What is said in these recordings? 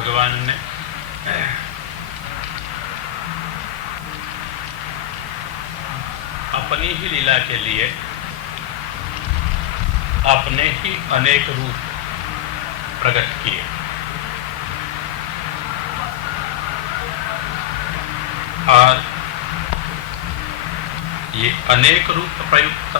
भगवान ने अपनी ही लीला के लिए अपने ही अनेक रूप प्रकट किए। और ये अनेक रूप प्रयुक्त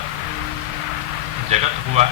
जगत हुआ,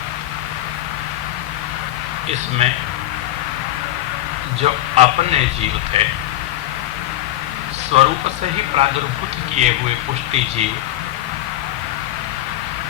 इसमें जो अपने जीव थे, स्वरूप से ही प्रादुर्भूत किए हुए पुष्टि जीव,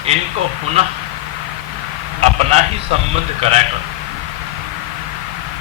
इनको पुनः अपना ही संबंध कराकर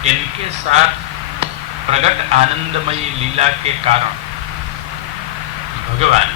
इनके साथ प्रकट आनंदमयी लीला के कारण भगवान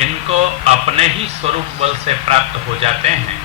इनको अपने ही स्वरूप बल से प्राप्त हो जाते हैं।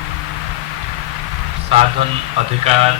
साधन अधिकार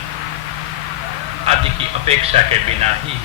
आदि की अपेक्षा के बिना ही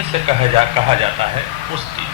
इसे कहा जाता है पुष्टि।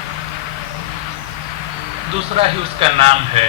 दूसरा ही उसका नाम है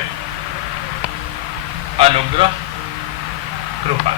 अनुग्रह, कृपा।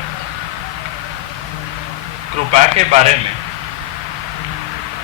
कृपा के बारे में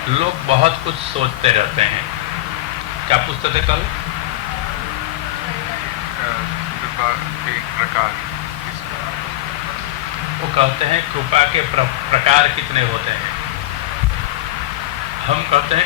लोग बहुत कुछ सोचते रहते हैं। क्या पूछते थे कल? कृपा के प्रकार, वो कहते हैं कृपा के प्रकार कितने होते हैं। हम कहते हैं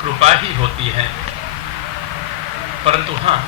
कृपा ही होती है, परंतु हाँ,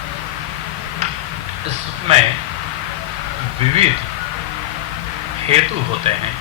इसमें विविध हेतु होते हैं,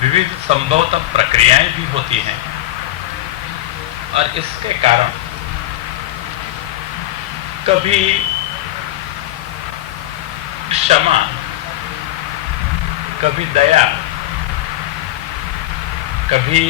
विविध संभवतः प्रक्रियाएं भी होती हैं, और इसके कारण कभी क्षमा, कभी दया, कभी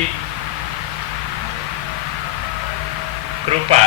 कृपा,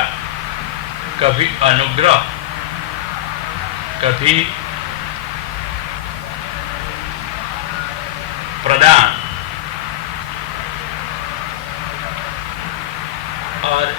कभी अनुग्रह, कभी प्रदान, और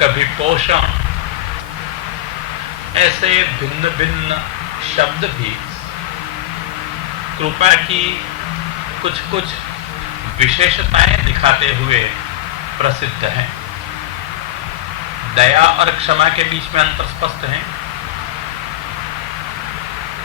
कभी पोषण, ऐसे भिन्न भिन्न शब्द भी कृपा की कुछ कुछ विशेषताएं दिखाते हुए प्रसिद्ध हैं। दया और क्षमा के बीच में अंतर स्पष्ट है।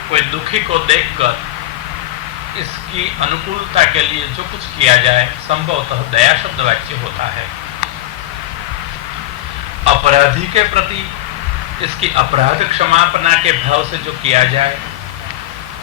कोई दुखी को देखकर इसकी अनुकूलता के लिए जो कुछ किया जाए संभवतः दया शब्द वाच्य होता है। अपराधी के प्रति इसकी अपराध क्षमापना के भाव से जो किया जाए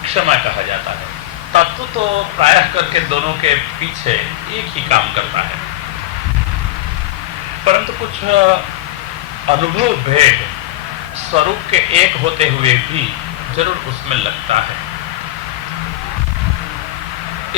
क्षमा कहा जाता है। तत्व तो प्रायः करके दोनों के पीछे एक ही काम करता है, परंतु कुछ अनुभव भेद स्वरूप के एक होते हुए भी जरूर उसमें लगता है।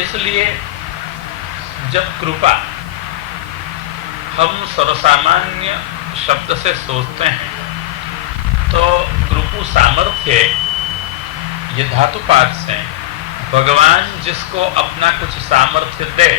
इसलिए जब कृपा हम सर्वसामान्य शब्द से सोचते हैं तो कृपु सामर्थ्य, ये धातुपात से भगवान जिसको अपना कुछ सामर्थ्य दे,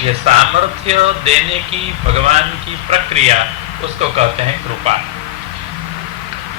ये सामर्थ्य देने की भगवान की प्रक्रिया, उसको कहते हैं कृपा।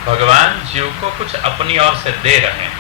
भगवान जीव को कुछ अपनी ओर से दे रहे हैं,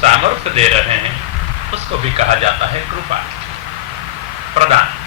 सामर्थ्य दे रहे हैं, उसको भी कहा जाता है कृपा, प्रदान।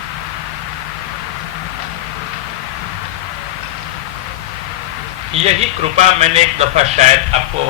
यही कृपा मैंने एक दफा शायद आपको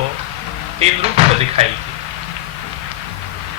3 रूप में दिखाई थी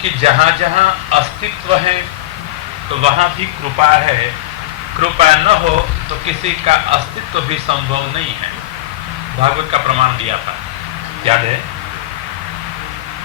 कि जहां जहां अस्तित्व है तो वहां भी कृपा है। कृपा न हो तो किसी का अस्तित्व भी संभव नहीं है। भागवत का प्रमाण दिया था, याद है?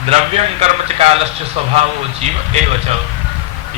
द्रव्यं कर्म च कालश्च स्वभावो जीव एव च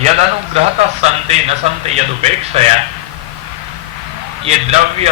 यदनुग्रहतः सन्ते न सन्ते यदुपेक्षया। ये द्रव्य,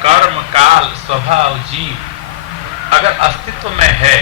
कर्म, काल, स्वभाव, जीव अगर अस्तित्व में है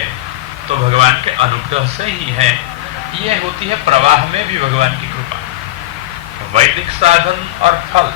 तो भगवान के अनुग्रह से ही है। ये होती है प्रवाह में भी भगवान की कृपा। वैदिक साधन और फल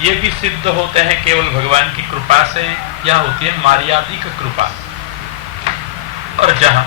ये भी सिद्ध होते हैं केवल भगवान की कृपा से। यह होती है मार्यादिक कृपा। और जहां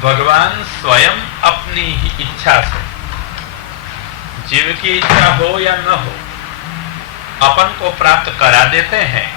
भगवान स्वयं अपनी ही इच्छा से, जीव की इच्छा हो या न हो, अपन को प्राप्त करा देते हैं,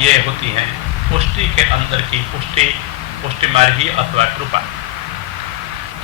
ये होती है पुष्टि के अंदर की पुष्टि मार्गी अथवा कृपा।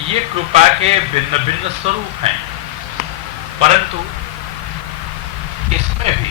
ये कृपा के भिन्न भिन्न स्वरूप हैं, परंतु इसमें भी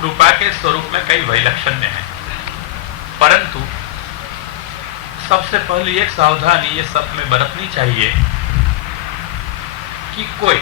कृपा के स्वरूप में कई वैलक्षण्य हैं। परंतु सबसे पहली एक सावधानी ये सब में बरतनी चाहिए कि कोई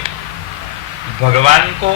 भगवान को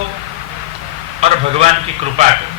और भगवान की कृपा को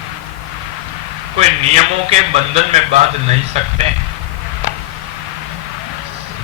कोई नियमों के बंधन में बांध नहीं सकते।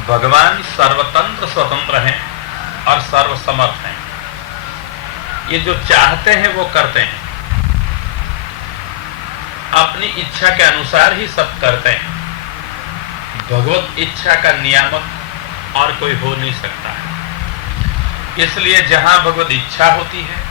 भगवान सर्वतंत्र स्वतंत्र हैं और सर्वसमर्थ हैं। ये जो चाहते हैं वो करते हैं, अपनी इच्छा के अनुसार ही सब करते हैं। भगवत इच्छा का नियामक और कोई हो नहीं सकता है। इसलिए जहां भगवत इच्छा होती है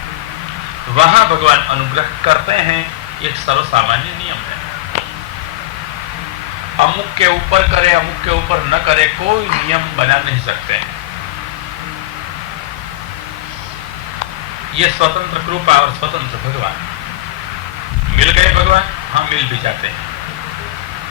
वहां भगवान अनुग्रह करते हैं। एक सर्वसामान्य नियम है। अमुक के ऊपर करे, अमुक के ऊपर न करे, कोई नियम बना नहीं सकते हैं। ये स्वतंत्र कृपा और स्वतंत्र भगवान। मिल गए भगवान, हाँ मिल भी जाते हैं।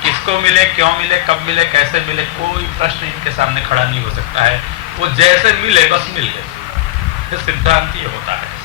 किसको मिले, क्यों मिले, कब मिले, कैसे मिले, कोई प्रश्न इनके सामने खड़ा नहीं हो सकता है। वो जैसे मिले बस मिल गए, सिद्धांत ये होता है।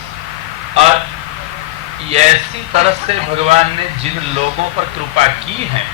और ऐसी तरह से भगवान ने जिन लोगों पर कृपा की है,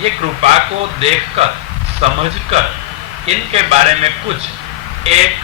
ये कृपा को देखकर समझकर इनके बारे में कुछ एक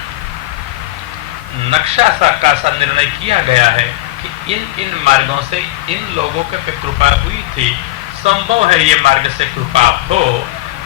नक्शा सा निर्णय किया गया है कि इन मार्गों से इन लोगों के पे कृपा हुई थी। संभव है ये मार्ग से कृपा हो,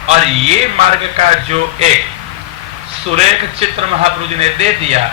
और ये मार्ग का जो एक सुरेख चित्र महाप्रभु जी ने दे दिया,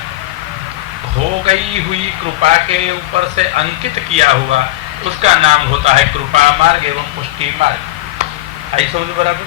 हो गई हुई कृपा के ऊपर से अंकित किया हुआ, उसका नाम होता है कृपा मार्ग एवं पुष्टि मार्ग। आई समझ बराबर।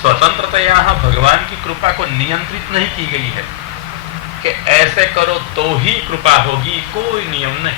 स्वतंत्रता यहाँ भगवान की कृपा को नियंत्रित नहीं की गई है कि ऐसे करो तो ही कृपा होगी, कोई नियम नहीं।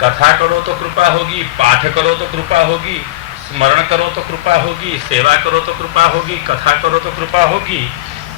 कथा करो तो कृपा होगी, पाठ करो तो कृपा होगी, स्मरण करो तो कृपा होगी, सेवा करो तो कृपा होगी, कथा करो तो कृपा होगी।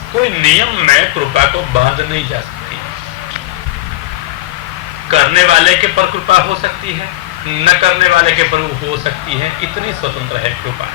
कोई नियम में कृपा को बांध नहीं जा सकती। करने वाले के पर कृपा हो सकती है, न करने वाले के पर हो सकती है। इतनी स्वतंत्र है कृपा,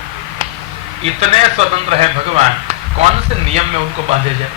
इतने स्वतंत्र है भगवान, कौन से नियम में उनको बांधे जाए।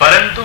परंतु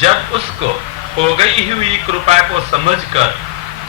जब उसको हो गई हुई कृपा को समझकर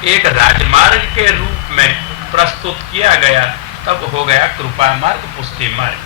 एक राजमार्ग के रूप में प्रस्तुत किया गया, तब हो गया कृपा मार्ग, पुष्टि मार्ग।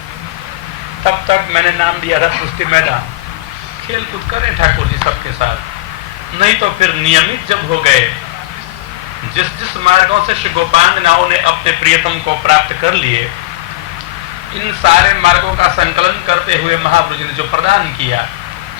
तब तक मैंने नाम दिया था पुष्टि मैदान। खेल कूद करें ठाकुर जी सबके साथ, नहीं तो फिर नियमित जब हो गए, जिस मार्गों से श्री गोपांगनाओं ने अपने प्रियतम को प्राप्त कर लिए, इन सारे मार्गों का संकलन करते हुए महाप्रभु जी ने जो प्रदान किया,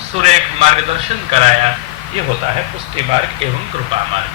सुरेख मार्गदर्शन कराया, ये होता है पुष्टि मार्ग एवं कृपा मार्ग।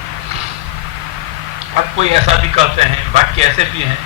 अब कोई ऐसा भी कहते हैं, वाक्य ऐसे भी हैं,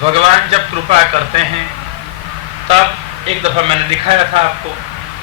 भगवान जब कृपा करते हैं तब एक दफा मैंने दिखाया था आपको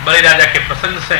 बलि राजा के प्रसंग से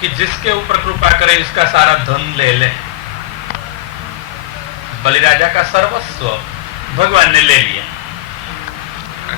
कि जिसके ऊपर कृपा करे इसका सारा धन ले ले। बलि राजा का सर्वस्व भगवान ने ले लिया।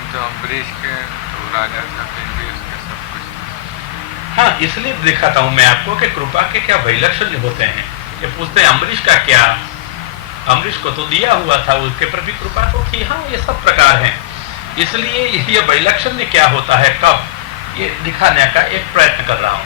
तो अम्बरीश के तो राजा था, फिर भी उसके सब कुछ। हाँ, इसलिए दिखाता हूं मैं आपको कि कृपा के क्या वैलक्षण्य होते हैं। ये पूछते हैं अम्बरीश का क्या, अम्बरीश को तो दिया हुआ था, उसके पर भी कृपा तो थी। हाँ, ये सब प्रकार हैं। इसलिए ये वैलक्षण्य क्या होता है, कब, ये दिखाने का एक प्रयत्न कर रहा हूं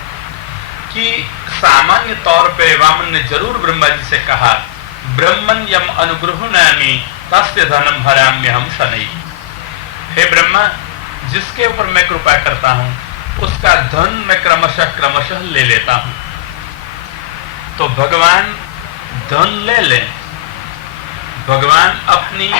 कि सामान्य तौर पे वामन ने जरूर ब्रह्मा जी से कहा, ब्रह्मन यम अनुग्रहुणामि तस्य धनम हराम्यहम शनैः। हे ब्रह्मा, जिसके ऊपर मैं कृपा करता हूं उसका धन मैं क्रमशः ले लेता हूं। तो भगवान धन ले लें, भगवान अपनी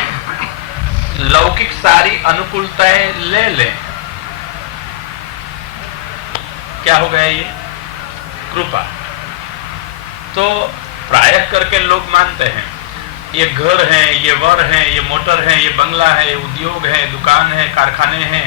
लौकिक सारी अनुकूलताएं ले लें, क्या हो गया ये कृपा। तो प्रायः करके लोग मानते हैं ये घर है, ये वर है, ये मोटर है, ये बंगला है, ये उद्योग है, दुकान है, कारखाने हैं,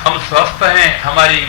हम स्वस्थ हैं, हमारी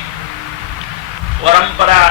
परंपरा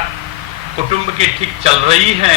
कुटुंब की ठीक चल रही है,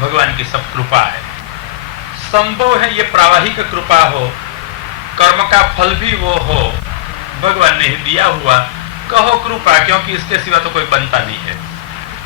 भगवान की सब कृपा है। संभव है ये प्रावाहिक कृपा हो, कर्म का फल भी वो हो, भगवान ने दिया हुआ, कहो कृपा, क्योंकि इसके सिवा तो कोई बनता नहीं है।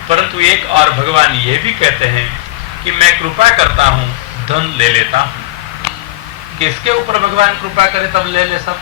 परंतु एक और भगवान ये भी कहते हैं कि मैं कृपा करता हूं, धन ले लेता हूं। किसके ऊपर भगवान कृपा करे तब ले ले सब?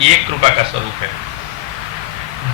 ये कृपा का स्वरूप है।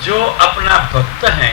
जो अपना भक्त है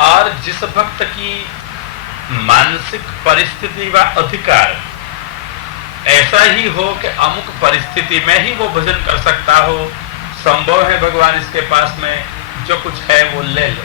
और जिस भक्त की मानसिक परिस्थिति व अधिकार ऐसा ही हो कि अमुक परिस्थिति में ही वो भजन कर सकता हो, संभव है भगवान इसके पास में जो कुछ है वो ले ले,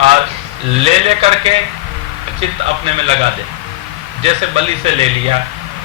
और ले करके चित्त अपने में लगा दे। जैसे बलि से ले लिया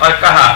और कहा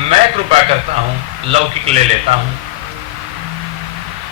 मैं कृपा करता हूं, लौकिक ले लेता हूं।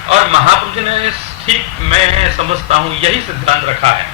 और महाप्रभु जी ने ठीक मैं समझता हूं यही सिद्धांत रखा है।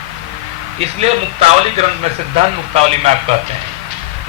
इसलिए मुक्तावली ग्रंथ में, सिद्धांत मुक्तावली में आप कहते हैं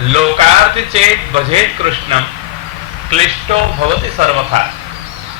लोकार्थ चेत भजेत कृष्णम क्लिष्टो भवति सर्वथा।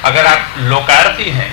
अगर आप लोकार्थी हैं,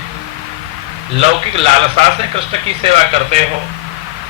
लौकिक लालसा से कृष्ण की सेवा करते हो,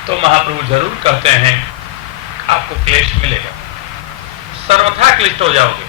तो महाप्रभु जरूर कहते हैं आपको क्लेश मिलेगा, सर्वथा क्लिष्ट हो जाओगे।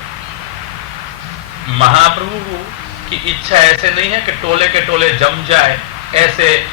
महाप्रभु की इच्छा ऐसे नहीं है कि टोले के टोले जम जाए, ऐसे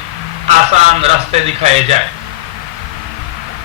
आसान रास्ते दिखाए जाए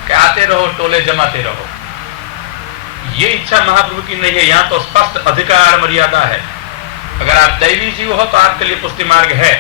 कि आते रहो टोले जमाते रहो। ये इच्छा महाप्रभु की नहीं है। यहां तो स्पष्ट अधिकार मर्यादा है। अगर आप दैवी जीव हो तो आपके लिए पुष्टि मार्ग है,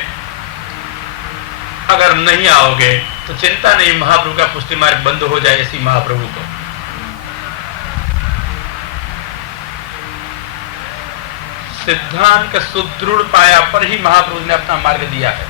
अगर नहीं आओगे तो चिंता नहीं, महाप्रभु का पुष्टि मार्ग बंद हो जाए इसी महाप्रभु को। सिद्धांत के सुदृढ़ पाया पर ही महाप्रभु ने अपना मार्ग दिया है।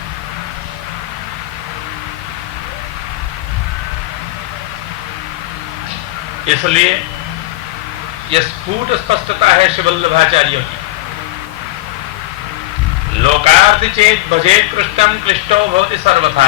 इसलिए यह स्फुट स्पष्टता है शिवल्लभाचार्यों की। लोकार्थ चेत भजेत कृष्णम क्लिष्टो भवति सर्वथा।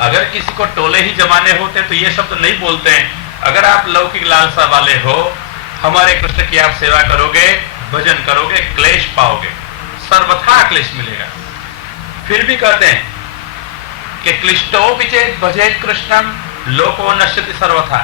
अगर किसी को टोले ही जमाने होते तो ये शब्द नहीं बोलते हैं। अगर आप लौकिक लालसा वाले हो, हमारे कृष्ण की आप सेवा करोगे, भजन करोगे, क्लेश पाओगे, सर्वथा क्लेश मिलेगा। फिर भी कहते हैं कि क्लिष्टो चेत भजेत कृष्णम लोको नश्यति सर्वथा।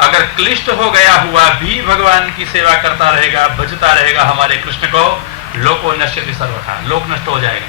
अगर क्लिष्ट हो गया हुआ भी भगवान की सेवा करता रहेगा, भजता रहेगा हमारे कृष्ण को, लोको नश्यति सर्वथा, लोक नष्ट हो जाएगा।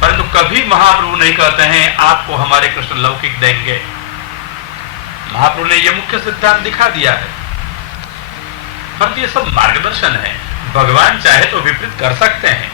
परंतु कभी महाप्रभु नहीं कहते हैं आपको हमारे कृष्ण लौकिक देंगे। महाप्रभु ने यह मुख्य सिद्धांत दिखा दिया है। परंतु ये सब मार्गदर्शन है। भगवान चाहे तो विपरीत कर सकते हैं।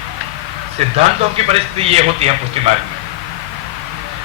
सिद्धांतों की परिस्थिति ये होती है पुष्टि मार्ग में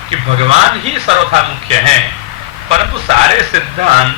कि भगवान ही सर्वथा मुख्य है, परंतु सारे सिद्धांत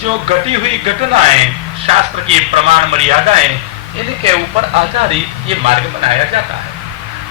जो घटी हुई घटनाएं, शास्त्र की प्रमाण मर्यादाएं, इनके ऊपर आधारित ये मार्ग बनाया जाता है।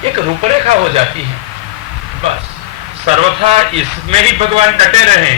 एक रूपरेखा हो जाती है बस। सर्वथा इसमें ही भगवान डटे रहे,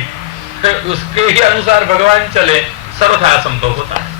उसके ही अनुसार भगवान चले, सर्वथा असंभव होता है।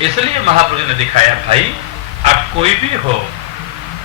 इसलिए महाप्रभु ने दिखाया भाई आप कोई भी हो,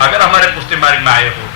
अगर हमारे पुष्टि मार्ग में आए हो,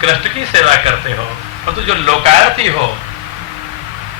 कृष्ण की सेवा करते हो, परंतु जो लोकार्थी हो,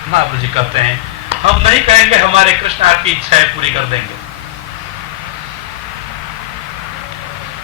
महाप्रभु जी कहते हैं हम नहीं कहेंगे हमारे कृष्ण आपकी इच्छाएं पूरी कर देंगे।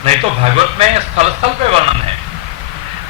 नहीं तो भागवत में स्थल स्थल पे वर्णन है।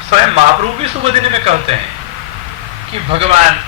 स्वयं महाप्रभु भी सुबोधिनी में कहते हैं कि भगवान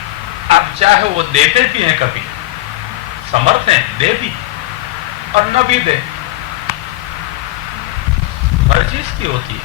आप चाहे वो देते भी हैं, कभी समर्थ हैं दे भी और न भी दे, मर्जी इसकी होती है।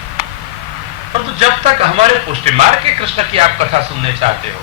परंतु जब तक हमारे पुष्टि मार्ग के कृष्ण की आप कथा सुनने चाहते हो,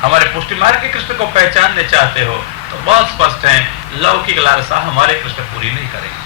हमारे पुष्टि मार्ग के कृष्ण को पहचानने चाहते हो, तो बहुत स्पष्ट है लौकिक लालसा हमारे कृष्ण पूरी नहीं करेंगे।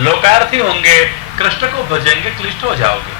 लोकार्थी होंगे, कृष्ण को भजेंगे, क्लिष्ट हो जाओगे।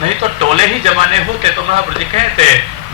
नहीं तो टोले ही जमाने होते तो महाप्रभु जी कहते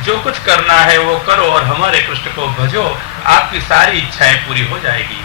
जो कुछ करना है वो करो और हमारे कृष्ण को भजो, आपकी सारी इच्छाएं पूरी हो जाएगी।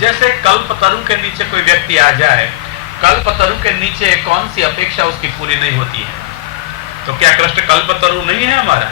जैसे कल्पतरु के नीचे कोई व्यक्ति आ जाए, कल्पतरु के नीचे कौन सी अपेक्षा उसकी पूरी नहीं होती है? तो क्या कृष्ण कल्पतरु नहीं है हमारा?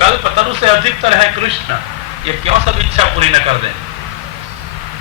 कल्पतरु से अधिकतर है कृष्ण। ये क्यों सब इच्छा पूरी न कर दें?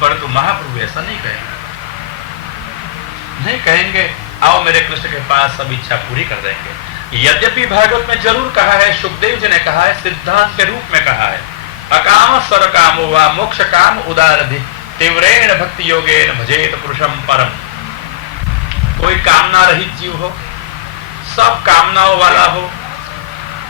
परंतु महाप्रभु ऐसा नहीं कहेंगे, नहीं कहेंगे आओ मेरे कृष्ण के पास, सब इच्छा पूरी कर देंगे। यद्यपि भागवत में जरूर कहा है, सुखदेव जी ने कहा है, सिद्धांत के रूप में कहा है, अकाम स्वर कामो वा मोक्ष काम उदारधि तीव्रेण भक्ति योगेन भजेत पुरुषम परम। कोई कामना रहित जीव हो, सब कामनाओं वाला हो,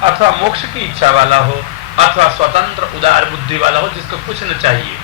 अथवा मोक्ष की इच्छा वाला हो, अथवा स्वतंत्र उदार बुद्धि वाला हो, जिसको कुछ न चाहिए,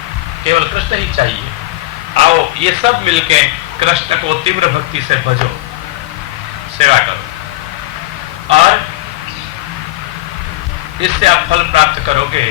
केवल कृष्ण ही चाहिए, आओ ये सब मिलके कृष्ण को तीव्र भक्ति से भजो, सेवा करो। और इससे आप फल प्राप्त करोगे,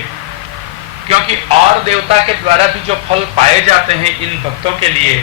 क्योंकि और देवता के द्वारा भी जो फल पाए जाते हैं इन भक्तों के लिए,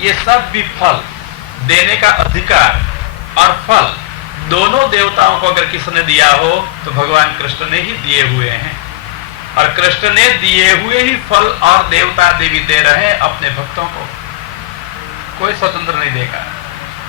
ये सब भी फल देने का अधिकार और फल दोनों देवताओं को अगर किसने दिया हो तो भगवान कृष्ण ने ही दिए हुए हैं, और कृष्ण ने दिए हुए ही फल और देवता देवी दे रहे हैं अपने भक्तों को, कोई स्वतंत्र नहीं देगा।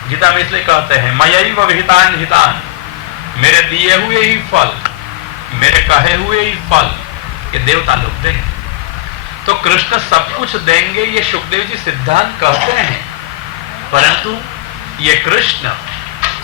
गीता में इसलिए कहते हैं मयैव विहितान हितान, मेरे दिए हुए ही फल, मेरे कहे हुए ही फल ये देवता लोग देंगे। तो कृष्ण सब कुछ देंगे ये सुखदेव जी सिद्धांत कहते हैं, परंतु ये कृष्ण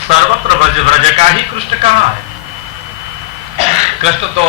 सर्वत्र व्रज का ही कृष्ण कहाँ है? कृष्ण तो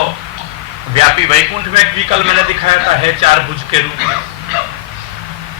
व्यापी वैकुंठ में भी कल मैंने दिखाया था है चार भुज के रूप में।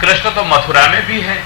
कृष्ण तो मथुरा में भी है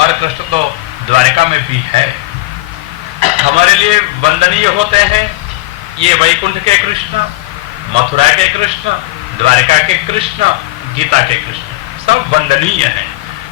और कृष्ण तो द्वारिका में भी है। हमारे लिए वंदनीय होते हैं ये वैकुंठ के कृष्ण, मथुरा के कृष्ण, द्वारिका के कृष्ण, गीता के कृष्ण, सब वंदनीय हैं,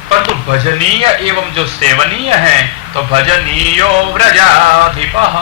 परंतु भजनीय एवं जो सेवनीय है तो भजनीयो व्रजाधिपः,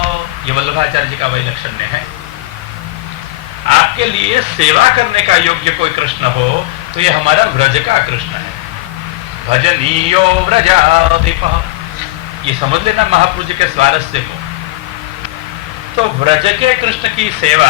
ये वल्लभाचार्य जी का वही लक्षण है। आपके लिए सेवा करने का योग्य कोई कृष्ण हो तो ये हमारा व्रज का कृष्ण है, भजनीयो व्रजाधिपः। ये समझ लेना महाप्रभु जी के स्वारस्य को। तो व्रज के कृष्ण की सेवा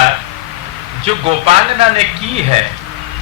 जो गोपांगना ने की है,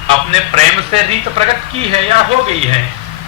अपने प्रेम से रीत प्रकट की है या हो गई है,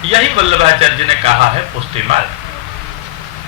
यही वल्लभाचार्य जी ने कहा है पुष्टि मार्ग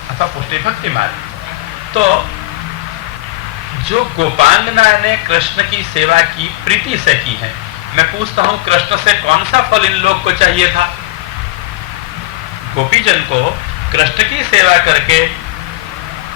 अथवा पुष्टि भक्ति मार्ग। तो जो गोपांगना ने कृष्ण की सेवा की प्रीति से की है, मैं पूछता हूं कृष्ण से कौन सा फल इन लोग को चाहिए था? गोपीजन को कृष्ण की सेवा करके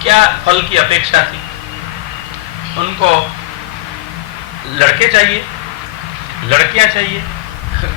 क्या फल की अपेक्षा थी? उनको लड़के चाहिए, लड़कियां चाहिए,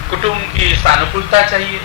कुटुंब की सानुकूलता चाहिए।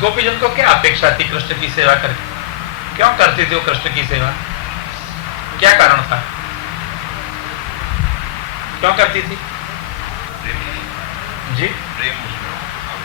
गोपीजन को क्या अपेक्षा थी कृष्ण की सेवा करके? क्यों करती थी वो कृष्ण की सेवा? क्या कारण था? क्यों करती थी जी?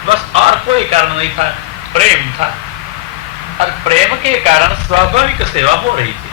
बस, और कोई कारण नहीं था, प्रेम था, और प्रेम के कारण स्वाभाविक सेवा हो रही थी।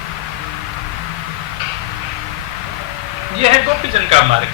यह है गोपीजन का मार्ग,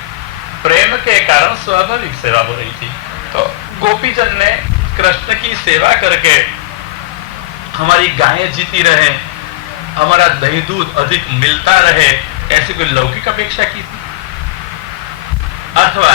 प्रेम के कारण स्वाभाविक सेवा हो रही थी। तो गोपीजन ने कृष्ण की सेवा करके हमारी गायें जीती रहे, हमारा दही दूध अधिक मिलता रहे, ऐसी कोई लौकिक अपेक्षा की थी? अथवा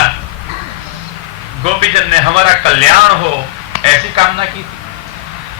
गोपीजन ने हमारा कल्याण हो ऐसी कामना की थी?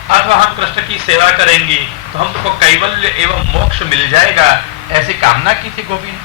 अथवा हम कृष्ण की सेवा करेंगे तो हमको कैवल्य एवं मोक्ष मिल जाएगा, ऐसी कामना की थी गोपी ने?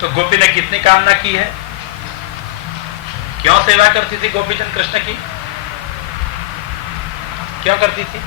तो गोपी ने कितनी कामना की है? क्यों सेवा करती थी गोपीजन कृष्ण की? क्यों करती थी?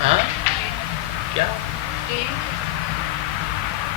हाँ? क्या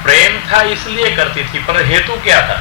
प्रेम था इसलिए करती थी, पर हेतु क्या था?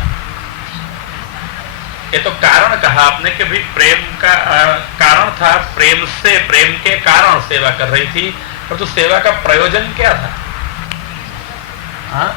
ये तो कारण कहा आपने कि भाई प्रेम का कारण था, प्रेम से, प्रेम के कारण सेवा कर रही थी, पर तो सेवा का प्रयोजन क्या था? हाँ?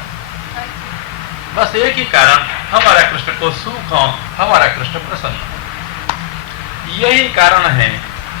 बस एक ही कारण, हमारा कृष्ण को सुख हो, हमारा कृष्ण प्रसन्न हो। यही कारण है,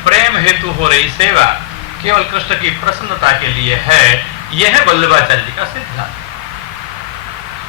प्रेम हेतु हो रही सेवा केवल कृष्ण की प्रसन्नता के लिए है। यह है वल्लभाचार्य जी का सिद्धांत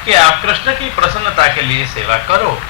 कि आप कृष्ण की प्रसन्नता के लिए सेवा करो,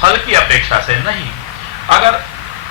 फल की अपेक्षा से नहीं। अगर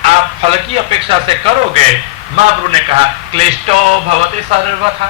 आप फल की अपेक्षा से करोगे, महाप्रभु ने कहा क्लिष्टो भवति सर्वथा।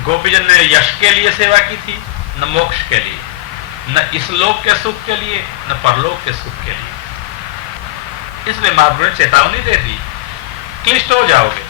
गोपीजन ने यश के लिए सेवा की थी, न मोक्ष के लिए, न इस लोक के सुख के लिए, न परलोक के सुख के लिए। इसलिए महाप्रभु ने चेतावनी दे दी, क्लिष्ट हो जाओगे।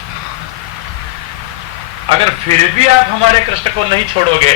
अगर फिर भी आप हमारे कृष्ण को नहीं छोड़ोगे,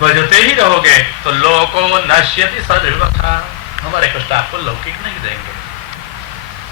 भजते ही रहोगे, तो लोको नश्यति सर्वथा, हमारे कृष्ण आपको लौकिक नहीं देंगे।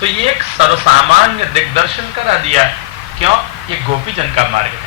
तो ये एक सर्वसामान्य दिग्दर्शन करा दिया। क्यों? ये गोपीजन का मार्ग है,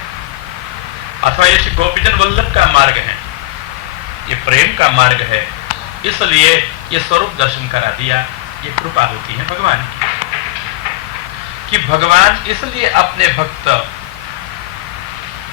अथवा ये गोपीजन वल्लभ का मार्ग है, ये प्रेम का मार्ग है, इसलिए ये स्वरूप दर्शन करा दिया। ये कृपा होती है भगवान की, कि भगवान इसलिए अपने भक्त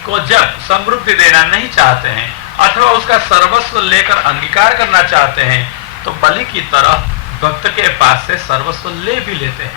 को जब समृद्धि देना नहीं चाहते हैं अथवा उसका सर्वस्व लेकर अंगीकार करना चाहते हैं, तो बलि की तरह भक्त के पास से सर्वस्व ले भी लेते हैं।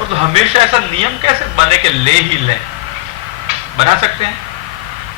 और तो हमेशा ऐसा नियम कैसे बने कि ले ही लें? बना सकते हैं।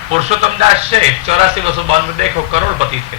पुरुषोत्तम दास से 84 में देखो करोड़पति थे,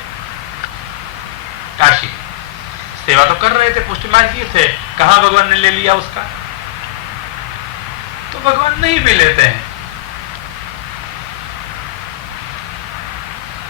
काशी सेवा तो कर रहे थे, पुष्टि मार्गी थे, कहां भगवान ने ले लिया उसका? तो भगवान नहीं भी लेते हैं।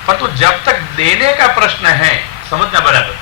पर तो जब तक देने का प्रश्न है, समझना बराबर,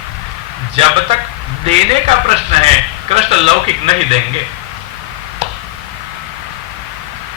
जब तक देने का प्रश्न है कृष्ण लौकिक नहीं देंगे,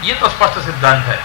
ये तो स्पष्ट सिद्धांत है।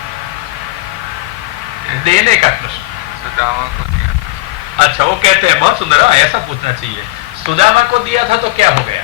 देने का प्रश्न सुदामा को दिया था। अच्छा, वो कहते हैं बहुत सुंदर, ऐसा पूछना चाहिए, सुदामा को दिया था तो क्या हो गया,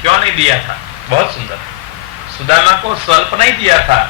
क्यों नहीं दिया था? बहुत सुंदर, सुदामा को स्वल्प नहीं दिया था।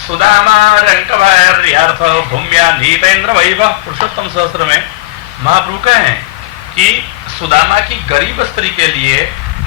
सुदामा रंकभार्यार्थ भूम्या नीतेन्द्र वैभव, पुरुषोत्तम सहस्त्र में महाप्रभु कहे कि सुदामा की गरीब स्त्री के लिए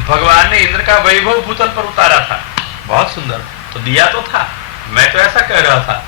भगवान ने इंद्र का वैभव भूतल पर उतारा था। बहुत सुंदर, तो दिया तो था। मैं तो ऐसा कह रहा था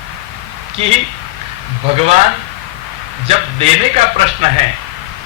कि भगवान जब देने का प्रश्न है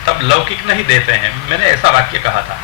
तब लौकिक नहीं देते हैं, मैंने ऐसा वाक्य कहा था।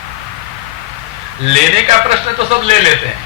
लेने का प्रश्न तो सब ले लेते हैं,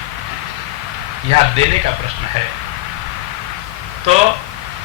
यहां देने का प्रश्न है। तो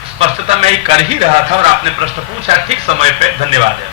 स्पष्टता मैं ही कर ही रहा था और आपने प्रश्न पूछा ठीक समय पे, धन्यवाद है।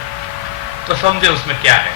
तो समझे उसमें क्या है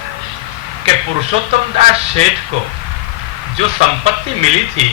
कि पुरुषोत्तम दास सेठ को जो संपत्ति मिली थी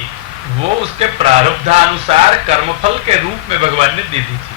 वो उसके प्रारब्धानुसार कर्मफल के रूप में भगवान ने दे दी थी,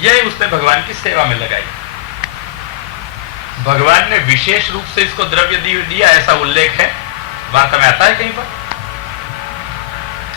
यही उसने भगवान की सेवा में लगाई। भगवान ने विशेष रूप से इसको द्रव्य दिया ऐसा उल्लेख है, वार्ता में आता है कहीं पर?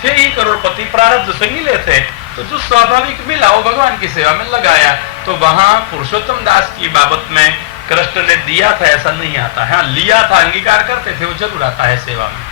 थे ही करोड़पति, प्रारब्ध से मिले थे, तो जो स्वाभाविक मिला वो भगवान की सेवा में लगाया। तो वहां पुरुषोत्तम दास की बाबत में कृष्ण ने दिया था ऐसा नहीं आता है, हाँ लिया था, अंगीकार करते थे, वो जरूर आता है सेवा में।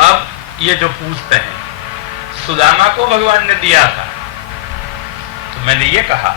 अब ये जो पूछते हैं सुदामा को भगवान ने दिया था, तो मैंने ये कहा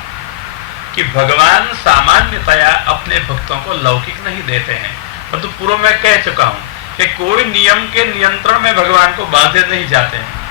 कि भगवान सामान्यतया अपने भक्तों को लौकिक नहीं देते हैं, परंतु पूर्व में कह चुका हूं कि कोई नियम के नियंत्रण में भगवान को बांधे नहीं जाते हैं।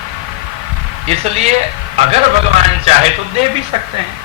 इसलिए अगर भगवान चाहे तो दे भी सकते हैं।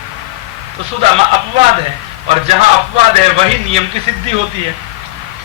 तो सुदामा अपवाद है, और जहां अपवाद है वही नियम की सिद्धि होती है।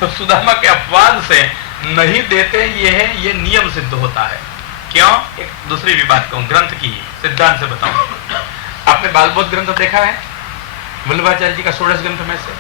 तो सुदामा के अपवाद से नहीं देते ये है, ये नियम सिद्ध होता है। क्यों? एक दूसरी भी बात कहूं, ग्रंथ की सिद्धांत से बताऊं। आपने बालबोध ग्रंथ देखा है, वल्लभाचार्य जी का 16 ग्रंथ में से?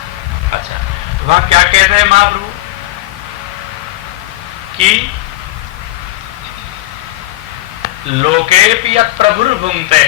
अच्छा, तो वहां क्या कहते हैं महाप्रभु कि लोके प्रभुर भुंगते,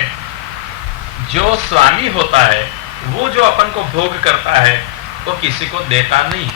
जो स्वामी होता है वो जो अपन को भोग करता है वो किसी को देता नहीं,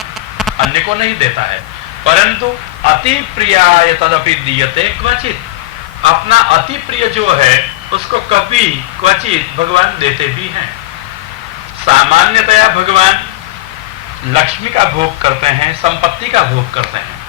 अन्य को नहीं देता है, परंतु अति प्रियाय तदपि दीयते क्वचित। अपना अति प्रिय जो है उसको कभी क्वचित भगवान देते भी हैं। सामान्यतया भगवान लक्ष्मी का भोग करते हैं, संपत्ति का भोग करते हैं,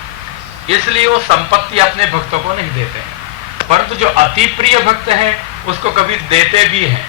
इसलिए वो संपत्ति अपने भक्तों को नहीं देते हैं। परंतु जो अति प्रिय भक्त हैं उसको कभी देते भी हैं,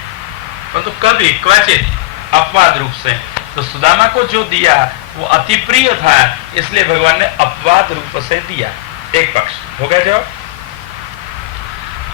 परंतु कभी क्वचित, अपवाद रूप से। तो सुदामा को जो दिया वो अति प्रिय था, इसलिए भगवान ने अपवाद रूप से दिया। एक पक्ष हो गया जवाब।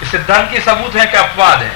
इस सिद्धांत की सबूत है कि अपवाद है,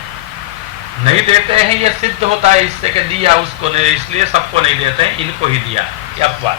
नहीं देते हैं, ये सिद्ध होता है इससे कि दिया उसको नहीं, इसलिए सबको नहीं देते हैं, इनको ही दिया, ये अपवाद।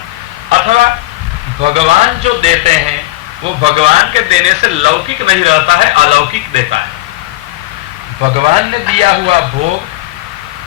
अथवा भगवान जो देते हैं वो भगवान के देने से लौकिक नहीं रहता है, अलौकिक देता है। भगवान ने दिया हुआ भोग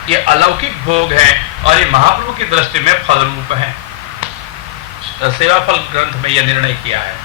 ये अलौकिक भोग है, और ये महाप्रभु की दृष्टि में फल रूप है। सेवा फल ग्रंथ में यह निर्णय किया है।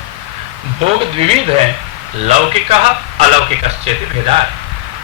भोग द्विविध है, लौकिक अलौकिक भेदार,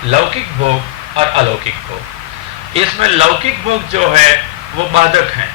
लौकिक भोग और अलौकिक भोग। इसमें लौकिक भोग जो है वो बाधक है,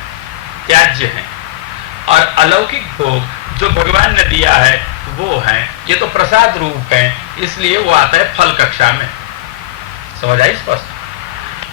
त्याज्य है, और अलौकिक भोग जो भगवान ने दिया है वो है, ये तो प्रसाद रूप है, इसलिए वो आता है फल कक्षा में। समझ आई स्पष्ट?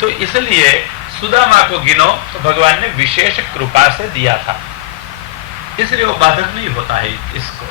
तो इसलिए सुदामा को गिनो तो भगवान ने विशेष कृपा से दिया था, इसलिए वो बाधक नहीं होता है इसको।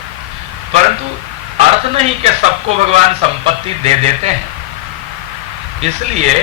परंतु अर्थ नहीं कि सबको भगवान संपत्ति दे देते हैं, इसलिए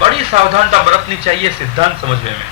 बड़ी सावधानता बरतनी चाहिए सिद्धांत समझने में।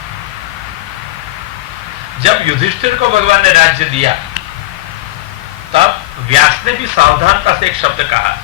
जब युधिष्ठिर को भगवान ने राज्य दिया तब व्यास ने भी सावधानता से एक शब्द कहा,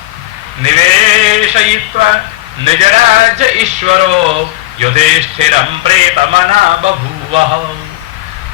निवेशयित्वा निज राज्य ईश्वरो युधिष्ठिरं प्रेतमना बभूवः।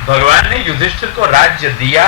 भगवान ने युधिष्ठिर को राज्य दिया,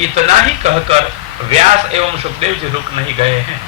इतना ही कहकर व्यास एवं सुखदेव जी रुक नहीं गए हैं।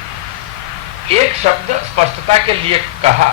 एक शब्द स्पष्टता के लिए कहा,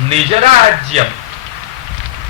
निज राज्यम।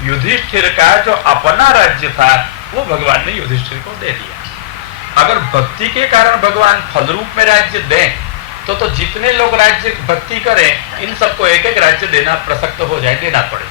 युधिष्ठिर का जो अपना राज्य था वो भगवान ने युधिष्ठिर को दे दिया। अगर भक्ति के कारण भगवान फल रूप में राज्य दें तो जितने लोग राज्य भक्ति करें इन सबको एक एक राज्य देना प्रसक्त हो जाए, देना पड़े।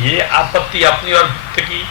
ये आपत्ति अपनी और भक्त की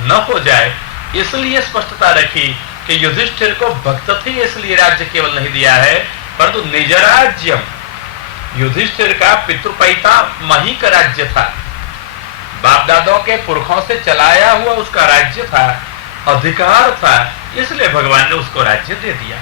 न हो जाए, इसलिए स्पष्टता रखी कि युधिष्ठिर को भक्त थे इसलिए राज्य केवल नहीं दिया है, परंतु निज राज्यम। युधिष्ठिर का पितृपैता मही का राज्य था, बाप दादों के पुरखों से चलाया हुआ उसका राज्य था, अधिकार था, इसलिए भगवान ने उसको राज्य दे दिया।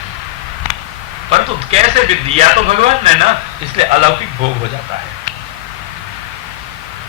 परंतु कैसे भी दिया तो भगवान ने ना, इसलिए अलौकिक भोग हो जाता है।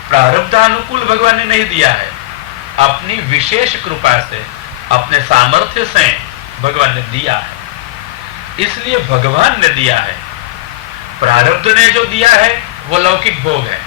प्रारब्धानुकूल भगवान ने नहीं दिया है, अपनी विशेष कृपा से, अपने सामर्थ्य से भगवान ने दिया है, इसलिए भगवान ने दिया है। प्रारब्ध ने जो दिया है वो लौकिक भोग है,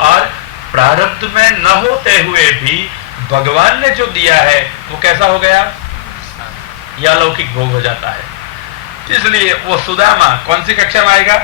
और प्रारब्ध में न होते हुए भी भगवान ने जो दिया है वो कैसा हो गया, या लौकिक भोग हो जाता है। इसलिए वो सुदामा कौन सी कक्षा में आएगा,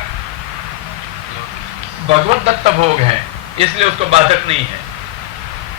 भगवत दत्त भोग है, इसलिए उसको बाधक नहीं है।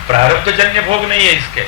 प्रारब्ध जन्य भोग नहीं है इसके,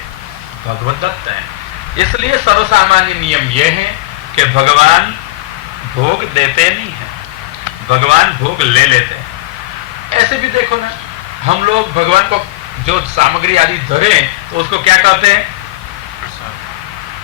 भगवत दत्त है। इसलिए सर्वसामान्य नियम यह है कि भगवान भोग देते नहीं है, भगवान भोग ले लेते हैं। ऐसे भी देखो ना, हम लोग भगवान को जो सामग्री आदि धरे तो उसको क्या कहते हैं,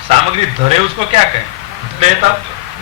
सामग्री धरे उसको क्या कहें, देता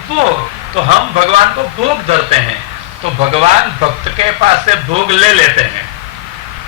भोग। तो हम भगवान को भोग धरते हैं, तो भगवान भक्त के पास से भोग ले लेते हैं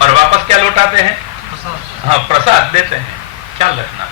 और वापस क्या लौटाते हैं, हाँ प्रसाद देते हैं। ख्याल रखना,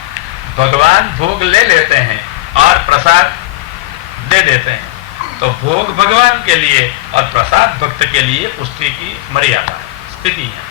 भगवान भोग ले लेते हैं और प्रसाद दे देते हैं। तो भोग भगवान के लिए और प्रसाद भक्त के लिए पुष्टि की मर्यादा है, स्थिति है।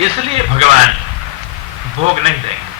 इसलिए भगवान भोग नहीं देंगे।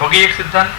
होगी एक सिद्धांत।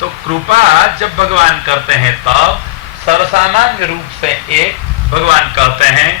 तो कृपा जब भगवान करते हैं तब सर्वसामान्य रूप से एक भगवान कहते हैं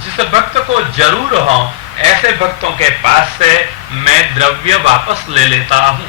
जिस भक्त को जरूर हो ऐसे भक्तों के पास से मैं द्रव्य वापस ले लेता हूं।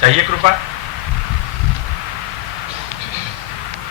चाहिए कृपा,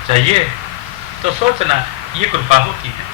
चाहिए तो सोचना ये कृपा होती है,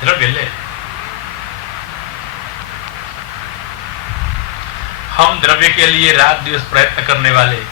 द्रव्य ले। हम द्रव्य के लिए रात दिवस प्रयत्न करने वाले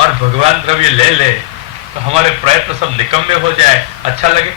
और भगवान द्रव्य ले ले तो हमारे प्रयत्न सब निकम्मे हो जाए, अच्छा लगे।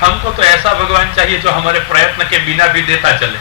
हमको तो ऐसा भगवान चाहिए जो हमारे प्रयत्न के बिना भी देता चले।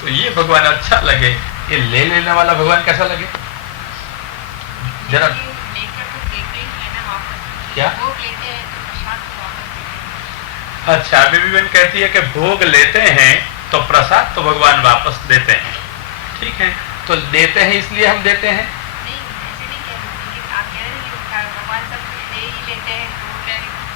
तो ये भगवान अच्छा लगे, ये ले लेने वाला भगवान कैसा लगे जरा। क्या अच्छा, बेबी बहन कहती है कि भोग लेते हैं तो प्रसाद तो भगवान वापस देते हैं। ठीक है, तो देते हैं इसलिए हम देते हैं।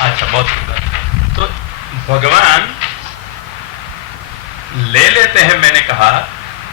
अच्छा, बहुत सुंदर। तो भगवान ले लेते हैं मैंने कहा,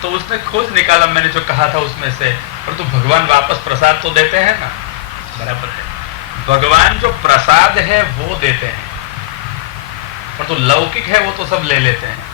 तो उसने खोज निकाला मैंने जो कहा था उसमें से, पर तो भगवान वापस प्रसाद तो देते हैं ना, बराबर है। भगवान जो प्रसाद है वो देते हैं, पर तो लौकिक है वो तो सब ले लेते हैं।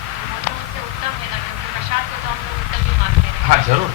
हाँ जरूर,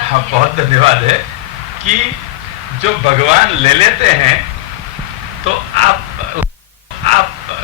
हाँ बहुत धन्यवाद है कि जो भगवान ले लेते हैं तो आप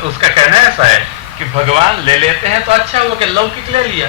उसका कहना ऐसा है कि भगवान ले लेते हैं तो अच्छा हुआ कि लौकिक ले लिया।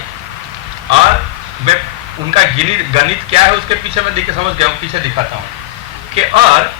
और मैं उनका गणित क्या है उसके पीछे मैं समझ गया हूँ, पीछे दिखाता हूँ कि और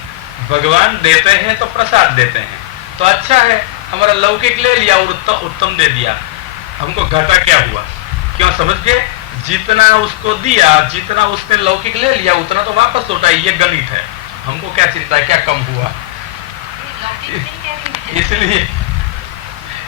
भगवान देते हैं तो प्रसाद देते हैं तो अच्छा है, हमारा लौकिक ले लिया और उत्तम दे दिया, हमको घाटा क्या हुआ, क्यों समझ गए। जितना उसको दिया, जितना उसने लौकिक ले लिया उतना तो वापस लौटा, ये गणित है, हमको क्या चिंता है क्या कम हुआ।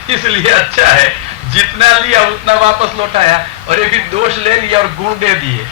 इसलिए अच्छा है जितना लिया उतना वापस लौटाया, और ये भी दोष ले लिया और गुण दे दिए।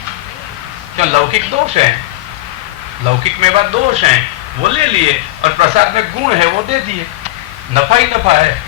क्या लौकिक दोष है, लौकिक में बात दोष है वो ले लिए, और प्रसाद में गुण है वो दे दिए, नफा ही नफा है।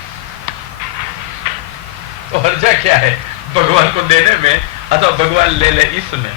तो हर्जा क्या है भगवान को देने में अथवा भगवान ले ले इसमें।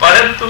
परंतु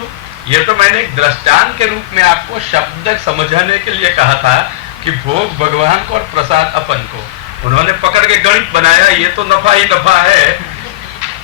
ये तो मैंने एक दृष्टांत के रूप में आपको शब्द समझाने के लिए कहा था कि भोग भगवान को और प्रसाद अपन को। उन्होंने पकड़ के गणित बनाया, ये तो नफा ही नफा है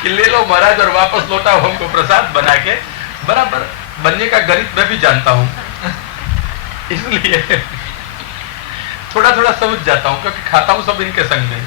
कि ले लो महाराज और वापस लौटाओ हमको प्रसाद बना के। बराबर बनने का गणित मैं भी जानता हूं, इसलिए थोड़ा थोड़ा समझ जाता हूं, क्योंकि खाता हूं सब इनके संग में,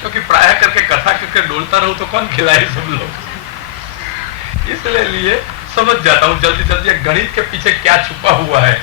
क्योंकि प्राय करके कथा करके डोलता रहूं तो कौन खिलाए सब लोग, इसलिए समझ जाता हूं जल्दी जल्दी गणित के पीछे क्या छुपा हुआ है,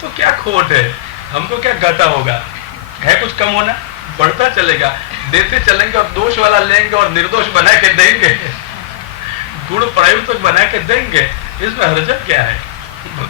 तो क्या खोट है, हमको क्या घाटा होगा, है कुछ कम होना, बढ़ता चलेगा, देते चलेंगे और दोष वाला लेंगे और निर्दोष बना के देंगे, गुण प्रयुक्त बना के देंगे, इसमें हर्जन क्या है।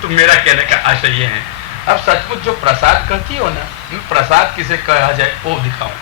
तो मेरा कहने का आशय ये है। अब सचमुच जो प्रसाद कहती हो ना, प्रसाद किसे कहा जाए वो दिखाऊं,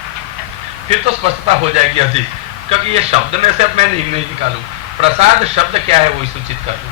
फिर तो स्पष्टता हो जाएगी अधिक, क्योंकि ये शब्द में से अब मैं नहीं निकालूं, प्रसाद शब्द क्या है वो सूचित कर दूं।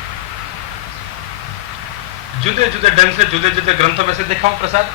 जुदे जुदे ढंग से जुदे जुदे ग्रंथों में से दिखाऊं प्रसाद,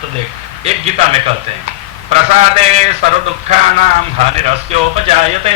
तो देख एक गीता में कहते हैं प्रसादे सर्व दुखानाम हानिरस्योपजायते।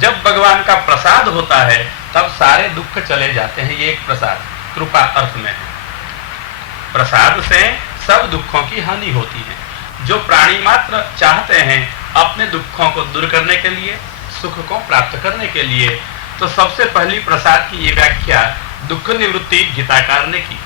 जब भगवान का प्रसाद होता है तब सारे दुख चले जाते हैं, ये एक प्रसाद कृपा अर्थ में है। प्रसाद से सब दुखों की हानि होती है। जो प्राणी मात्र चाहते हैं अपने दुखों को दूर करने के लिए, सुख को प्राप्त करने के लिए, तो सबसे पहली प्रसाद की ये व्याख्या दुख निवृत्ति गीताकार ने की।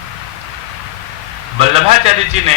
वल्लभाचार्य जी ने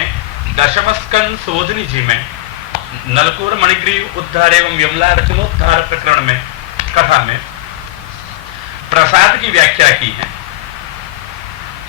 दशम स्कंद सुबोधनी जी में नलकूर मणिग्रीव उद्धार एवं यमला रचनोद्धार प्रकरण में कथा में प्रसाद की व्याख्या की है।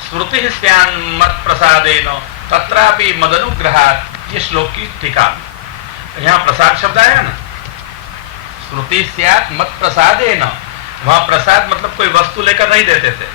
स्मृति स्यान मत प्रसादेन तत्रापि मदनुग्रहात्, ये श्लोक की टीका। यहाँ प्रसाद शब्द आया ना, स्मृति स्यात् मत प्रसादेन, वहां प्रसाद मतलब कोई वस्तु लेकर नहीं देते थे,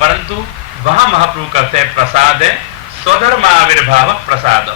परंतु वहां महाप्रभु कहते हैं प्रसाद है स्वधर्माविर्भाव प्रसाद।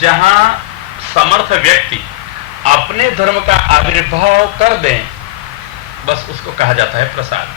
जहां समर्थ व्यक्ति अपने धर्म का आविर्भाव कर दें, बस उसको कहा जाता है प्रसाद।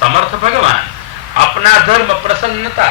समर्थ भगवान अपना धर्म प्रसन्नता,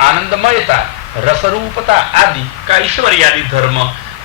आनंदमयता, रसरूपता आदि का ईश्वरी आदि धर्म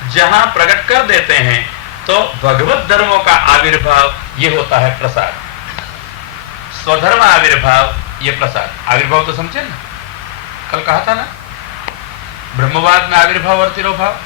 जहां प्रकट कर देते हैं, तो भगवत धर्मों का आविर्भाव ये होता है प्रसाद। स्वधर्म आविर्भाव ये प्रसाद। आविर्भाव तो समझे ना, कल कहा था ना ब्रह्मवाद में आविर्भाव और तिरोभाव।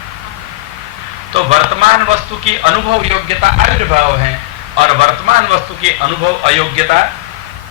तो वर्तमान वस्तु की अनुभव योग्यता आविर्भाव है और वर्तमान वस्तु की अनुभव अयोग्यता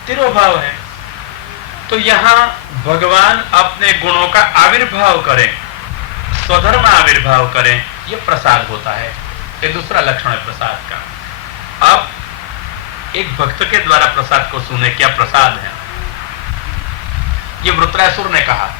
तिरोभाव है। तो यहाँ भगवान अपने गुणों का आविर्भाव करें, स्वधर्म आविर्भाव करें, ये प्रसाद होता है। ये दूसरा लक्षण है प्रसाद का। अब एक भक्त के द्वारा प्रसाद को सुने, क्या प्रसाद है। ये वृत्रासुर ने कहा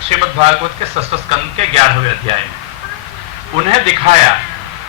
श्रीमद् भागवत के 6ठ स्कंद के 11वें अध्याय में, उन्हें दिखाया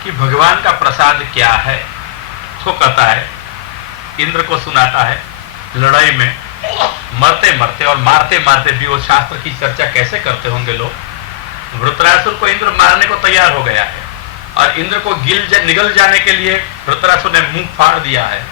कि भगवान का प्रसाद क्या है। तो कहता है, इंद्र को सुनाता है लड़ाई में मरते मरते और मारते मारते भी वो शास्त्र की चर्चा कैसे करते होंगे लोग। वृत्रासुर को इंद्र मारने को तैयार हो गया है और इंद्र को निगल जाने के लिए वृत्रासुर ने मुंह फाड़ दिया है।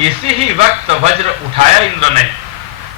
इसी ही वक्त वज्र उठाया इंद्र ने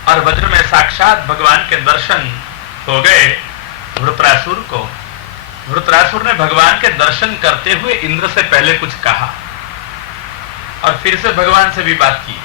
और वज्र में साक्षात भगवान के दर्शन हो गए वृत्रासुर को। वृत्रासुर ने भगवान के दर्शन करते हुए इंद्र से पहले कुछ कहा और फिर से भगवान से भी बात की।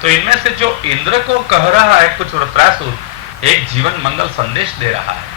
तो इनमें से जो इंद्र को कह रहा है कुछ, वृत्रासुर एक जीवन मंगल संदेश दे रहा है।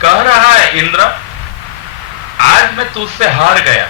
कह रहा है, इंद्र आज मैं तुझसे हार गया,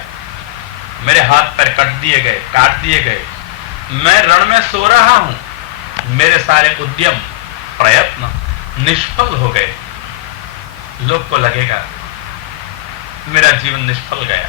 मेरे हाथ पैर काट दिए गए, मैं रण में सो रहा हूं, मेरे सारे उद्यम प्रयत्न निष्फल हो गए। लोग को लगेगा मेरा जीवन निष्फल गया,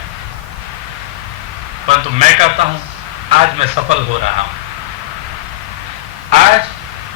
परंतु मैं कहता हूं आज मैं सफल हो रहा हूं। आज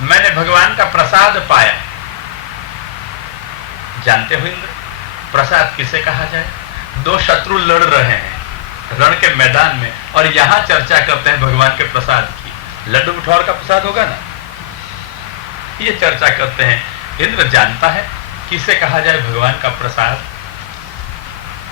मैंने भगवान का प्रसाद पाया। जानते हो इंद्र, प्रसाद किसे कहा जाए। दो शत्रु लड़ रहे हैं रण के मैदान में और यहां चर्चा करते हैं भगवान के प्रसाद की। लड्डू बुठौर का प्रसाद होगा ना, ये चर्चा करते हैं। इंद्र जानता है किसे कहा जाए भगवान का प्रसाद।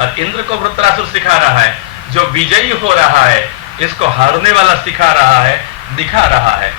और इंद्र को वृत्रासुर सिखा रहा है, जो विजयी हो रहा है इसको हारने वाला सिखा रहा है, दिखा रहा है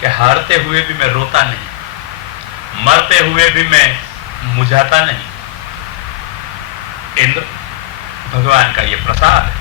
कि हारते हुए भी मैं रोता नहीं, मरते हुए भी मैं मुझाता नहीं। इंद्र भगवान का ये प्रसाद है।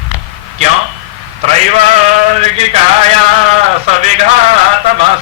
क्यों? त्रैवर्गिकाया सविघातमस्मात्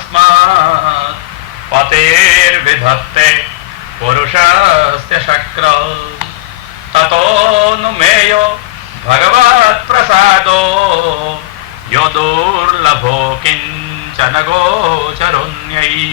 पतेर्विधत्ते पुरुषस्य शक्र ततोनुमेयो भगवत् प्रसादो यो दुर्लभो किंचन गोचरोन्ययी।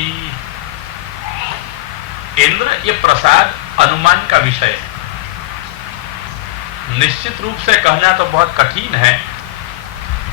इंद्र, ये प्रसाद अनुमान का विषय है। निश्चित रूप से कहना तो बहुत कठिन है,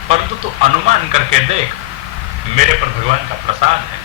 परंतु तू अनुमान करके देख, मेरे पर भगवान का प्रसाद है।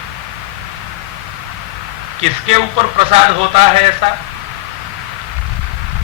किसके ऊपर प्रसाद होता है ऐसा?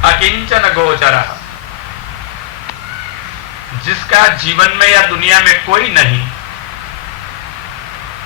अकिंचन गोचरः, जिसका जीवन में या दुनिया में कोई नहीं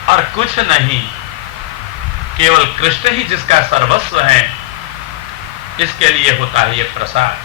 और कुछ नहीं, केवल कृष्ण ही जिसका सर्वस्व है, इसके लिए होता है ये प्रसाद।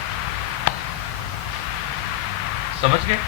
समझ गए?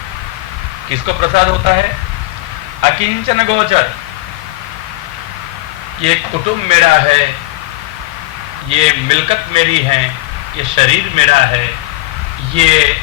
किसको प्रसाद होता है? अकिंचन गोचर। ये कुटुंब मेरा है, ये मिलकत मेरी है, ये शरीर मेरा है, ये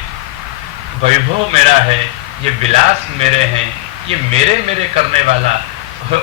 वैभव मेरा है, ये विलास मेरे हैं, ये मेरे करने वाला,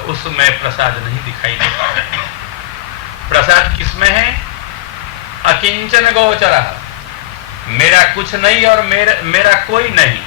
उसमें प्रसाद नहीं दिखाई देता। प्रसाद किसमें है? अकिंचन गोचरः, मेरा कुछ नहीं और मेरा कोई नहीं,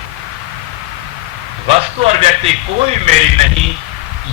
वस्तु और व्यक्ति कोई मेरी नहीं,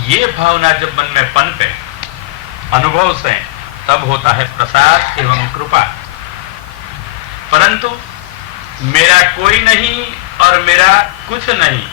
ये भावना जब मन में पनपे अनुभव से, तब होता है प्रसाद एवं कृपा। परंतु मेरा कोई नहीं और मेरा कुछ नहीं,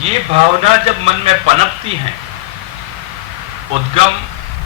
ये भावना जब मन में पनपती है, उद्गम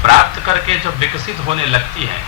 प्राप्त करके जब विकसित होने लगती है,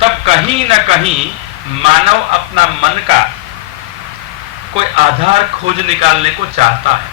तब कहीं न कहीं मानव अपना मन का कोई आधार खोज निकालने को चाहता है,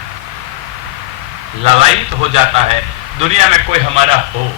ललायित हो जाता है। दुनिया में कोई हमारा हो,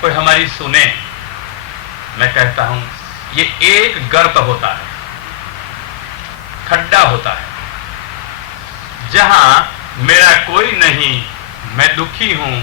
कोई हमारी सुने। मैं कहता हूं ये एक गर्त होता है, खड्डा होता है, जहां मेरा कोई नहीं, मैं दुखी हूं,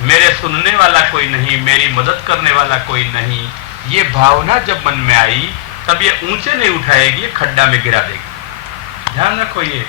मेरे सुनने वाला कोई नहीं, मेरी मदद करने वाला कोई नहीं, ये भावना जब मन में आई, तब ये ऊंचे नहीं उठाएगी, ये खड्डा में गिरा देगी। ध्यान रखो, ये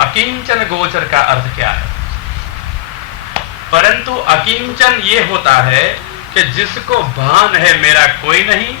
अकिंचन गोचर का अर्थ क्या है? परंतु अकिंचन ये होता है कि जिसको भान है मेरा कोई नहीं,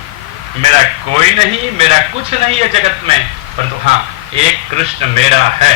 मेरा कोई नहीं, मेरा कुछ नहीं है जगत में, परंतु हाँ, एक कृष्ण मेरा है,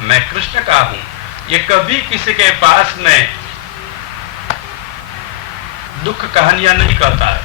मैं कृष्ण का हूं। ये कभी किसी के पास में दुख कहानियां नहीं कहता है।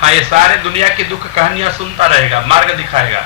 हाँ, ये सारे दुनिया की दुख कहानियां सुनता रहेगा, मार्ग दिखाएगा।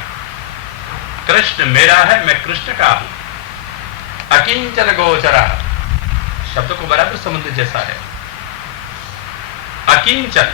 कृष्ण मेरा है, मैं कृष्ण का हूं। अकिंचन गोचरः शब्द को बराबर समुद्र जैसा है। अकिंचन,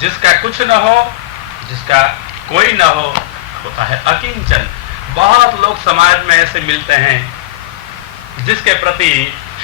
जिसका कुछ न हो, जिसका कोई न हो, होता है अकिंचन। बहुत लोग समाज में ऐसे मिलते हैं जिसके प्रति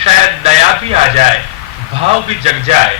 शायद दया भी आ जाए, भाव भी जग जाए,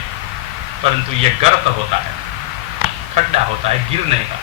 परंतु ये गर्त होता है, खड्डा होता है, गिरने का।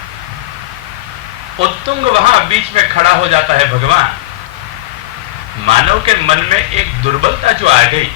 उत्तुंग वहां बीच में खड़ा हो जाता है भगवान। मानव के मन में एक दुर्बलता जो आ गई,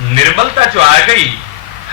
निर्बलता जो आ गई,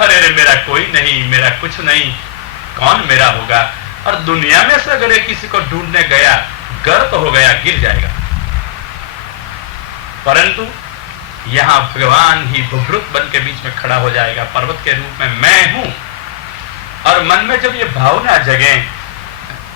अरे रे मेरा कोई नहीं, मेरा कुछ नहीं, कौन मेरा होगा, और दुनिया में से अगर किसी को ढूंढने गया, गर्त हो गया, गिर जाएगा। परंतु यहां भगवान ही बुभुत बन के बीच में खड़ा हो जाएगा, पर्वत के रूप में मैं हूं। और मन में जब ये भावना जगे,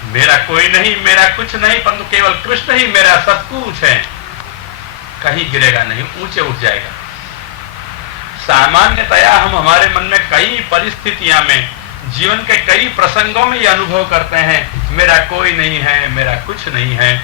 मेरा कोई नहीं, मेरा कुछ नहीं, परंतु केवल कृष्ण ही मेरा सब कुछ है, कहीं गिरेगा नहीं, ऊंचे उठ जाएगा। सामान्यतया हम हमारे मन में कई परिस्थितियां में, जीवन के कई प्रसंगों में ये अनुभव करते हैं, मेरा कोई नहीं है, मेरा कुछ नहीं है,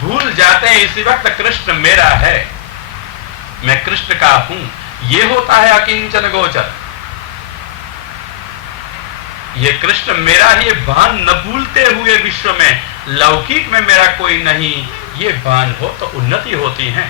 भूल जाते हैं इसी वक्त कृष्ण मेरा है, मैं कृष्ण का हूं। ये होता है अकिंचन गोचर। ये कृष्ण मेरा ही भान न भूलते हुए विश्व में, लौकिक में मेरा कोई नहीं, ये भान हो तो उन्नति होती है।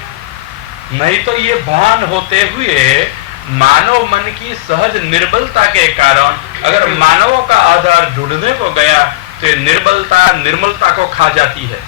नहीं तो ये भान होते हुए मानव मन की सहज निर्बलता के कारण अगर मानवों का आधार ढूंढने को गया तो ये निर्बलता निर्मलता को खा जाती है,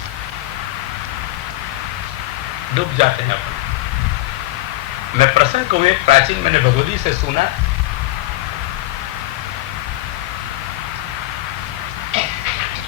डूब जाते हैं अपन। मैं प्रसंग को एक प्राचीन मैंने भगवती से सुना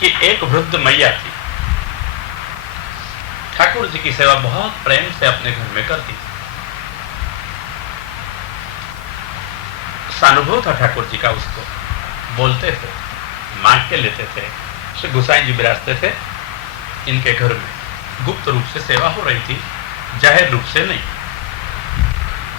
कि एक वृद्ध मैया थी, ठाकुर जी की सेवा बहुत प्रेम से अपने घर में करती थी। सानुभव था ठाकुर जी का, उसको बोलते थे, मांग के लेते थे। श्री गोसाई जी विराजते थे इनके घर में, गुप्त रूप से सेवा हो रही थी, जाहिर रूप से नहीं।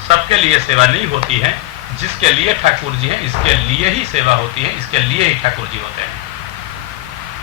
सबके लिए सेवा नहीं होती है, जिसके लिए ठाकुर जी हैं इसके लिए ही सेवा होती है, इसके लिए ही ठाकुर जी होते हैं।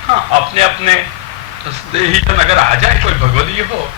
हाँ, अपने अपने स्नेहितन अगर आ जाए, कोई भगवदीय हो,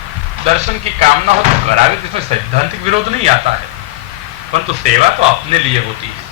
दर्शन की कामना हो तो करावे, इसमें सैद्धांतिक विरोध नहीं आता है, परंतु सेवा तो अपने लिए होती है।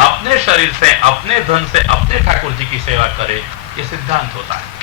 अपने शरीर से, अपने धन से, अपने ठाकुर जी की सेवा करे, ये सिद्धांत होता है।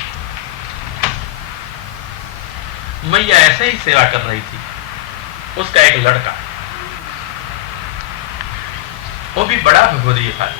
मैया ऐसे ही सेवा कर रही थी। उसका एक लड़का, वो भी बड़ा भगवदीय था।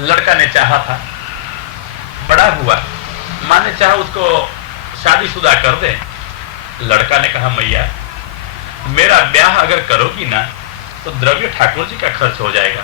लड़का ने चाहा था, बड़ा हुआ, माँ ने चाहा उसको शादीशुदा कर दे। लड़का ने कहा, मैया मेरा ब्याह अगर करोगी ना तो द्रव्य ठाकुर जी का खर्च हो जाएगा,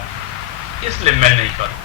इसलिए मैं नहीं करूं।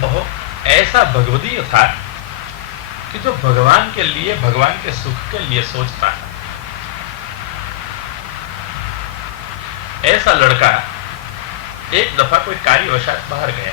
तो ऐसा भगवदीय था कि जो भगवान के लिए, भगवान के सुख के लिए सोचता है। ऐसा लड़का एक दफा कोई कार्यवशात बाहर गया,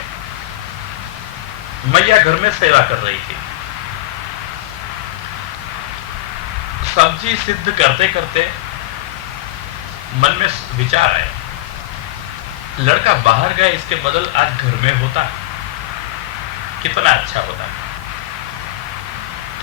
मैया घर में सेवा कर रही थी। सब्जी सिद्ध करते करते मन में विचार आया, लड़का बाहर गया, इसके बदल आज घर में होता कितना अच्छा होता।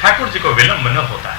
ठाकुर जी को विलंब न होता है,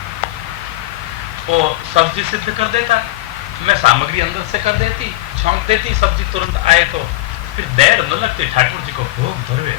वो सब्जी सिद्ध कर देता, मैं सामग्री अंदर से कर देती, छौंक देती, सब्जी तुरंत आए तो फिर देर न लगती, ठाकुर जी को भोग धरवे।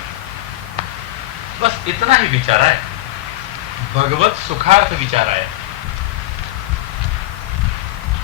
बस इतना ही विचार आया, भगवत सुखार्थ विचार आया,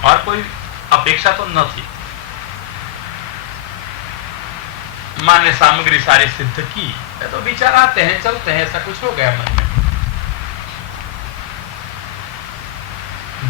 और कोई अपेक्षा तो न थी। मां ने सामग्री सारी सिद्ध की, तो विचार आते हैं, चलते हैं, ऐसा कुछ हो गया मन में।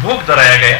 भोग धराया गया,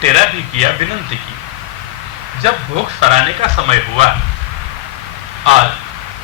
तेरा भी किया, विनंती की। जब भोग सराने का समय हुआ और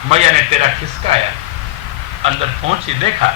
मैया ने तेरा खिसकाया, अंदर पहुंची, देखा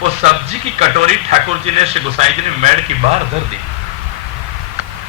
वो सब्जी की कटोरी ठाकुर जी ने, श्री गोसाई जी ने मेड़ की बाहर धर दी।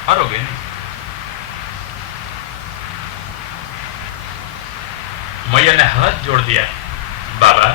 और हो गए नहीं। मैया ने हाथ जोड़ दिया, बाबा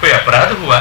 कोई अपराध हुआ,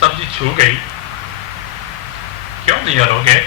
सब्जी छू गई, क्यों नहीं हरोगे?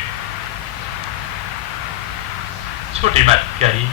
छोटी बात क्या ही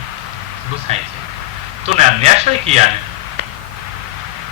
गोसाई जी, तूने अन्याय किया है,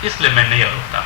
इसलिए मैं नहीं रोकता।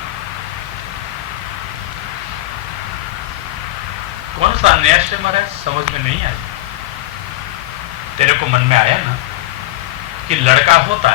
कौन सा अन्याय महाराज, समझ में नहीं आया। तेरे को मन में आया ना कि लड़का होता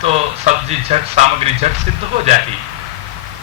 तो सब्जी झट, सामग्री झट सिद्ध हो जाती,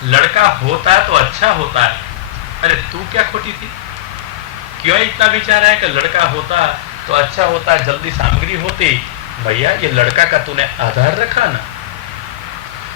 लड़का होता तो अच्छा होता है। अरे तू क्या खोटी थी, क्यों इतना विचार है कि लड़का होता तो अच्छा होता, जल्दी सामग्री होती। भैया ये लड़का का तूने आधार रखा ना,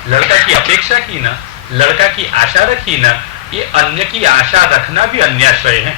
लड़का की अपेक्षा की ना, लड़का की आशा रखी ना, ये अन्य की आशा रखना भी अन्याश्रय है।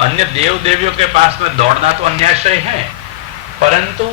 अन्य देव देवियों के पास में दौड़ना तो अन्याश्रय है, परंतु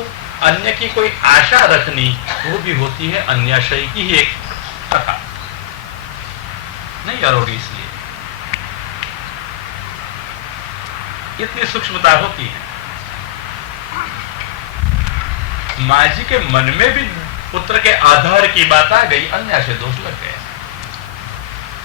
अन्य की कोई आशा रखनी वो भी होती है अन्याश्रय की ही एक कथा। नहीं करोगी, इसलिए इतनी सूक्ष्मता होती है। माँ जी के मन में भी पुत्र के आधार की बात आ गई, अन्य से दोष लग गया।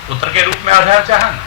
पुत्र के रूप में आधार चाहना,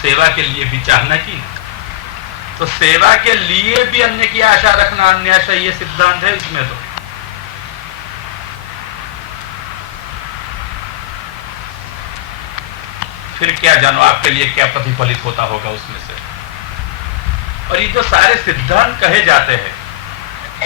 सेवा के लिए भी चाहना की, तो सेवा के लिए भी अन्य की आशा रखना अन्याय, ये सिद्धांत है इसमें। तो फिर क्या जानो आपके लिए क्या प्रतिफलित होता होगा उसमें से। और ये जो सारे सिद्धांत कहे जाते हैं,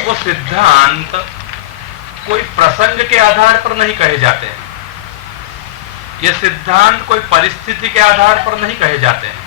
वो सिद्धांत कोई प्रसंग के आधार पर नहीं कहे जाते हैं, ये सिद्धांत कोई परिस्थिति के आधार पर नहीं कहे जाते हैं,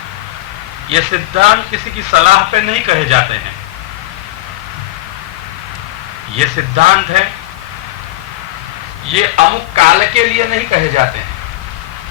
ये सिद्धांत किसी की सलाह पे नहीं कहे जाते हैं। ये सिद्धांत है, ये अमुक काल के लिए नहीं कहे जाते हैं,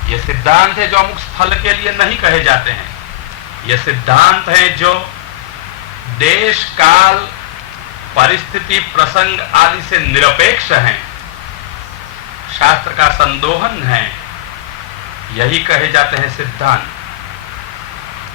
ये सिद्धांत है जो अमुक स्थल के लिए नहीं कहे जाते हैं, ये सिद्धांत है जो देश काल परिस्थिति प्रसंग आदि से निरपेक्ष हैं, शास्त्र का संदोहन है, यही कहे जाते हैं सिद्धांत,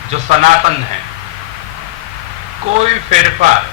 जो सनातन है। कोई फेरफार,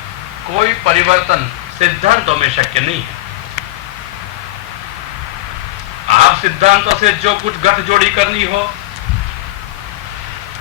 कोई परिवर्तन सिद्धांतों में शक्य नहीं है। आप सिद्धांतों से जो कुछ गठजोड़ी करनी हो,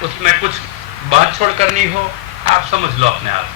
उसमें कुछ बात छोड़ करनी हो, आप समझ लो अपने आप।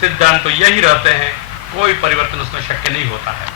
सिद्धांत तो यही रहते हैं, कोई परिवर्तन उसमें शक्य नहीं होता है,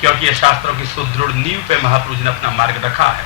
क्योंकि ये शास्त्रों की सुदृढ़ नींव पे महापुरुष ने अपना मार्ग रखा है।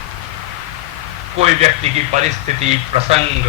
कोई व्यक्ति की परिस्थिति, प्रसंग,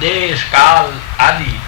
देश, काल आदि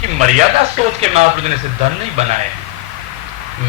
की मर्यादा सोच के महापुरुष ने सिद्धांत नहीं बनाए हैं।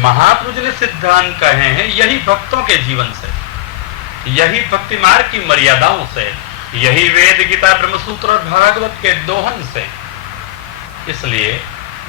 महापुरुष ने सिद्धांत कहे हैं यही भक्तों के जीवन से, यही भक्ति मार्ग की मर्यादाओं से, यही वेद, गीता, ब्रह्मसूत्र और भागवत के दोहन से। इसलिए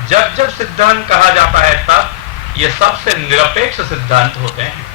जब जब सिद्धांत कहा जाता है तब ये सबसे निरपेक्ष सिद्धांत होते हैं।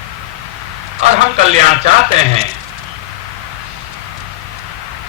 और हम कल्याण चाहते हैं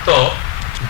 तो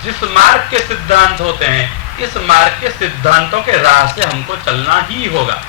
जिस मार्ग के सिद्धांत होते हैं, इस मार्ग के सिद्धांतों के राह से हमको चलना ही होगा,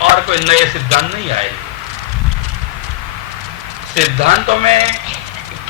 और कोई नए सिद्धांत नहीं आएंगे। सिद्धांतों में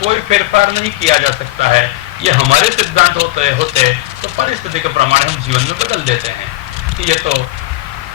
कोई फेरफार नहीं किया जा सकता है। ये हमारे सिद्धांत होते तो परिस्थिति के प्रमाण हम जीवन में बदल देते हैं कि ये तो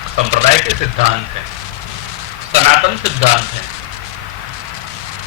संप्रदाय के सिद्धांत हैं, सनातन सिद्धांत हैं।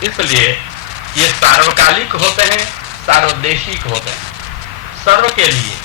इसलिए ये सार्वकालिक होते हैं, सार्वदेशिक होते हैं, सर्व के लिए,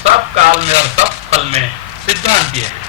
सब काल में और सब फल में सिद्धांत ये है।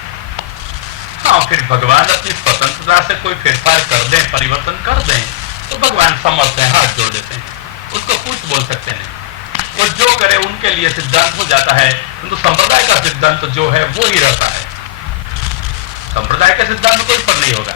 हाँ, फिर भगवान अपनी स्वतंत्रता से कोई फेरफार कर दें, परिवर्तन कर दें, तो भगवान समर्थ हैं, हाथ जोड़ देते हैं, उसको कुछ बोल सकते हैं। वो जो करे उनके लिए सिद्धांत हो जाता है, किंतु संप्रदाय का सिद्धांत जो है वो ही रहता है। संप्रदाय के सिद्धांत में कोई फर्क नहीं होगा।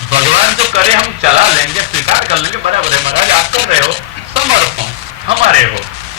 भगवान जो करे हम चला लेंगे, स्वीकार कर लेंगे, बराबर है महाराज, आप कर रहे हो, समर्थ हो, हमारे हो,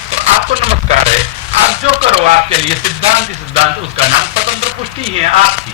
तो आपको नमस्कार है। आप जो करो आपके लिए सिद्धांत ही सिद्धांत, उसका नाम स्वतंत्र पुष्टि है आपकी।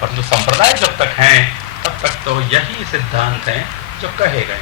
परंतु संप्रदाय जब तक हैं तब तक तो यही सिद्धांत हैं जो कहे गए,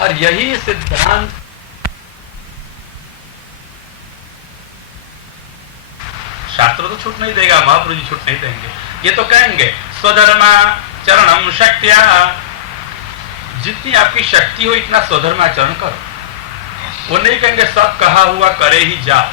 और यही सिद्धांत शास्त्र तो छूट नहीं देगा, महापुरुष जी छूट नहीं देंगे। ये तो कहेंगे स्वधर्मा चरणम शक्त्या, जितनी आपकी शक्ति हो इतना स्वधर्माचरण करो। वो नहीं कहेंगे सब कहा हुआ करे ही जाओ,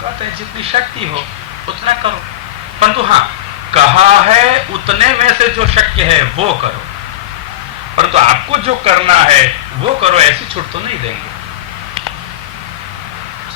कहते हैं जितनी शक्ति हो उतना करो। परंतु हाँ, कहा है उतने में से जो शक्य है वो करो, परंतु आपको जो करना है वो करो, ऐसी छूट तो नहीं देंगे।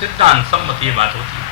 सिद्धांत सम्मत ये बात होती है।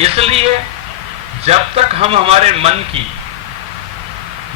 इसलिए जब तक हम हमारे मन की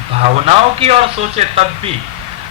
भावनाओं की ओर सोचे, तब भी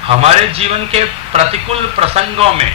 हमारे जीवन के प्रतिकूल प्रसंगों में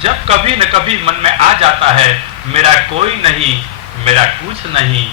जब कभी न कभी मन में आ जाता है मेरा कोई नहीं, मेरा कुछ नहीं,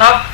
तब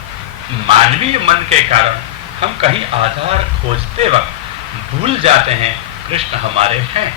मानवीय मन के कारण हम कहीं आधार खोजते वक्त भूल जाते हैं कृष्ण हमारे हैं।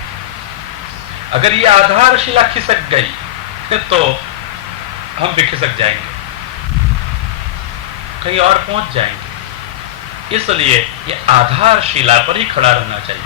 अगर ये आधारशिला खिसक गई तो हम भी खिसक जाएंगे, कहीं और पहुंच जाएंगे। इसलिए ये आधारशिला पर ही खड़ा रहना चाहिए।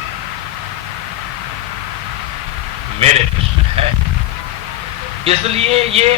मेरे कृष्ण है, इसलिए ये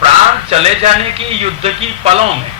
प्राण चले जाने की युद्ध की पलों में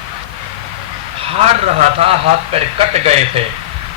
हार रहा था, हाथ पैर कट गए थे।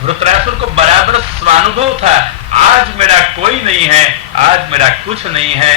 वृत्रासुर को बराबर स्वानुभव था, आज मेरा कोई नहीं है, आज मेरा कुछ नहीं है।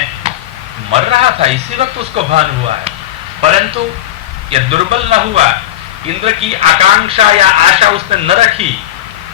मर रहा था, इसी वक्त उसको भान हुआ है, परंतु यह दुर्बल न हुआ। इंद्र की आकांक्षा या आशा उसने न रखी,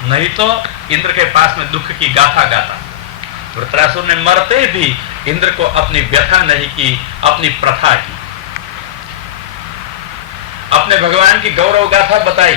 नहीं तो इंद्र के पास में दुख की गाथा गाता। वृत्रासुर ने मरते भी इंद्र को अपनी व्यथा नहीं की, अपनी प्रथा की, अपने भगवान की गौरव गाथा बताई,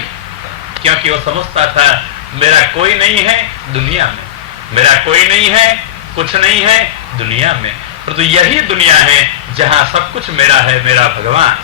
क्योंकि वो समझता था मेरा कोई नहीं है दुनिया में, मेरा कोई नहीं है, कुछ नहीं है दुनिया में, परंतु यही दुनिया है जहां सब कुछ मेरा है, मेरा भगवान,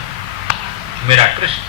मेरा कृष्ण।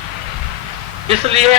इसलिए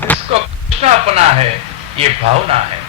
जिसको कृष्ण अपना है ये भावना है,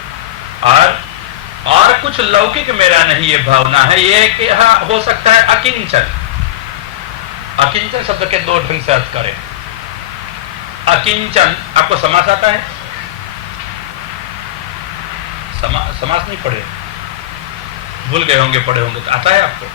और कुछ लौकिक मेरा नहीं ये भावना है। ये कि हाँ हो सकता है अकिंचन। अकिंचन शब्द के दो ढंग से अर्थ करें। अकिंचन, आपको समास आता है? समास नहीं पढ़े, भूल गए होंगे, पढ़े होंगे तो आता है आपको?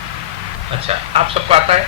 अच्छा, आप सबको आता है?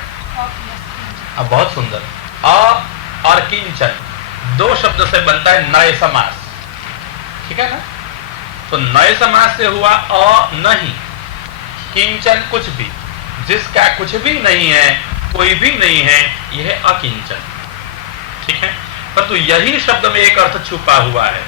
अब बहुत सुंदर। और किंचन, दो शब्द से बनता है नए समास, ठीक है ना। तो नए समास से हुआ अ नहीं, किंचन कुछ भी, जिसका कुछ भी नहीं है, कोई भी नहीं है, यह अकिंचन, ठीक है। परंतु यही शब्द में एक अर्थ छुपा हुआ है।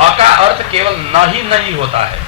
अ का अर्थ केवल नहीं नहीं होता है,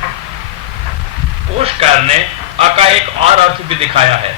कोशकार ने अ का एक और अर्थ भी दिखाया है।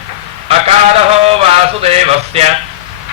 अकार वासुदेवस्य,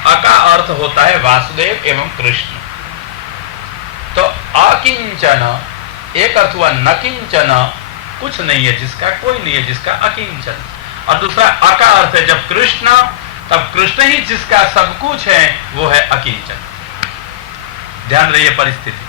अ का अर्थ होता है वासुदेव एवं कृष्ण। तो अकिंचन एक अर्थ हुआ न किंचन, कुछ नहीं है जिसका, कोई नहीं है जिसका, अकिंचन। और दूसरा अ का अर्थ है जब कृष्ण, तब कृष्ण ही जिसका सब कुछ है, वो है अकिंचन। ध्यान रहिए परिस्थिति,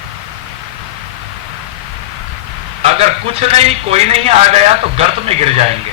अगर कुछ नहीं कोई नहीं आ गया तो गर्त में गिर जाएंगे,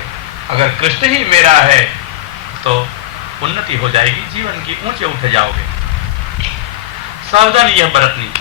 अगर कृष्ण ही मेरा है तो उन्नति हो जाएगी, जीवन की ऊंचे उठे जाओगे। सावधानी यह बरतनी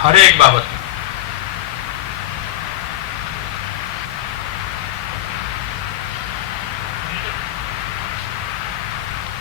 हर एक बाबत में।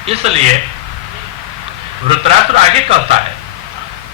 इसलिए वृत्रासुर आगे कहता है,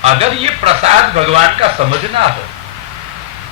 अगर ये प्रसाद भगवान का समझना हो,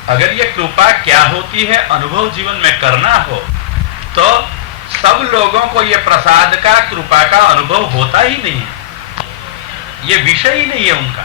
अगर ये कृपा क्या होती है अनुभव जीवन में करना हो, तो सब लोगों को ये प्रसाद का, कृपा का अनुभव होता ही नहीं है, ये विषय ही नहीं है उनका।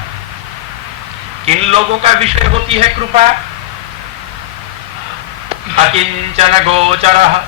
किन लोगों का विषय होती है कृपा? अकिंचन गोचरः,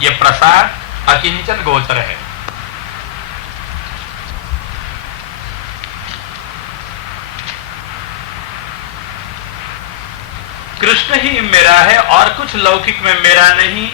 ये प्रसाद अकिंचन गोचर है। कृष्ण ही मेरा है और कुछ लौकिक में मेरा नहीं,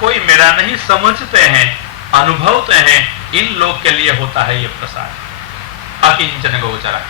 कोई मेरा नहीं, समझते हैं, अनुभवते हैं, इन लोग के लिए होता है ये प्रसाद। अकिंचन गोचर।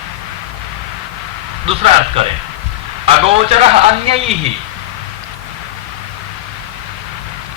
दूसरा अर्थ करें, अगोचर अन्यैहि,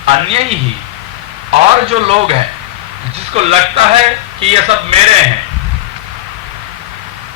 अन्यैहि, और जो लोग हैं जिसको लगता है कि ये सब मेरे हैं,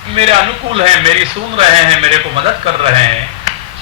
मेरे अनुकूल हैं, मेरी सुन रहे हैं, मेरे को मदद कर रहे हैं,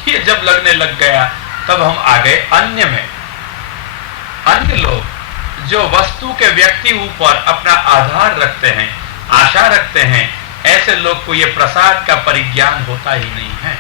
ये जब लगने लग गया तब हम आ गए अन्य में। अन्य लोग जो वस्तु के व्यक्ति ऊपर अपना आधार रखते हैं, आशा रखते हैं, ऐसे लोग को ये प्रसाद का परिज्ञान होता ही नहीं है।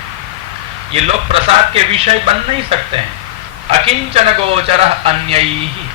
ये लोग प्रसाद के विषय बन नहीं सकते हैं। अकिंचन गोचर अन्यैहि,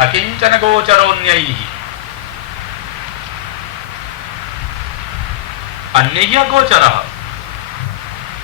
अकिंचन गोचरोन्यैहि, अन्य गोचर।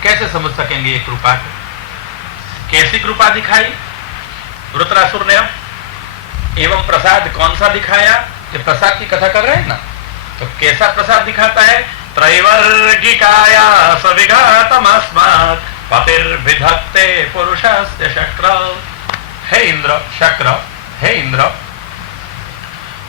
कैसे समझ सकेंगे ये कृपा को? कैसी कृपा दिखाई वृत्रासुर ने? एवं प्रसाद कौन सा दिखाया? ये प्रसाद की कथा कर रहे हैं ना, तो कैसा प्रसाद दिखाता है? त्रैवर्गिकाया सविघातमस्मात् पतिर्विधत्ते पुरुषस्य शक्र। हे इंद्र, शक्र, हे इंद्र,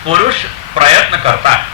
पुरुष प्रयत्न करता है,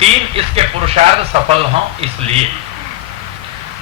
तीन इसके पुरुषार्थ सफल हों इसलिए,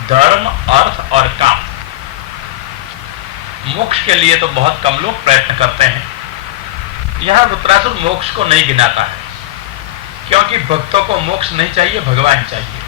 धर्म, अर्थ और काम। मोक्ष के लिए तो बहुत कम लोग प्रयत्न करते हैं। यहां वृत्रासुर मोक्ष को नहीं गिनाता है, क्योंकि भक्तों को मोक्ष नहीं चाहिए, भगवान चाहिए।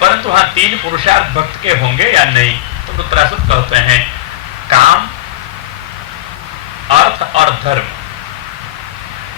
परंतु हाँ, तीन पुरुषार्थ भक्त के होंगे या नहीं, तो वृत्रासुर कहते हैं काम, अर्थ और धर्म,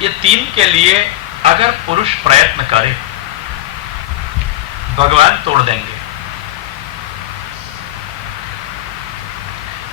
ये तीन के लिए अगर पुरुष प्रयत्न करे, भगवान तोड़ देंगे।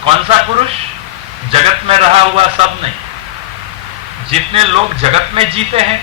कौन सा पुरुष? जगत में रहा हुआ सब नहीं, जितने लोग जगत में जीते हैं,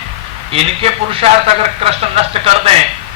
इनके पुरुषार्थ अगर कृष्ण नष्ट कर दें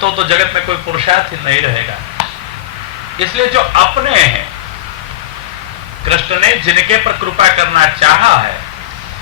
तो जगत में कोई पुरुषार्थ ही नहीं रहेगा। इसलिए जो अपने हैं, कृष्ण ने जिनके पर कृपा करना चाहा है,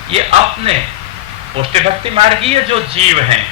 ये अपने पुष्टि भक्ति मार्गीय जो जीव हैं,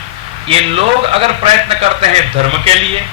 ये लोग अगर प्रयत्न करते हैं धर्म के लिए,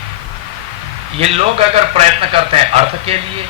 ये लोग अगर प्रयत्न करते हैं अर्थ के लिए,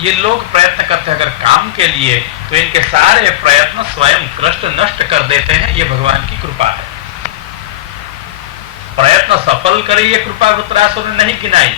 ये लोग प्रयत्न करते हैं अगर काम के लिए, तो इनके सारे प्रयत्न स्वयं कृष्ण नष्ट कर देते हैं। ये भगवान की कृपा है। प्रयत्न सफल करे ये कृपा वृत्रासुर ने नहीं गिनाई,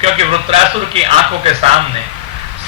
क्योंकि वृत्रासुर की आंखों के सामने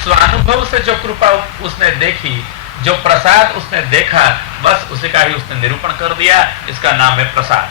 स्वानुभव से जो कृपा उसने देखी, जो प्रसाद उसने देखा, बस उसी का ही उसने निरूपण कर दिया। इसका नाम है प्रसाद।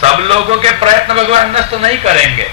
सब लोगों के प्रयत्न भगवान नष्ट नहीं करेंगे।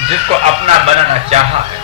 जिसको अपना बनाना चाहा है,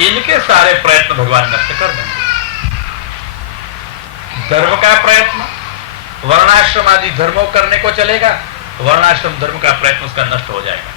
इनके सारे प्रयत्न भगवान नष्ट कर देंगे। धर्म का प्रयत्न, वर्णाश्रम आदि धर्मों करने को चलेगा, वर्णाश्रम धर्म का प्रयत्न उसका नष्ट हो जाएगा।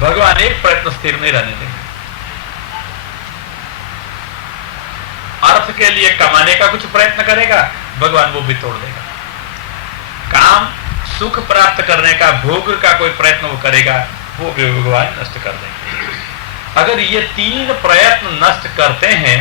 भगवान एक प्रयत्न स्थिर नहीं रहने देंगे। अर्थ के लिए कमाने का कुछ प्रयत्न करेगा, भगवान वो भी तोड़ देगा। काम सुख प्राप्त करने का, भोग का कोई प्रयत्न वो करेगा, वो भी भगवान नष्ट कर देंगे। अगर ये तीन प्रयत्न नष्ट करते हैं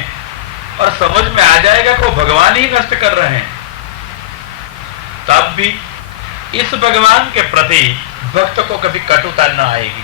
और समझ में आ जाएगा कि वो भगवान ही नष्ट कर रहे हैं, तब भी इस भगवान के प्रति भक्त को कभी कटुता न आएगी।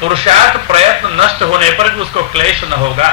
पुरुषार्थ प्रयत्न नष्ट होने पर भी उसको क्लेश न होगा।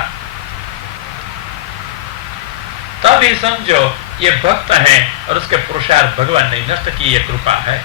तब ही समझो ये भक्त हैं और उसके पुरुषार्थ भगवान ने नष्ट की, ये कृपा है।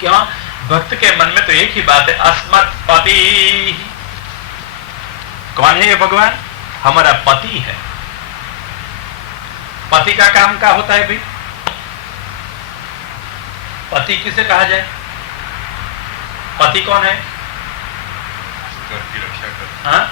क्यों? भक्त के मन में तो एक ही बात है, अस्मत् पति। कौन है ये भगवान? हमारा पति है। पति का काम क्या होता है भाई? पति किसे कहा जाए? पति कौन है? घर की रक्षा कर, हाँ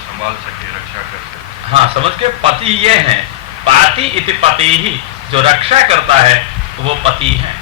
संभाल सके, रक्षा कर सके। हाँ, समझ के पति ये हैं। पाति इति पति ही, जो रक्षा करता है वो पति है।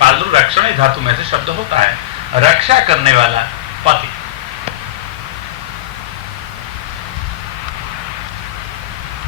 पालु रक्षण धातु में से शब्द होता है, रक्षा करने वाला पति।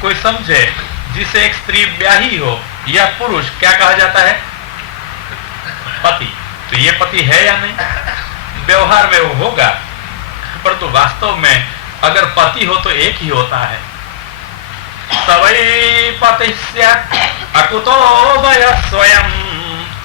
कोई समझे, जिसे एक स्त्री ब्याही हो या पुरुष, क्या कहा जाता है? पति। तो ये पति है या नहीं? व्यवहार में वो होगा, परंतु वास्तव में अगर पति हो तो एक ही होता है। सवै पति स्यात् अकुतो वय स्वयं।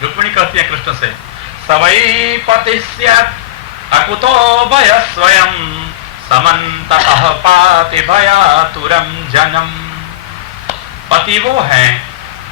रुक्मिणी कहती है कृष्ण से, सवै पति स्यात् अकुतो वय स्वयं समन्ततः पाति भयातुरं जनम। पति वो है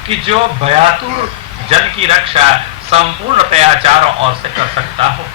कि जो भयातुर जन की रक्षा संपूर्णतया चारों ओर से कर सकता हो।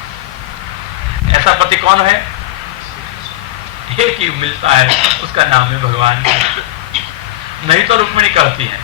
ऐसा पति कौन है? एक ही मिलता है, उसका नाम है भगवान। नहीं तो रुक्मिणी कहती है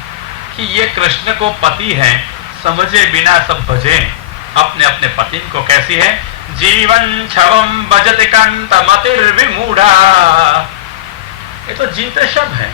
कि ये कृष्ण को पति हैं, समझे बिना सब भजे अपने अपने पति को। कैसी है? जीवन छवम भजति कंत मतिर्विमूढ़ा। ये तो जीते शब्द है।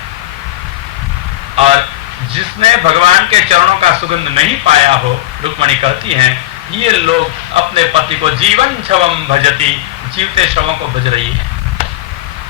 और जिसने भगवान के चरणों का सुगंध नहीं पाया हो, रुक्मिणी कहती हैं, ये लोग अपने पति को जीवन छवम भजती, जीवते शवों को भज रही है।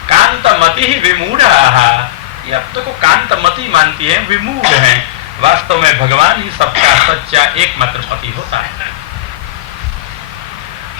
कांतमति ही विमूढ़ा, ये अब तो को कांतमति मानती है, विमूढ़ है। वास्तव में भगवान ही सबका सच्चा एकमात्र पति होता है।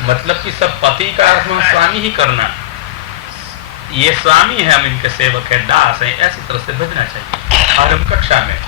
मतलब कि सब पति का अर्थ स्वामी ही करना। ये स्वामी है, हम इनके सेवक है, दास है, ऐसी तरह से भजना चाहिए। आरंभ कक्षा में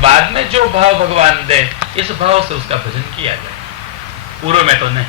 बाद में जो भाव भगवान दे, इस भाव से उसका भजन किया जाए, पूर्व में तो नहीं।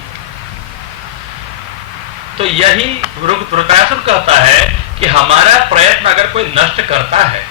तो यही वृत्रासुर कहता है कि हमारा प्रयत्न अगर कोई नष्ट करता है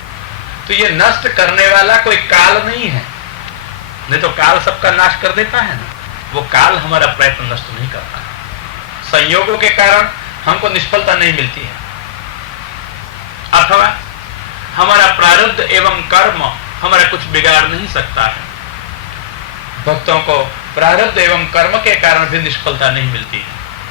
तो ये नष्ट करने वाला कोई काल नहीं है। नहीं तो काल सबका नाश कर देता है ना, वो काल हमारा प्रयत्न नष्ट नहीं करता है। संयोगों के कारण हमको निष्फलता नहीं मिलती है, अथवा हमारा प्रारब्ध एवं कर्म हमारा कुछ बिगाड़ नहीं सकता है। भक्तों को प्रारब्ध एवं कर्म के कारण भी निष्फलता नहीं मिलती है।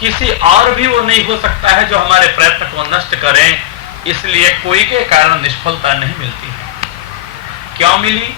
किसी और भी वो नहीं हो सकता है जो हमारे प्रयत्न को नष्ट करें, इसलिए कोई के कारण निष्फलता नहीं मिलती है। क्यों मिली?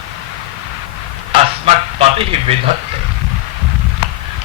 अस्मत् पति ही विधत्ते,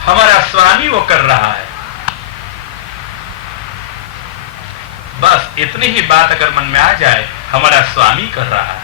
हमारा स्वामी वो कर रहा है। बस इतनी ही बात अगर मन में आ जाए, हमारा स्वामी कर रहा है,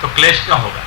तो क्लेश क्यों होगा?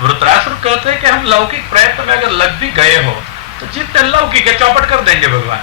वृत्रासुर कहते हैं कि हम लौकिक प्रयत्न में अगर लग भी गए हो तो जितने लौकिक है चौपट कर देंगे भगवान,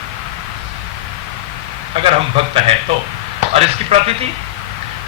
अगर हम भक्त हैं तो। और इसकी प्रतीति,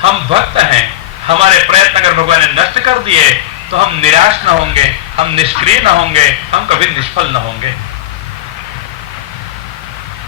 हम भक्त हैं, हमारे प्रयत्न अगर भगवान ने नष्ट कर दिए तो हम निराश न होंगे, हम निष्क्रिय न होंगे, हम कभी निष्फल न होंगे।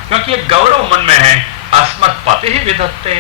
क्योंकि ये गौरव मन में है, अस्मत् पति ही विधत्ते।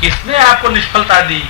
किसने आपको निष्फलता दी?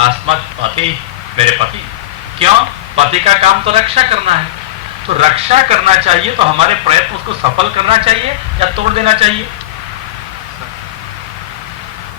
अस्मत् पति, मेरे पति। क्यों? पति का काम तो रक्षा करना है, तो रक्षा करना चाहिए तो हमारे प्रयत्न उसको सफल करना चाहिए या तोड़ देना चाहिए?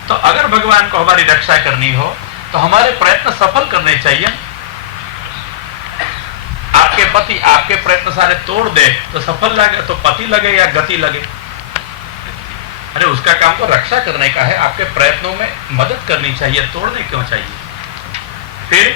तो अगर भगवान को हमारी रक्षा करनी हो तो हमारे प्रयत्न सफल करने चाहिए। आपके पति आपके प्रयत्न सारे तोड़ दे तो सफल लगे, तो पति लगे या गति लगे? अरे उसका काम तो रक्षा करने का है, आपके प्रयत्नों में मदद करनी चाहिए, तोड़ने क्यों चाहिए? फिर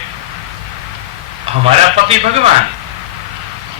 हमारा पति भगवान,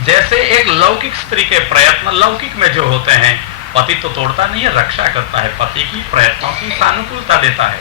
जैसे एक लौकिक स्त्री के प्रयत्न लौकिक में जो होते हैं, पति तो तोड़ता नहीं है, रक्षा करता है, पति की प्रयत्नों की सानुकूलता देता है।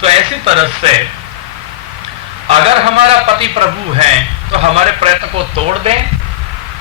तो ऐसी तरह से अगर हमारा पति प्रभु है तो हमारे प्रयत्न को तोड़ दें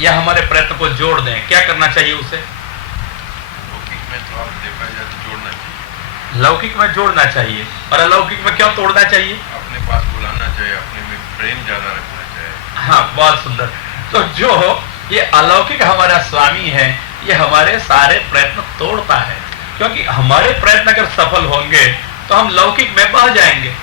या हमारे प्रयत्न को जोड़ दें, क्या करना चाहिए उसे? लौकिक में तो आप देखा जाए तो जोड़ना चाहिए, लौकिक में जोड़ना चाहिए। और अलौकिक में क्यों तोड़ना चाहिए? अपने पास बुलाना चाहिए, अपने में प्रेम ज्यादा रखना चाहिए। हाँ, बहुत सुंदर। तो जो ये अलौकिक हमारा स्वामी है, ये हमारे सारे प्रयत्न तोड़ता है, क्योंकि हमारे प्रयत्न अगर सफल होंगे तो हम लौकिक में बह जाएंगे,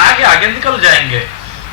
आगे आगे निकल जाएंगे,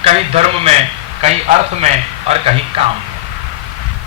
कहीं धर्म में, कहीं अर्थ में और कहीं काम में,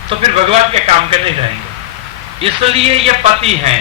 तो फिर भगवान के काम के नहीं रहेंगे। इसलिए ये पति हैं,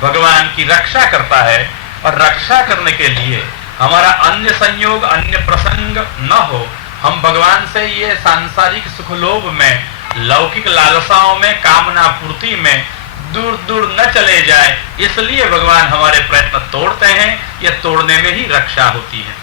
भगवान की रक्षा करता है, और रक्षा करने के लिए हमारा अन्य संयोग अन्य प्रसंग न हो, हम भगवान से ये सांसारिक सुखलोभ में, लौकिक लालसाओं में, कामना पूर्ति में दूर दूर न चले जाए, इसलिए भगवान हमारे प्रयत्न तोड़ते हैं। ये तोड़ने में ही रक्षा होती है।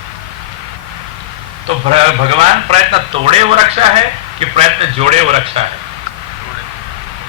तो भगवान प्रयत्न तोड़े वो रक्षा है कि प्रयत्न जोड़े वो रक्षा है?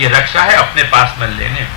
ये रक्षा है अपने पास में लेने में।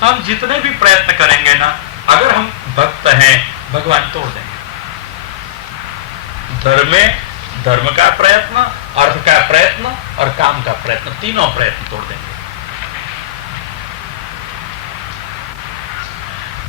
तो हम जितने भी प्रयत्न करेंगे ना, अगर हम भक्त हैं, भगवान तोड़ देंगे। धर्म का प्रयत्न, अर्थ का प्रयत्न और काम का प्रयत्न, तीनों प्रयत्न तोड़ देंगे।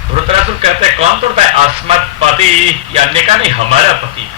वृत्रासुर कहते हैं कौन तोड़ता है? अस्मत् पति, या अन्य का नहीं, हमारा पति।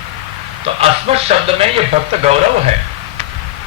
तो अस्मत् शब्द में ये भक्त गौरव है,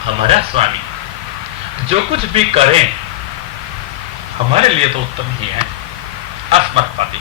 हमारा स्वामी जो कुछ भी करें हमारे लिए तो उत्तम ही है। अस्मत् पति,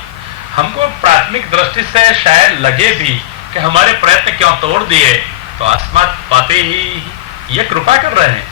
हमको प्राथमिक दृष्टि से शायद लगे भी कि हमारे प्रयत्न क्यों तोड़ दिए, तो अस्मत् पति ही ये कृपा कर रहे हैं,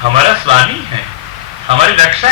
हमारा स्वामी है, हमारी रक्षा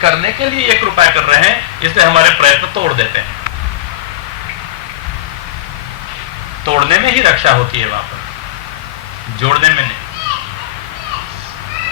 करने के लिए ये कृपा कर रहे हैं, इसलिए हमारे प्रयत्न तोड़ देते हैं। तोड़ने में ही रक्षा होती है वहां पर, जोड़ने में नहीं।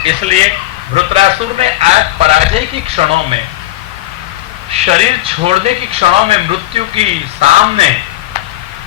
इसलिए वृत्रासुर ने आज पराजय की क्षणों में, शरीर छोड़ने की क्षणों में, मृत्यु की सामने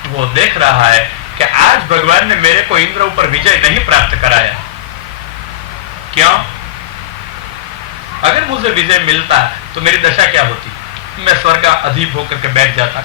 वो देख रहा है कि आज भगवान ने मेरे को इंद्र ऊपर विजय नहीं प्राप्त कराया। क्यों? अगर मुझे विजय मिलता तो मेरी दशा क्या होती? मैं स्वर्ग का अधीप होकर के बैठ जाता।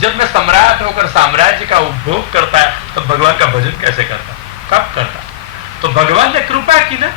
जब मैं सम्राट होकर साम्राज्य का उपभोग करता तो भगवान का भजन कैसे करता? कब करता? तो भगवान ने कृपा की ना,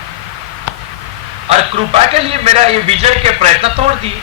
और कृपा के लिए मेरा ये विजय के प्रयत्न तोड़ दिए।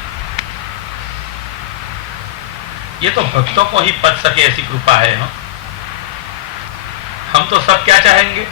ये तो भक्तों को ही पच सके ऐसी कृपा है। हम तो सब क्या चाहेंगे?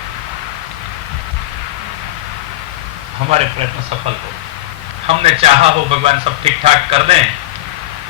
हमारे प्रयत्न सफल हो। हमने चाहा हो भगवान सब ठीक ठाक कर दें,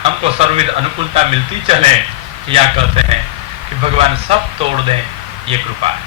हमको सर्वविध अनुकूलता मिलती चले, या कहते हैं कि भगवान सब तोड़ दें, ये कृपा है,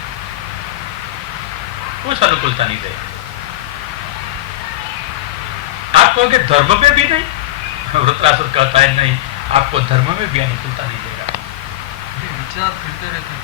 कुछ अनुकूलता नहीं देगा। आप कहोगे धर्म में भी नहीं? वृत्रासुर कहता है नहीं, आपको धर्म में भी अनुकूलता नहीं देगा। विचार फिरते रहते,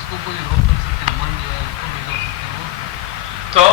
उसको कोई रोक नहीं सकते, मन जो है उसको नहीं रोक सकते। तो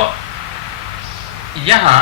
यहाँ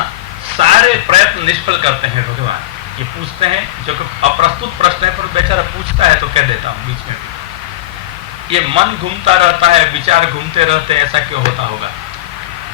सारे प्रयत्न निष्फल करते हैं भगवान। ये पूछते हैं, जो कि अप्रस्तुत प्रश्न है पर बेचारा पूछता है तो कह देता हूं बीच में भी, ये मन घूमता रहता है, विचार घूमते रहते हैं, ऐसा क्यों होता होगा?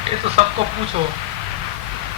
ये तो सबको पूछो,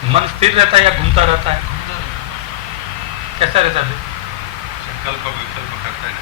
मन स्थिर रहता है या घूमता रहता है? कैसा रहता है? संकल्प विकल्प करता है,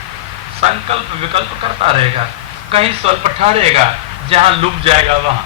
संकल्प विकल्प करता रहेगा, कहीं स्वल्प ठहरेगा, जहां लुक जाएगा वहां,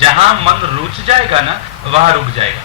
जहां मन रुच जाएगा ना वहां रुक जाएगा,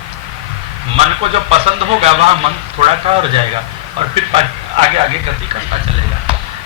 मन को जो पसंद होगा वहां मन थोड़ा ठहर जाएगा और फिर आगे आगे गति करता चलेगा।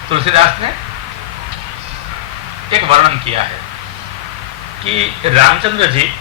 तुलसीदास ने एक वर्णन किया है कि रामचंद्र जी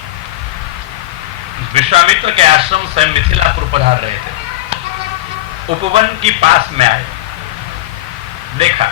विश्वामित्र के आश्रम से मिथिलापुर पधार रहे थे, उपवन की पास में आए, देखा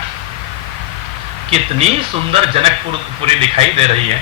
कितनी सुंदर जनकपुरी दिखाई दे रही है,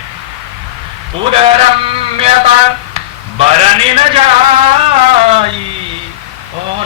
पुररम्यता बरनी न जाई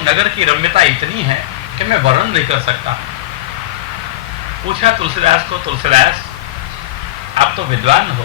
नगर की रम्यता इतनी है कि मैं वर्णन नहीं कर सकता। पूछा तुलसीदास को, तुलसीदास आप तो विद्वान हो,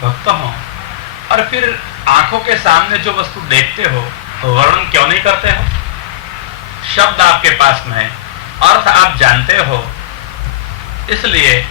भक्त हो, और फिर आंखों के सामने जो वस्तु देखते हो वर्णन क्यों नहीं करते हो? शब्द आपके पास में है, अर्थ आप जानते हो, इसलिए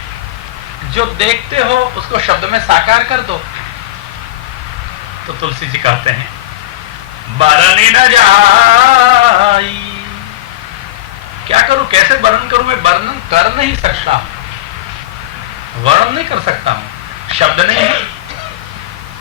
जो देखते हो उसको शब्द में साकार कर दो। तो तुलसी जी कहते हैं बरनी न जाई, क्या करूं, कैसे वर्णन करूं? मैं वर्णन कर नहीं सकता, वर्णन नहीं कर सकता हूं। शब्द नहीं है,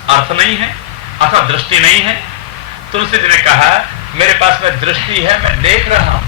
अर्थ नहीं है, अथवा दृष्टि नहीं है। तुलसी जी ने कहा मेरे पास में दृष्टि है, मैं देख रहा हूं,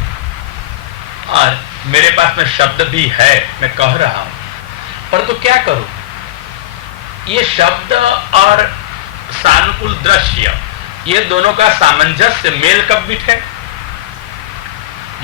और मेरे पास में शब्द भी है, मैं कह रहा हूं, परंतु क्या करूं? ये शब्द और सानुकूल दृश्य, ये दोनों का सामंजस्य मेल कब बिठे?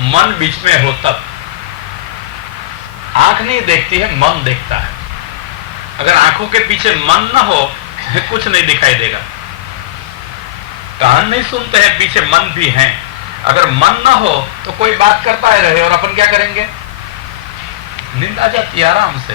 मन बीच में हो तब। आंख नहीं देखती है, मन देखता है। अगर आंखों के पीछे मन ना हो कुछ नहीं दिखाई देगा। कान नहीं सुनते हैं, पीछे मन भी है। अगर मन ना हो तो कोई बात करता है रहे और अपन क्या करेंगे? नींद आ जाती है आराम से,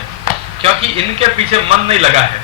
क्योंकि इनके पीछे मन नहीं लगा है।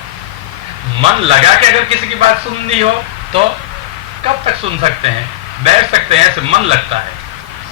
मन लगा के अगर किसी की बात सुननी हो तो कब तक सुन सकते हैं? बैठ सकते हैं, ऐसे मन लगता है,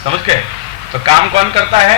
समझ गए? तो काम कौन करता है?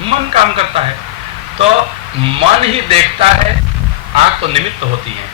मन काम करता है। तो मन ही देखता है, आंख तो निमित्त होती है।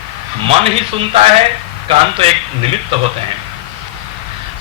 मन ही सुनता है, कान तो एक निमित्त होते हैं।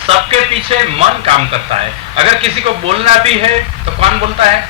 सबके पीछे मन काम करता है। अगर किसी को बोलना भी है तो कौन बोलता है?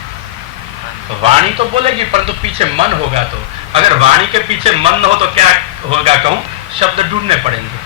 वाणी तो बोलेगी, परंतु पीछे मन होगा। तो अगर वाणी के पीछे मन हो तो क्या होगा? कहूं, शब्द ढूंढने पड़ेंगे।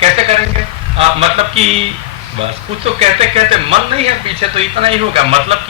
कैसे करेंगे? मतलब कि बस कुछ तो कहते कहते मन नहीं है पीछे, तो इतना ही होगा। मतलब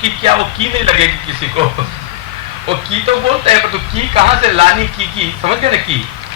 कि क्या वो की नहीं लगेगी किसी को? वो की तो बोलते हैं, पर तो की कहां से लानी? की समझ गए ना?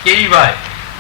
की वाई,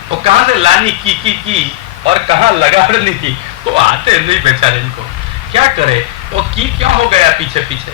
वो कहां से लानी? की और कहां लगाड़नी की, वो आते नहीं बेचारे। इनको क्या करे? वो की क्यों हो गया पीछे पीछे?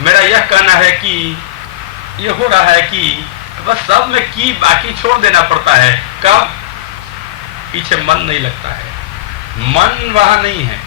मेरा यह कहना है कि ये हो रहा है कि बस सब में की, बाकी छोड़ देना पड़ता है। कब? पीछे मन नहीं लगता है, मन वहां नहीं है,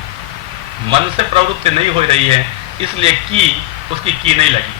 मन से प्रवृत्ति नहीं हो रही है, इसलिए उसकी की नहीं लगी।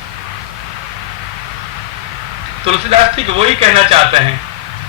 तुलसीदास ठीक वही कहना चाहते हैं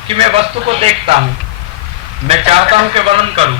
कि मैं वस्तु को देखता हूं, मैं चाहता हूं कि वर्णन करूं,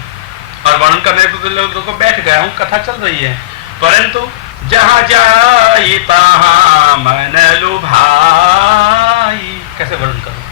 और वर्णन करने के लोगों को बैठ गया हूं, कथा चल रही है, परंतु जहां जाई तहां मन लुभाई। कैसे वर्णन करूं?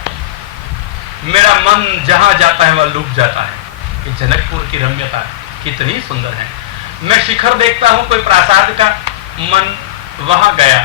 मेरा मन जहां जाता है वह लुभ जाता है। कि जनकपुर की रम्यता कितनी सुंदर है। मैं शिखर देखता हूं, कोई प्रासाद का, मन वहां गया।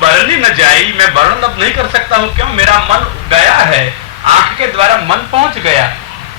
वर्णि न जाई, मैं वर्णन अब नहीं कर सकता हूं। क्यों? मेरा मन गया है, आंख के द्वारा मन पहुंच गया।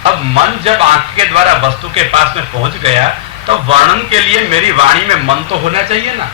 अब मन जब आंख के द्वारा वस्तु के पास में पहुंच गया तो वर्णन के लिए मेरी वाणी में मन तो होना चाहिए ना।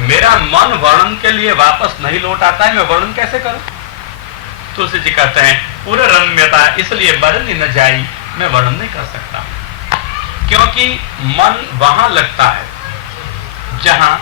मेरा मन वर्णन के लिए वापस नहीं लौट आता है, मैं वर्णन कैसे करूं? तुलसी जी कहते हैं पूरे रम्यता, इसलिए वर्णि न जाई, मैं वर्णन नहीं कर सकता, क्योंकि मन वहां लगता है जहां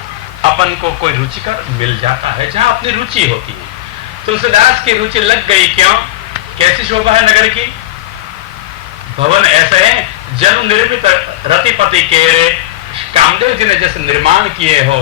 अपन को कोई रुचिकर मिल जाता है, जहां अपनी रुचि होती है। तुलसीदास की रुचि लग गई। क्यों? कैसी शोभा है नगर की? भवन ऐसे हैं जन्म निर्मित रतिपति के, कामदेव जी ने जैसे निर्माण किए हो,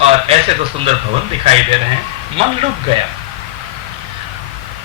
और ऐसे तो सुंदर भवन दिखाई दे रहे हैं। मन लुभ गया।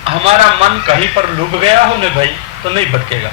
हमारा मन कहीं पर लुभ गया हो न भाई, तो नहीं भटकेगा।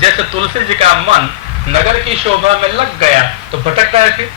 जैसे तुलसी जी का मन नगर की शोभा में लग गया तो भटकता है। फिर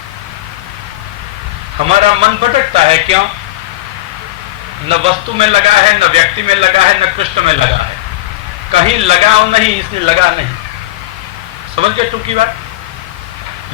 हमारा मन भटकता है। क्यों? न वस्तु में लगा है, न व्यक्ति में लगा है, न कृष्ण में लगा है। कहीं लगाव नहीं, इसलिए लगा नहीं। समझ गए टूकी बात?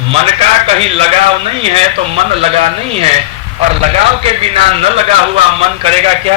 मन का कहीं लगाव नहीं है तो मन लगा नहीं है, और लगाव के बिना न लगा हुआ मन करेगा क्या?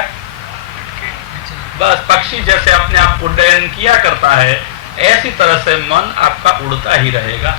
बस पक्षी जैसे अपने आप उड्डयन किया करता है, ऐसी तरह से मन आपका उड़ता ही रहेगा।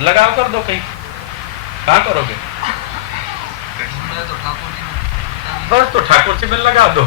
लगाव कर दो कहीं, कहां करोगे? बस तो ठाकुर जी में लगा दो,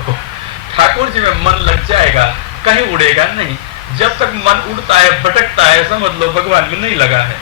ठाकुर जी में मन लग जाएगा, कहीं उड़ेगा नहीं। जब तक मन उड़ता है, भटकता है, समझ लो भगवान में नहीं लगा है।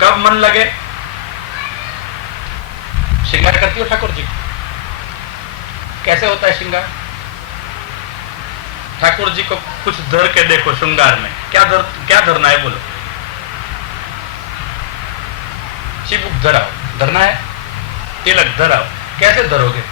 कब मन लगे? श्रृंगार करती हो ठाकुर जी? कैसे होता है श्रृंगार? ठाकुर जी को कुछ धर के देखो श्रृंगार में, क्या धरना है बोलो? चिबुक धराओ, धरना है, तिलक धराओ, कैसे धरोगे?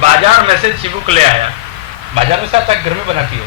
बाजार में से चिबुक ले आया, बाजार में से आता है, घर में बनाती हो?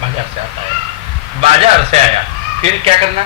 बाजार से आता है, बाजार से आया, फिर क्या करना?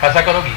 कैसा करोगी?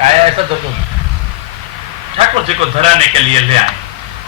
आया ऐसा धरोगी? ठाकुर जी को धराने के लिए ले आए,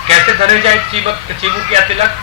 कैसे धरे जाए चिबुक या तिलक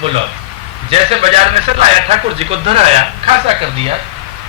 बोलो? जैसे बाजार में से लाया, ठाकुर जी को धराया, खासा कर दिया,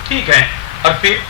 ठीक है, और फिर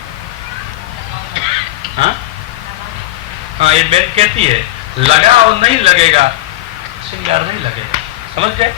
हाँ, ये बेन कहती है लगाओ, नहीं लगेगा, श्रृंगार नहीं लगेगा, समझ गए?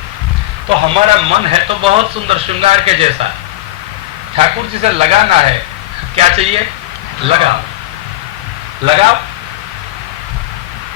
तो हमारा मन है तो बहुत सुंदर श्रृंगार के जैसा, ठाकुर जी से लगाना है, क्या चाहिए? लगाओ, लगाओ।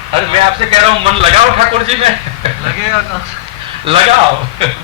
अरे मैं आपसे कह रहा हूं मन लगाओ ठाकुर जी में, लगेगा कहाँ? लगाओ,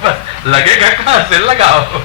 बस लगेगा कहां से? लगाओ।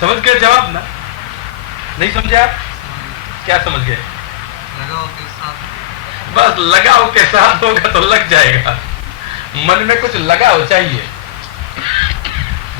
समझ गए जवाब ना? नहीं समझे आप? क्या समझ गए? लगाओ के साथ, बस लगाओ के साथ होगा तो लग जाएगा। मन में कुछ लगाव चाहिए,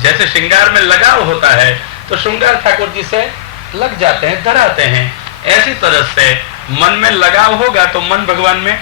जैसे श्रृंगार में लगाव होता है तो श्रृंगार ठाकुर जी से लग जाते हैं, धराते हैं। ऐसी तरह से मन में लगाव होगा तो मन भगवान में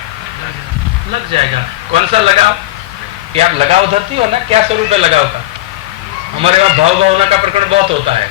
लग जाएगा। कौन सा लगाव? कि आप लगाव धरती हो ना, क्या स्वरूप है लगाव का? हमारे वहां भाव भावना का प्रकरण बहुत होता है।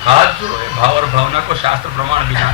हाथ जोड़े, भाव और भावना को शास्त्र प्रमाण बिना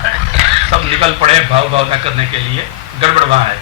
सब निकल पड़े भाव भावना करने के लिए, गड़बड़ वहां है।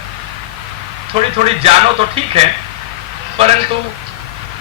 थोड़ी थोड़ी जानो तो ठीक है, परंतु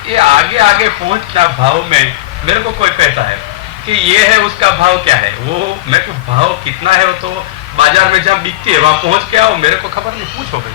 ये आगे आगे पहुंचना भाव में, मेरे को कोई कहता है कि ये है, उसका भाव क्या है, वो मेरे को भाव कितना है वो तो बाजार में जहां बिकती है वहां पहुंच के आओ, मेरे को खबर नहीं, पूछो भाई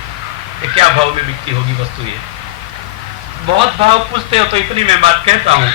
क्या भाव में बिकती होगी वस्तु। ये बहुत भाव पूछते हो तो इतनी मैं बात कहता हूँ,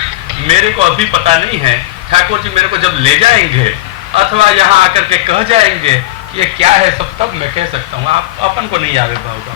मेरे को अभी पता नहीं है। ठाकुर जी मेरे को जब ले जाएंगे अथवा यहाँ आकर के कह जाएंगे कि ये क्या है सब, तब मैं कह सकता हूँ। आप अपन को नहीं आवे भाव का,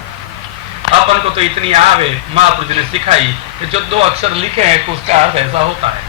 अपन को तो इतनी आवे, महापुरुष ने सिखाई कि जो 2 अक्षर लिखे हैं उसका अर्थ ऐसा होता है,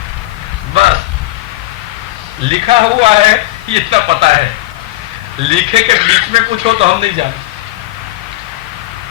बस लिखा हुआ है इतना पता है। लिखे के बीच में कुछ हो तो हम नहीं जाने,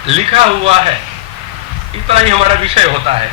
लिखा हुआ है इतना ही हमारा विषय होता है।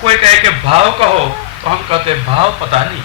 कोई कहे कि भाव कहो तो हम कहते भाव पता नहीं।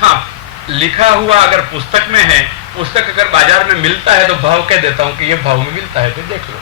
हाँ, लिखा हुआ अगर पुस्तक में है, पुस्तक अगर बाजार में मिलता है तो भाव कह देता हूं कि ये भाव में मिलता है, फिर देख लो।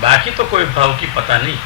बाकी तो कोई भाव की पता नहीं।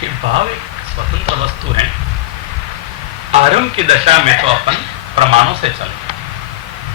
कि भाव एक स्वतंत्र वस्तु है। आरंभ की दशा में तो अपन प्रमाणों से चलें,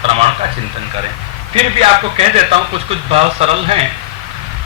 प्रमाण का चिंतन करें। फिर भी आपको कह देता हूं कुछ कुछ भाव सरल हैं,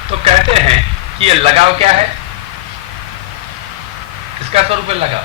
तो कहते हैं कि ये लगाव क्या है, किसका स्वरूप है लगाव?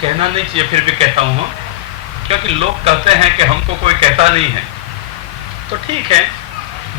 कहना नहीं चाहिए, फिर भी कहता हूं, क्योंकि लोग कहते हैं कि हमको कोई कहता नहीं है। तो ठीक है,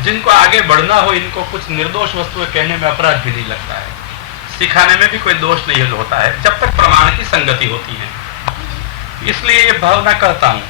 जिनको आगे बढ़ना हो इनको कुछ निर्दोष वस्तुएं कहने में अपराध भी नहीं लगता है, सिखाने में भी कोई दोष नहीं होता है, जब तक प्रमाण की संगति होती है। इसलिए ये भावना कहता हूं,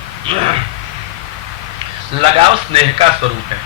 लगाव स्नेह का स्वरूप है।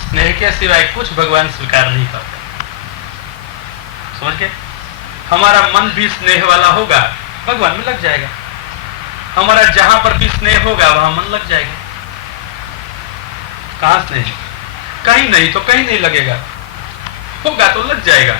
स्नेह के सिवाय कुछ भगवान स्वीकार नहीं करते। समझ गए? हमारा मन भी स्नेह वाला होगा, भगवान में लग जाएगा। हमारा जहां पर भी स्नेह होगा वहां मन लग जाएगा। कहां स्नेह? कहीं नहीं तो कहीं नहीं लगेगा, होगा तो लग जाएगा।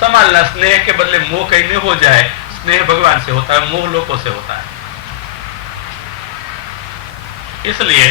संभालना, स्नेह के बदले मोह कहीं नहीं हो जाए। स्नेह भगवान से होता है, मोह लोगों से होता है। इसलिए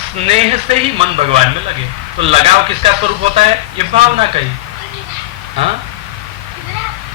स्नेह से ही मन भगवान में लगे। तो लगाव किसका स्वरूप होता है? ये भावना का ही, हाँ,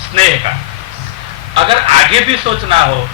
स्नेह का। अगर आगे भी सोचना हो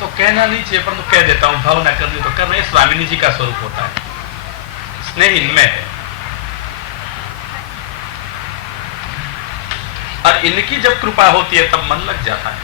तो कहना नहीं चाहिए, परंतु कह देता हूं, भावना करनी तो करना। स्वामिनी जी का स्वरूप होता है, स्नेह इनमें है। और इनकी जब कृपा होती है तब मन लग जाता है।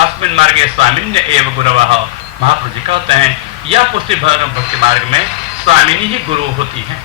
अस्मिन् मार्गे स्वामिन्य एव गुरवः, महाप्रभु जी कहते हैं यह पुष्टि भक्ति मार्ग में स्वामिनी ही गुरु होती है।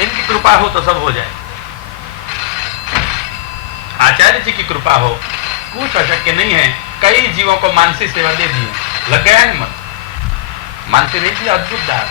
इनकी कृपा हो तो सब हो जाए। आचार्य जी की कृपा हो कुछ अशक्य नहीं है। कई जीवों को मानसी सेवा दे दी, लग गया है मन। मानसी नहीं थी अद्भुत दास,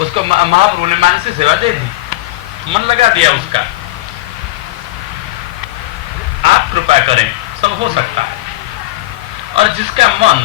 उसको महाप्रभु ने मानसी सेवा दे दी, मन लगा दिया उसका। आप कृपा करें, सब हो सकता है। और जिसका मन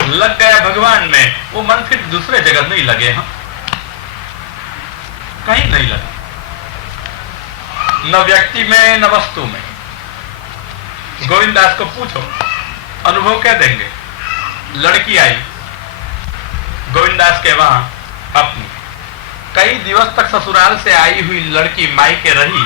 लग गया भगवान में, वो मन फिर दूसरे जगह नहीं लगे, हम कहीं नहीं लगे, न व्यक्ति में न वस्तु में। गोविंदास को पूछो, अनुभव क्या देंगे। लड़की आई गोविंदास के वहां अपनी, कई दिवस तक ससुराल से आई हुई लड़की मायके रही,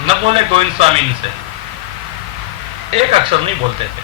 न बोले गोविंद स्वामी इनसे, एक अक्षर नहीं बोलते थे।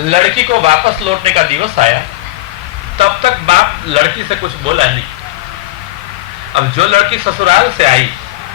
लड़की को वापस लौटने का दिवस आया, तब तक बाप लड़की से कुछ बोला नहीं। अब जो लड़की ससुराल से आई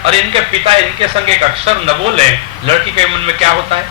और इनके पिता इनके संग एक अक्षर न बोले, लड़की के मन में क्या होता है।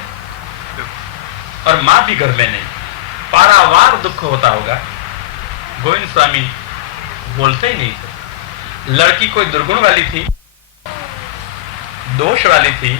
और मां भी घर में नहीं, पारावार दुख होता होगा। गोविंद स्वामी बोलते ही नहीं थे। लड़की कोई दुर्गुण वाली थी, दोष वाली थी,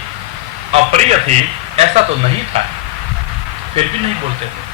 अप्रिय थी, ऐसा तो नहीं था, फिर भी नहीं बोलते थे।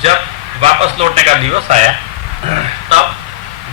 जब वापस लौटने का दिवस आया, तब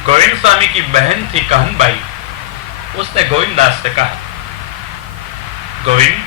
गोविंद स्वामी की बहन थी कहनबाई, उसने गोविंदास से कहा, गोविंद,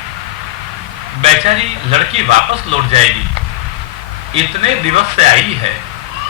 बेचारी लड़की वापस लौट जाएगी, इतने दिवस से आई है,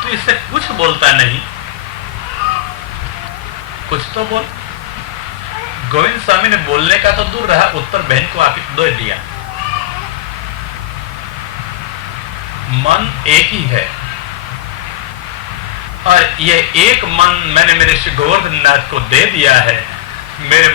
तो इससे कुछ बोलता नहीं, कुछ तो बोल। गोविंद स्वामी ने बोलने का तो दूर रहा, उत्तर बहन को आप दे दिया। मन एक ही है, और ये एक मन मैंने मेरे श्री गोवर्धन नाथ को दे दिया है। मेरे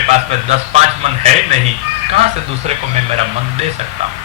पास में 10-5 मन है नहीं, कहां से दूसरे को मैं मेरा मन दे सकता हूं।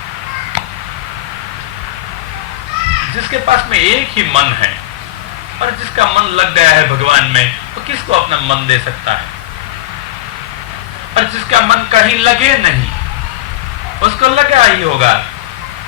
जिसके पास में एक ही मन है और जिसका मन लग गया है भगवान में, तो किसको अपना मन दे सकता है। और जिसका मन कहीं लगे नहीं, उसको लगा ही होगा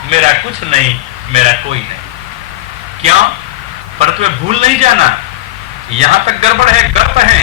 मेरा कुछ नहीं, मेरा कोई नहीं। क्यों? पर तुम्हें भूल नहीं जाना, यहां तक गड़बड़ है, गर्त है।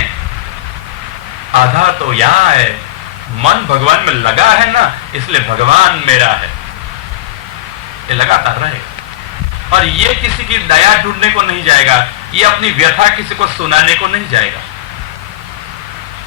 आधार तो यहां है, मन भगवान में लगा है ना, इसलिए भगवान मेरा है, ये लगातार रहेगा। और ये किसी की दया ढूंढने को नहीं जाएगा, ये अपनी व्यथा किसी को सुनाने को नहीं जाएगा,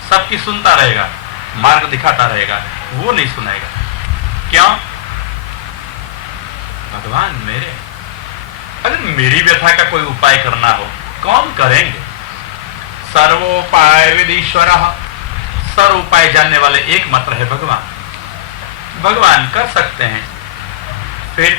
सबकी सुनता रहेगा, मार्ग दिखाता रहेगा, वो नहीं सुनाएगा। क्यों? भगवान मेरे। अगर मेरी व्यथा का कोई उपाय करना हो, कौन करेंगे? सर्वोपाय विधीश्वर, सर्व उपाय जानने वाले एकमात्र है भगवान। भगवान कर सकते हैं, फिर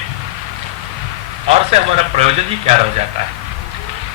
और से हमारा प्रयोजन ही क्या रह जाता है।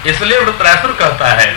इसलिए वृत्रासुर कहता है,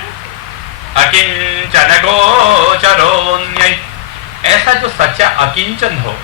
अकिंचन गोचरोन्यय, ऐसा जो सच्चा अकिंचन हो,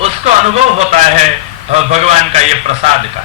उसको अनुभव होता है भगवान का ये प्रसाद का,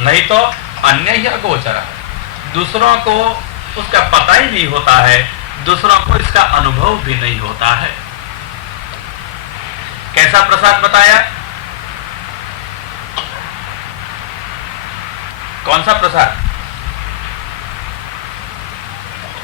नहीं तो अन्य ही अगोचर है, दूसरों को उसका पता ही नहीं होता है, दूसरों को इसका अनुभव भी नहीं होता है। कैसा प्रसाद बताया? कौन सा प्रसाद?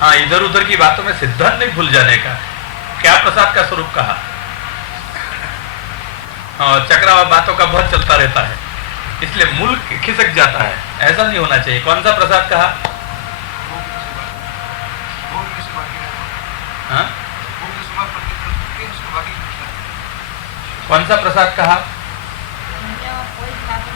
हाँ, इधर उधर की बातों में सिद्धांत नहीं भूल जाने का। क्या प्रसाद का स्वरूप कहा? हाँ, चक्रावा बातों का बहुत चलता रहता है, इसलिए मूल खिसक जाता है, ऐसा नहीं होना चाहिए। कौन सा प्रसाद कहा? हाँ? कौन सा प्रसाद कहा?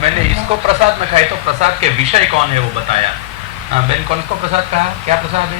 मैंने इसको प्रसाद में खाए, तो प्रसाद के विषय कौन है वो बताया। हाँ बहन, कौन को प्रसाद कहा? क्या प्रसाद है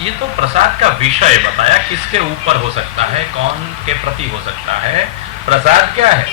ये? तो प्रसाद का विषय बताया, किसके ऊपर हो सकता है, कौन के प्रति हो सकता है, प्रसाद क्या है।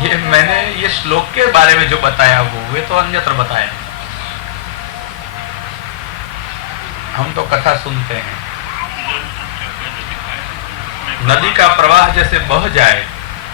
ये मैंने ये श्लोक के बारे में जो बताया वो तो अन्यत्र बताया। हम तो कथा सुनते हैं, नदी का प्रवाह जैसे बह जाए,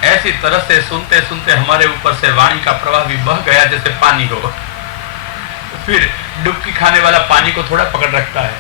ऐसी तरह से सुनते सुनते हमारे ऊपर से वाणी का प्रवाह भी बह गया, जैसे पानी हो। फिर डुबकी खाने वाला पानी को थोड़ा पकड़ रखता है,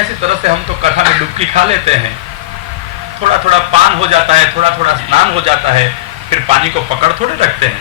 ऐसी तरह से हम तो कथा में डुबकी खा लेते हैं, थोड़ा थोड़ा पान हो जाता है, थोड़ा थोड़ा स्नान हो जाता है, फिर पानी को पकड़ थोड़े रखते हैं।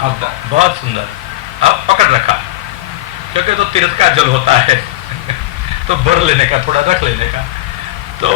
अब बहुत सुंदर, अब पकड़ रखा, क्योंकि तो तीर्थ का जल होता है तो भर लेने का, थोड़ा रख लेने का। तो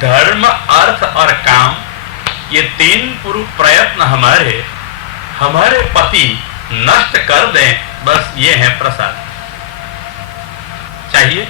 धर्म, अर्थ और काम, ये तीन पूर्व प्रयत्न हमारे पति नष्ट कर दें, बस ये है प्रसाद। चाहिए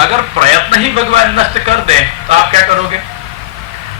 अगर प्रयत्न ही भगवान नष्ट कर दें तो आप क्या करोगे?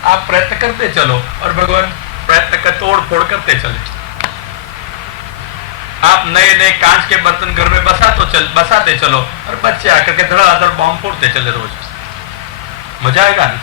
आप प्रयत्न करते चलो और भगवान प्रयत्न का तोड़ फोड़ करते चले। आप नए नए कांच के बर्तन घर में बसाते चलो और बच्चे आकर के धड़ाधड़ बॉम्ब फोड़ते चले रोज। मजा आएगा नहीं?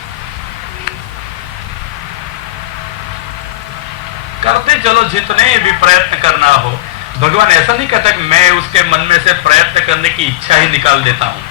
करते चलो जितने भी प्रयत्न करना हो। भगवान ऐसा नहीं कहता कि मैं उसके मन में से प्रयत्न करने की इच्छा ही निकाल देता हूं।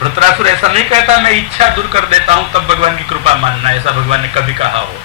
वृत्रासुर ऐसा नहीं कहता मैं इच्छा दूर कर देता हूं तब भगवान की कृपा मानना, ऐसा भगवान ने कभी कहा हो?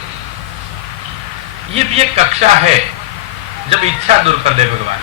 ये भी एक कक्षा है जब इच्छा दूर कर दे भगवान।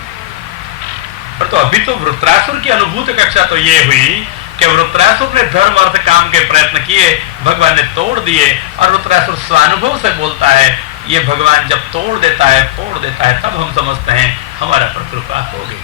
पर तो अभी तो वृत्रासुर की अनुभूत कक्षा तो ये हुई कि वृत्रासुर ने धर्म अर्थ काम के प्रयत्न किए, भगवान ने तोड़ दिए, और वृत्रासुर स्वानुभव से बोलता है ये भगवान जब तोड़ देता है, फोड़ देता है, तब हम समझते हैं हमारा पर कृपा हो गई।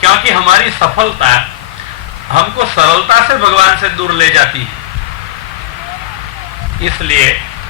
क्योंकि हमारी सफलता हमको सरलता से भगवान से दूर ले जाती है। इसलिए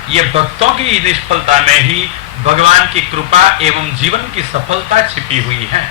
ये भक्तों की निष्फलता में ही भगवान की कृपा एवं जीवन की सफलता छिपी हुई है।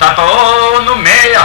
ततोनुमेय,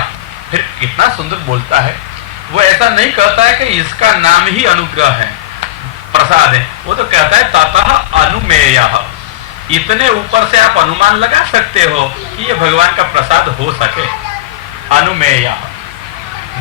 फिर कितना सुंदर बोलता है। वो ऐसा नहीं कहता है कि इसका नाम ही अनुग्रह है, प्रसाद है। वो तो कहता है ततः अनुमेयः। इतने ऊपर से आप अनुमान लगा सकते हो कि ये भगवान का प्रसाद हो सके। अनुमेयः,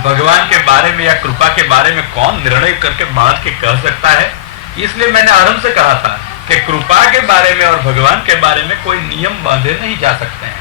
भगवान के बारे में या कृपा के बारे में कौन निर्णय करके बांध के कह सकता है? इसलिए मैंने आरंभ से कहा था कि कृपा के बारे में और भगवान के बारे में कोई नियम बांधे नहीं जा सकते हैं,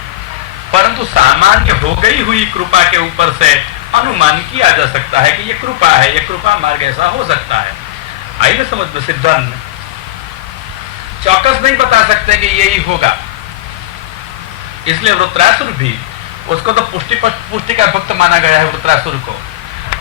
परंतु सामान्य हो गई हुई कृपा के ऊपर से अनुमान किया जा सकता है कि ये कृपा है, ये कृपा मार्ग ऐसा हो सकता है। आइए समझ में, सिद्धांत चौकस नहीं बता सकते कि यही होगा। इसलिए वृत्रासुर भी, उसको तो पुष्टि का भक्त माना गया है वृत्रासुर को,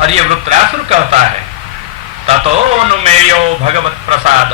और ये वृत्रासुर कहता है ततोनुमेयो भगवत प्रसाद।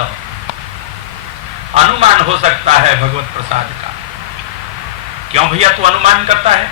अनुमान हो सकता है भगवत प्रसाद का। क्यों भैया तू अनुमान करता है?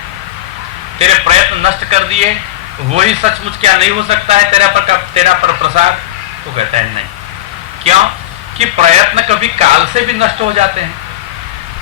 तेरे प्रयत्न नष्ट कर दिए, वही सचमुच क्या नहीं हो सकता है तेरा पर प्रसाद? तो कहता है नहीं। क्यों? कि प्रयत्न कभी काल से भी नष्ट हो जाते हैं,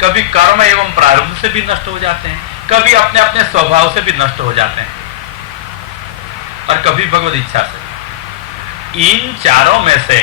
कभी कर्म एवं प्रारब्ध से भी नष्ट हो जाते हैं, कभी अपने अपने स्वभाव से भी नष्ट हो जाते हैं, और कभी भगवत इच्छा से। इन चारों में से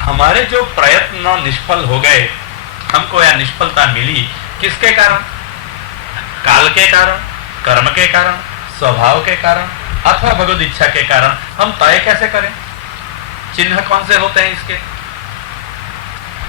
हमारे जो प्रयत्न निष्फल हो गए, हमको यह निष्फलता मिली, किसके कारण? काल के कारण, कर्म के कारण, स्वभाव के कारण, अथवा भगवत इच्छा के कारण। हम तय कैसे करें? चिन्ह कौन से होते हैं इसके?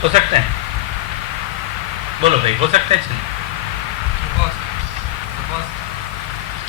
हो सकते हैं? बोलो भाई, हो सकते हैं चिन्ह?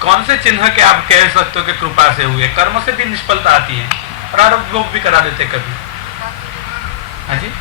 कौन से चिन्ह के आप कह सकते हो कि कृपा से हुए? कर्म से भी निष्फलता आती है, प्रारब्ध भोग भी करा देते कभी। हाँ जी,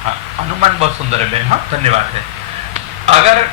हाँ, अनुमान बहुत सुंदर है बहन। हाँ, धन्यवाद है। अगर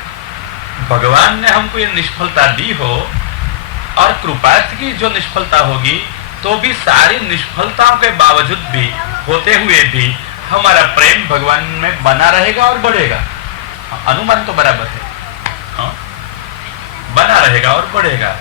भगवान ने हमको ये निष्फलता दी हो और कृपा की जो निष्फलता होगी, तो भी सारी निष्फलताओं के बावजूद भी, होते हुए भी हमारा प्रेम भगवान में बना रहेगा और बढ़ेगा। अनुमान तो बराबर है, हाँ, बना रहेगा और बढ़ेगा।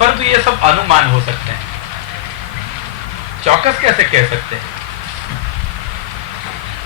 परंतु ये सब अनुमान हो सकते हैं, चौकस कैसे कह सकते हैं?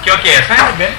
क्योंकि ऐसा है बहन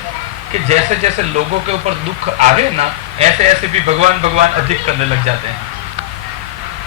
कि जैसे जैसे लोगों के ऊपर दुख आवे ना, ऐसे ऐसे भी भगवान भगवान अधिक करने लग जाते हैं।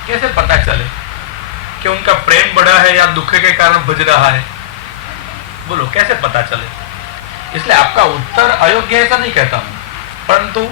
कैसे पता चले कि उनका प्रेम बढ़ा है या दुख के कारण भज रहा है? बोलो, कैसे पता चले? इसलिए आपका उत्तर अयोग्य है ऐसा नहीं कहता हूं, परंतु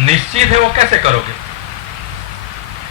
निश्चित है वो कैसे करोगे?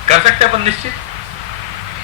कर सकते अपन निश्चित?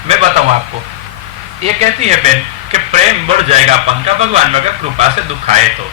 मैं बताऊं आपको। ये कहती है बहन कि प्रेम बढ़ जाएगा अपन का भगवान में अगर कृपा से दुख आए तो।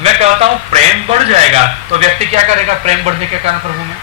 मैं कहता हूं प्रेम बढ़ जाएगा तो व्यक्ति क्या करेगा? प्रेम बढ़ने के कारण प्रभु में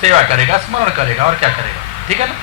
सेवा करेगा, स्मरण करेगा, और क्या करेगा? ठीक है ना?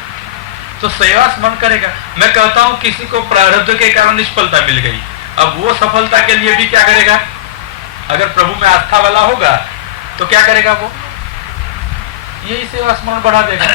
तो सेवा स्मरण करेगा। मैं कहता हूं किसी को प्रारब्ध के कारण निष्फलता मिल गई, अब वो सफलता के लिए भी क्या करेगा? अगर प्रभु में आस्था वाला होगा तो क्या करेगा? वो यही सेवा स्मरण बढ़ा देगा।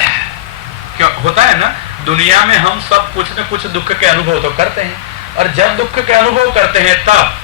क्यों होता है ना, दुनिया में हम सब कुछ न कुछ दुख के अनुभव तो करते हैं, और जब दुख के अनुभव करते हैं तब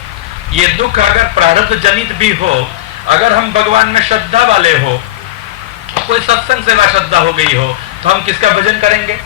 ये दुख अगर प्रारब्ध जनित भी हो, अगर हम भगवान में श्रद्धा वाले हो, कोई सत्संग सेवा श्रद्धा हो गई हो, तो हम किसका भजन करेंगे?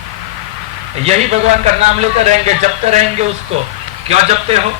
यही भगवान का नाम लेते रहेंगे, जपते रहेंगे उसको। क्यों जपते हो?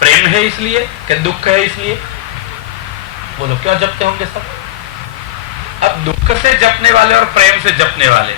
प्रेम है इसलिए कि दुख है इसलिए? बोलो, क्यों जपते होंगे सब? अब दुख से जपने वाले और प्रेम से जपने वाले,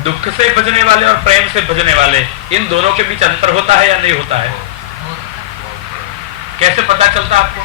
दुख से भजने वाले और प्रेम से भजने वाले, इन दोनों के बीच अंतर होता है या नहीं होता है? कैसे पता चलता आपको?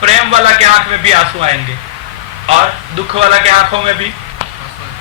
प्रेम वाला के आंख में भी आंसू आएंगे और दुख वाला के आंखों में भी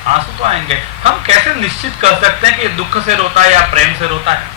आंसू तो आएंगे। हम कैसे निश्चित कर सकते हैं कि दुख से रोता है या प्रेम से रोता है?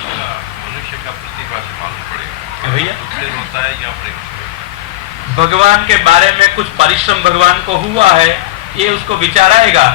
मनुष्य का प्रतिभा से मालूम पड़ेगा भैया, दुख से रोता है या प्रेम से। भगवान के बारे में कुछ परिश्रम भगवान को हुआ है, ये उसको विचार आएगा।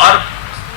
और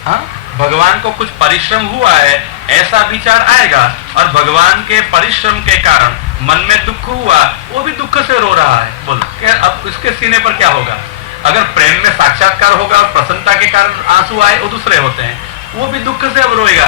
हाँ, भगवान को कुछ परिश्रम हुआ है ऐसा विचार आएगा, और भगवान के परिश्रम के कारण मन में दुख हुआ, वो भी दुख से रो रहा है। बोलो, क्या अब इसके सीने पर क्या होगा? अगर प्रेम में साक्षात्कार होगा और प्रसन्नता के कारण आंसू आए, वो दूसरे होते हैं, वो भी दुख से अब रोएगा।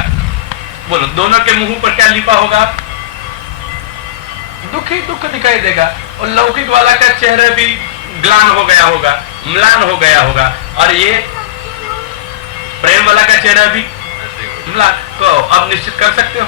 बोलो, दोनों के मुंह पर क्या लिपा होगा? दुख ही दुख दिखाई देगा। और लौकिक वाला का चेहरा भी ग्लान हो गया होगा, म्लान हो गया होगा, और ये प्रेम वाला का चेहरा भी म्लान। तो अब निश्चित कर सकते हो?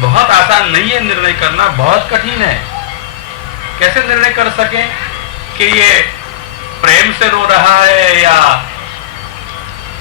बहुत आसान नहीं है निर्णय करना, बहुत कठिन है। कैसे निर्णय कर सकें कि ये प्रेम से रो रहा है या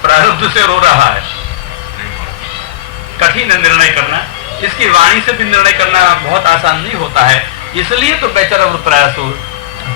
प्रारब्ध से रो रहा है? कठिन है निर्णय करना। इसकी वाणी से भी निर्णय करना बहुत आसान नहीं होता है। इसलिए तो बेचारा वृत्रासुर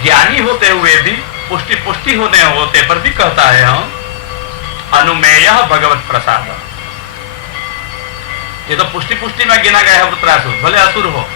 ज्ञानी होते हुए भी, पुष्टि होते पर भी कहता है, हम अनुमेय भगवत प्रसाद। ये तो पुष्टि में गिना गया है वृत्रासुर, भले असुर हो,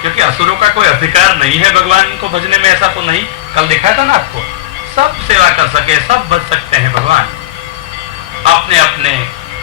क्योंकि असुरों का कोई अधिकार नहीं है भगवान को भजने में। ऐसा तो नहीं, कल दिखा था ना आपको, सब सेवा कर सके, सब भज सकते हैं भगवान अपने अपने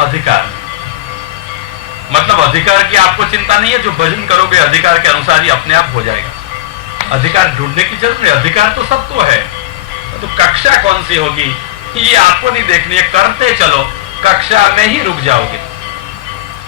अधिकार में। मतलब अधिकार की आपको चिंता नहीं है, जो भजन करोगे अधिकार के अनुसार ही अपने आप हो जाएगा। अधिकार ढूंढने की जरूरत नहीं, अधिकार तो सबको है। तो कक्षा कौन सी होगी ये आपको नहीं देखनी है, करते चलो, कक्षा में ही रुक जाओगे।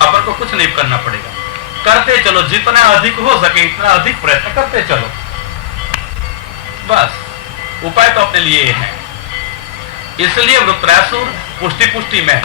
अपन को कुछ नहीं करना पड़ेगा, करते चलो, जितना अधिक हो सके इतना अधिक प्रयत्न करते चलो, बस। उपाय तो अपने लिए है। इसलिए वृत्रासुर पुष्टि में है,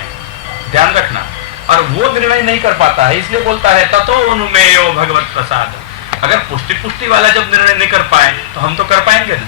ध्यान रखना। और वो निर्णय नहीं कर पाता है, इसलिए बोलता है ततो अनुमेयो भगवत प्रसाद। अगर पुष्टि वाला जब निर्णय नहीं कर पाए तो हम तो कर पाएंगे ना।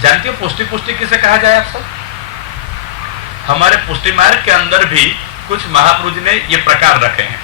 जानती हो पुष्टि किसे कहा जाए आप सब? हमारे पुष्टि मार्ग के अंदर भी कुछ महापुरुष ने ये प्रकार रखे हैं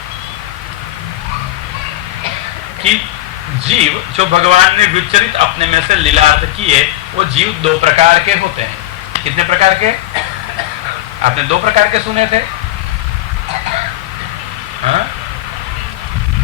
कि जीव जो भगवान ने विचरित अपने में से लीलार्थ किए, वो जीव दो प्रकार के होते हैं। कितने प्रकार के? आपने दो प्रकार के सुने थे? हाँ?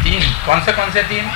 तीन। कौन से तीन?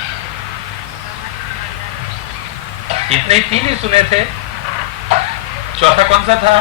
इतने ही तीन ही सुने थे। चौथा कौन सा था?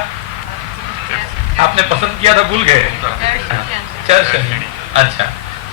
आपने पसंद किया था, भूल गए? चर्षणी। अच्छा,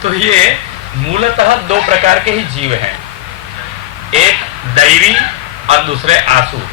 तो ये मूलतः दो प्रकार के ही जीव हैं, एक दैवी और दूसरे आसुर।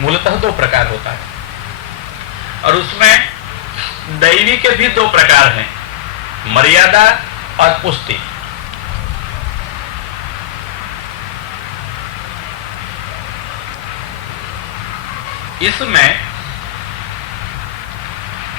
मूलतः दो प्रकार होता है, और उसमें दैवी के भी दो प्रकार हैं, मर्यादा और पुष्टि। इसमें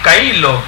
कई लोग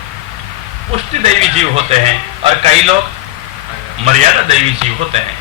पुष्टि दैवी जीव होते हैं और कई लोग मर्यादा दैवी जीव होते हैं।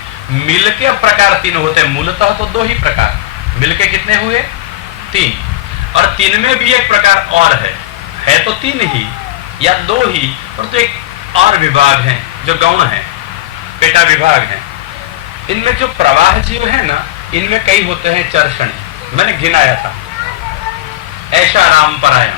मिलके प्रकार तीन होते हैं। मूलतः तो दो ही प्रकार, मिलके कितने हुए? तीन। और तीन में भी एक प्रकार और है तो तीन ही या दो ही, पर तो एक और विभाग है जो गौण है, पेटा विभाग है। इनमें जो प्रवाह जीव है ना, इनमें कई होते हैं चर्षणी। मैंने गिनाया था, ऐशा राम परायण।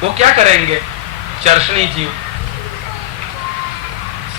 वो क्या करेंगे? चर्षणी जीव।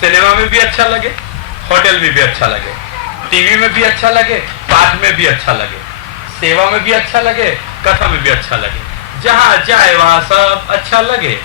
सिनेमा में भी अच्छा लगे, होटल में भी अच्छा लगे, टीवी में भी अच्छा लगे, पाठ में भी अच्छा लगे, सेवा में भी अच्छा लगे, कथा में भी अच्छा लगे, जहां जाए वहां सब अच्छा लगे।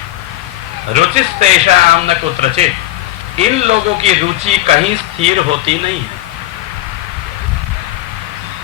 रुचिस्तेषाम न कुत्रचित्। इन लोगों की रुचि कहीं स्थिर होती नहीं है।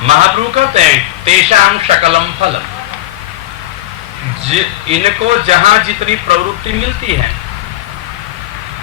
महाप्रभु कहते हैं तेषाम शकलम फलम। इनको जहां जितनी प्रवृत्ति मिलती है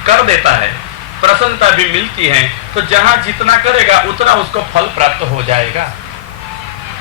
कर देता है, प्रसन्नता भी मिलती है, तो जहां जितना करेगा उतना उसको फल प्राप्त हो जाएगा।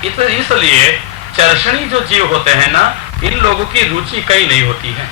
इसलिए चर्षणी जो जीव होते हैं ना, इन लोगों की रुचि कहीं नहीं होती है।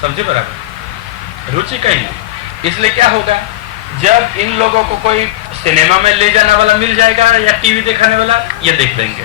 समझे बराबर? रुचि कहीं नहीं। इसलिए क्या होगा, जब इन लोगों को कोई सिनेमा में ले जाने वाला मिल जाएगा या टीवी दिखाने वाला, ये देख लेंगे।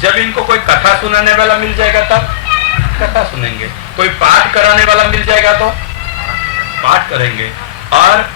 जब इनको कोई कथा सुनाने वाला मिल जाएगा तब कथा सुनेंगे। कोई पाठ कराने वाला मिल जाएगा तो पाठ करेंगे, और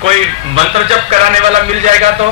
कोई मंत्र जप कराने वाला मिल जाएगा तो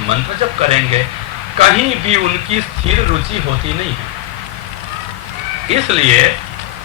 मंत्र जप करेंगे। कहीं भी उनकी स्थिर रुचि होती नहीं है। इसलिए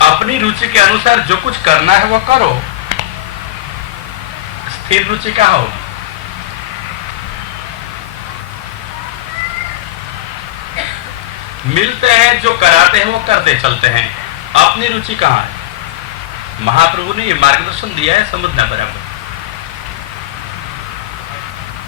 अपनी रुचि के अनुसार जो कुछ करना है वो करो। स्थिर रुचि कहाँ होगी? मिलते हैं जो कराते हैं वो करते चलते हैं, अपनी रुचि कहाँ है? महाप्रभु ने ये मार्गदर्शन दिया है, समझना बराबर।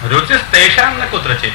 रुचि तेषां न कुत्रचित्,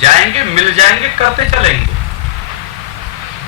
जाएंगे मिल जाएंगे, करते चलेंगे।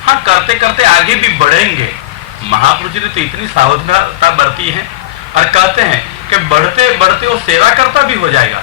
हाँ, करते करते आगे भी बढ़ेंगे। महाप्रभु जी ने तो इतनी सावधानता बरती है और कहते हैं कि बढ़ते बढ़ते वो सेवा करता भी हो जाएगा।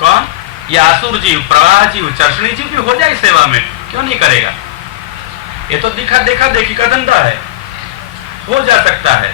कौन? ये आसुर जीव, प्रवाह जीव, चर्षणी जीव भी हो जाए सेवा में, क्यों नहीं करेगा? ये तो दिखा देखा देखी का धंधा है, हो जा सकता है।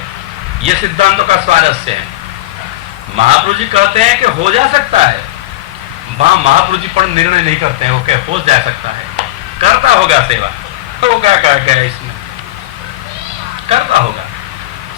ये सिद्धांतों का स्वारस्य है। महाप्रभु जी कहते हैं कि हो जा सकता है। वहां महाप्रभु जी पर निर्णय नहीं करते हैं, वो क्या हो जा सकता है, करता होगा सेवा। तो क्या कह गया इसमें, करता होगा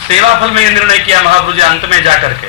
सेवा। फल में ये निर्णय किया महाप्रभु जी अंत में जाकर के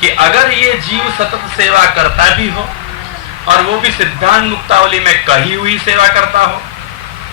कि अगर ये जीव सतत सेवा करता भी हो और वो भी सिद्धांत मुक्तावली में कही हुई सेवा करता हो,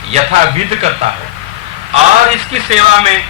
यथाविध करता हो, और इसकी सेवा में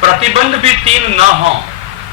प्रतिबंध भी 3 न हो,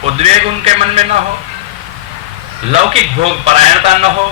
उद्वेग उनके मन में न हो, लौकिक भोग परायणता न हो,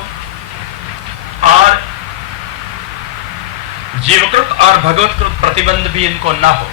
और जीवकृत और भगवतकृत प्रतिबंध भी इनको न हो,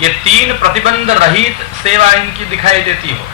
ये 3 प्रतिबंध रहित सेवा इनकी दिखाई देती हो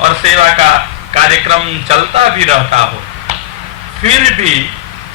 और सेवा का कार्यक्रम चलता भी रहता हो, फिर भी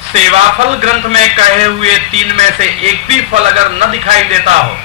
सेवाफल ग्रंथ में कहे हुए 3 में से एक भी फल अगर न दिखाई देता हो,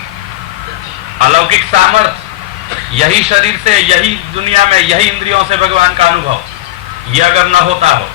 अलौकिक सामर्थ्य, यही शरीर से, यही दुनिया में, यही इंद्रियों से भगवान का अनुभव, यह अगर न होता हो,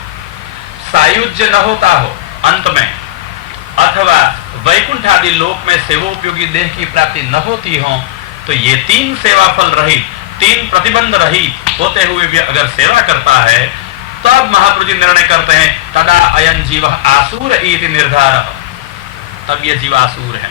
सायुज्य न होता हो अंत में, अथवा वैकुंठ आदि लोक में सेवोपयोगी देह की प्राप्ति न होती हो, तो ये 3 सेवाफल रहित, 3 प्रतिबंध रहित होते हुए भी अगर सेवा करता है, तब महाप्रभु जी निर्णय करते हैं तदा अयं जीव आसुर इति निर्धार, तब ये जीव आसुर है।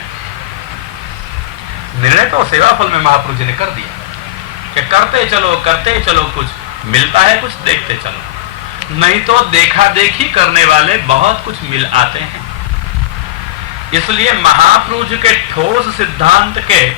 निर्णय तो सेवाफल में महाप्रभु जी ने कर दिया कि करते चलो, कुछ मिलता है, कुछ देखते चलो। नहीं तो देखा देखी करने वाले बहुत कुछ मिल आते हैं। इसलिए महाप्रभु जी के ठोस सिद्धांत के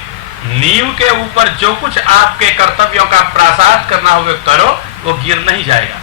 नींव के ऊपर जो कुछ आपके कर्तव्यों का प्रासाद करना होगा करो, वो गिर नहीं जाएगा।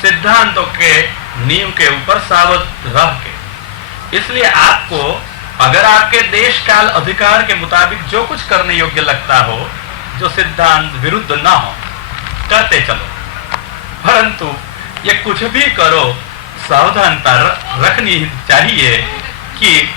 सिद्धांतों के नींव के ऊपर सावध रह के, इसलिए आपको अगर आपके देश काल अधिकार के मुताबिक जो कुछ करने योग्य लगता हो, जो सिद्धांत विरुद्ध ना हो, करते चलो। परंतु ये कुछ भी करो, सावधानता रखनी चाहिए कि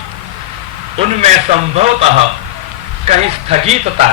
उनमें संभवतः कहीं स्थगितता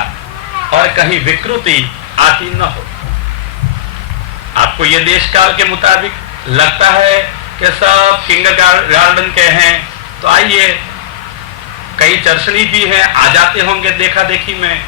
और कहीं विकृति आती न हो। आपको ये देश काल के मुताबिक लगता है कि सब किंडरगार्टन के हैं, तो आइए, कई चर्षणी भी हैं, आ जाते होंगे देखा देखी में,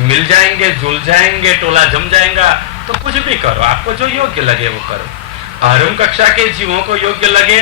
मिल जाएंगे, जुल जाएंगे, टोला जम जाएगा, तो कुछ भी करो, आपको जो योग्य लगे वो करो। आरंभ कक्षा के जीवों को योग्य लगे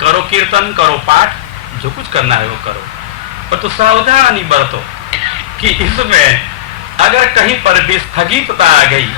करो, कीर्तन करो, पाठ, जो कुछ करना है वो करो, पर तो सावधानी बरतो कि इसमें अगर कहीं पर भी स्थगितता आ गई,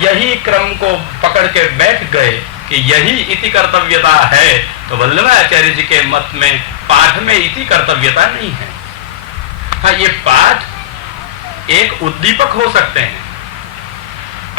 यही क्रम को पकड़ के बैठ गए कि यही इति कर्तव्यता है, तो वल्लभाचार्य जी के मत में पाठ में इति कर्तव्यता नहीं है। हाँ, ये पाठ एक उद्दीपक हो सकते हैं,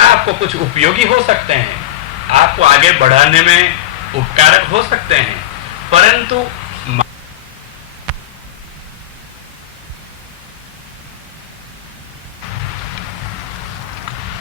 आपको कुछ उपयोगी हो सकते हैं, आपको आगे बढ़ाने में उपकारक हो सकते हैं, परंतु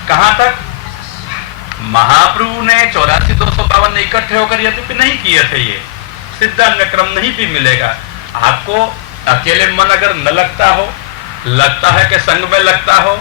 कहां तक? महाप्रभु ने 84,252 इकट्ठे होकर यद्यपि नहीं किए थे, ये सिद्धांत क्रम नहीं भी मिलेगा आपको। अकेले मन अगर न लगता है कि संग में लगता हो,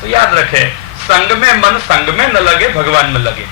तो याद रखे संग में मन संग में न लगे, भगवान में लगे।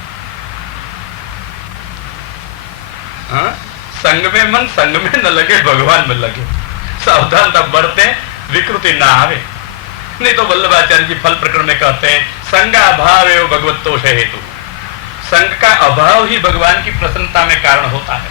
हाँ? संग में मन संग में न लगे, भगवान में लगे। सावधानता बरते, विकृति ना आवे। नहीं तो वल्लभाचार्य जी फल प्रकरण में कहते हैं संग अभाव एवं भगवतोष हेतु। संग का अभाव ही भगवान की प्रसन्नता में कारण होता है।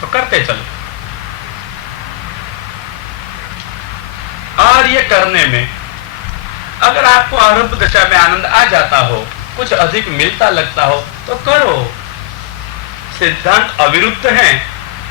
तो करते चलो। और ये करने में अगर आपको आरंभ दशा में आनंद आ जाता हो, कुछ अधिक मिलता लगता हो, तो करो। सिद्धांत अविरुद्ध है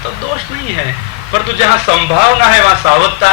तो दोष नहीं है, परंतु जहां संभावना है वहां सावधता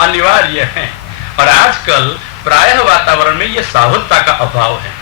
अनिवार्य है। और आजकल प्रायः वातावरण में यह सावधता का अभाव है।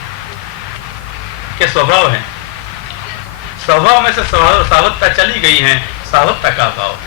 क्या स्वभाव है? स्वभाव में से सावधता चली गई है, सावधता का अभाव।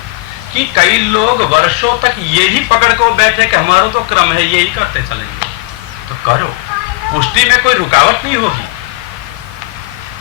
कि कई लोग वर्षों तक यही पकड़ को बैठे कि हमारा तो क्रम है, यही करते चलेंगे। तो करो, पुष्टि में कोई रुकावट नहीं होगी।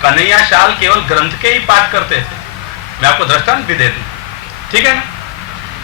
कन्हैया शाल केवल ग्रंथ के ही पाठ करते थे। मैं आपको दृष्टांत भी दे दूं, ठीक है ना?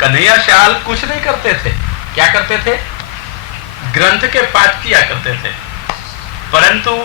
कन्हैया शाल कुछ नहीं करते थे। क्या करते थे? ग्रंथ के पाठ किया करते थे। परंतु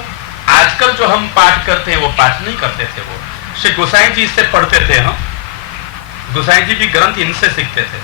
आजकल जो हम पाठ करते हैं वो पाठ नहीं करते थे। वो श्री गोसाई जी इससे पढ़ते थे। हम गोसाई जी भी ग्रंथ इनसे सीखते थे।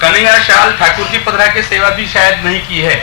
कन्हैया शाल ठाकुर जी पधरा की सेवा भी शायद नहीं की है।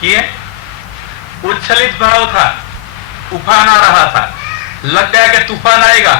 किए? उच्छलित भाव था, उफान आ रहा था, लग गया कि तूफान आएगा।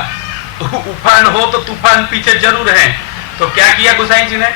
उफान हो तो तूफान पीछे जरूर है। तो क्या किया गोसाई जी ने?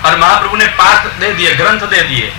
और महाप्रभु ने पाठ दे दिए, ग्रंथ दे दिए।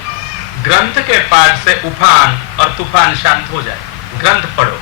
ग्रंथ के पाठ से उफान और तूफान शांत हो जाए। ग्रंथ पढ़ो।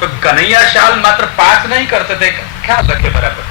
तो कन्हैया शाल मात्र पाठ नहीं करते थे, ख्याल रखे बराबर।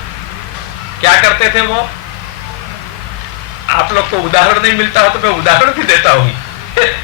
क्या करते थे वो? आप लोग को उदाहरण नहीं मिलता हो तो मैं उदाहरण भी देता हूं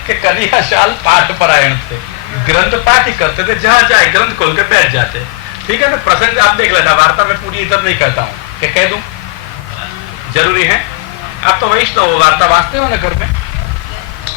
कि कन्हैया शाल पाठ परायण थे। ग्रंथ पाठ ही करते थे, जहां जाए ग्रंथ खोल के बैठ जाते। ठीक है ना? प्रसंग आप देख लेना, वार्ता में पूरी इधर नहीं करता हूं कि कह दूं जरूरी है। आप तो वैष्णव हो, वार्ता वाँचते हो ना घर में,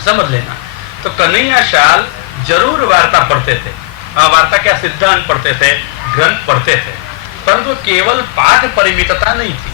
समझ लेना। तो कन्हैया शाल जरूर वार्ता पढ़ते थे। वार्ता क्या, सिद्धांत पढ़ते थे, ग्रंथ पढ़ते थे, परंतु केवल पाठ परिमितता नहीं थी।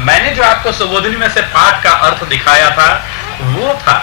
मैंने जो आपको सुबोधिनी में से पाठ का अर्थ दिखाया था वो था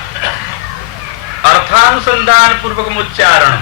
अर्थानुसंधान पूर्वक उच्चारण।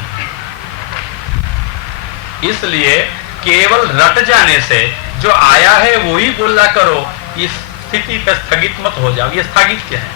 इसलिए केवल रट जाने से जो आया है वो ही बोला करो, इस स्थिति पर स्थगित मत हो जाओ। ये स्थगित क्या है?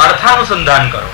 अर्थानुसंधान करो,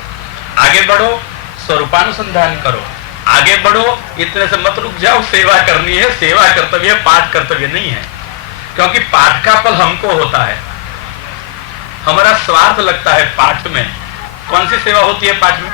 आगे बढ़ो, स्वरूपानुसंधान करो, आगे बढ़ो। इतने से मत रुक जाओ। सेवा करनी है, सेवा कर्तव्य, पाठ कर्तव्य नहीं है। क्योंकि पाठ का फल हमको होता है, हमारा स्वार्थ लगता है पाठ में। कौन सी सेवा होती है पाठ में?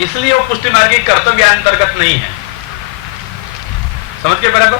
इसलिए वो पुष्टि मार्ग की कर्तव्य अंतर्गत नहीं है। समझ के बराबर?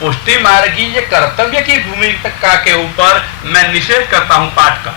पुष्टि मार्गी ये कर्तव्य की भूमिका के ऊपर मैं निषेध करता हूं पाठ का।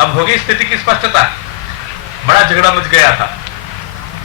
अब होगी स्थिति की स्पष्टता। बड़ा झगड़ा मच गया था,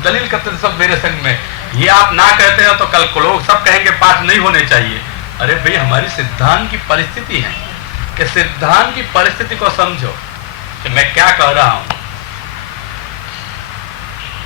दलील करते थे सब मेरे संग में। ये आप ना कहते हैं तो कल को लोग सब कहेंगे पाठ नहीं होने चाहिए। अरे भाई, हमारी सिद्धांत की परिस्थिति है कि सिद्धांत की परिस्थिति को समझो कि मैं क्या कह रहा हूं।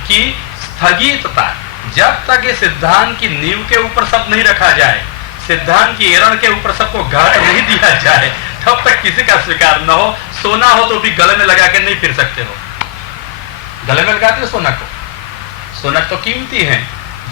कि स्थगितता, जब तक ये सिद्धांत की नींव के ऊपर सब नहीं रखा जाए, सिद्धांत की एरण के ऊपर सबको गाढ़ नहीं दिया जाए, तब तक किसी का स्वीकार न हो। सोना हो तो भी गले में लगा के नहीं फिर सकते हो। गले में लगाते हो सोना को? सोना तो कीमती है,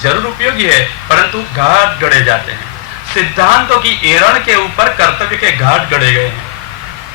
जरूर उपयोगी है, परंतु घाट गड़े जाते हैं। सिद्धांतों की एरण के ऊपर कर्तव्य के घाट गड़े गए हैं।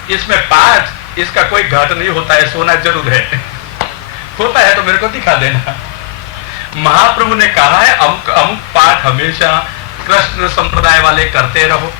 इसमें पाठ, इसका कोई घाट नहीं होता है। सोना जरूर है, होता है तो मेरे को दिखा देना। महाप्रभु ने कहा है अमुक अमुक पाठ हमेशा कृष्ण संप्रदाय वाले करते रहो।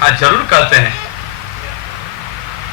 हाँ, जरूर करते हैं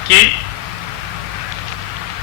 कि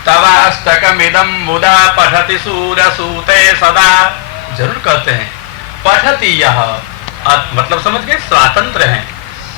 तवाष्टकमिदं मुदा पठति सूरसूते सदा, जरूर करते हैं। पठति यह मतलब समझ गए, स्वतंत्र हैं।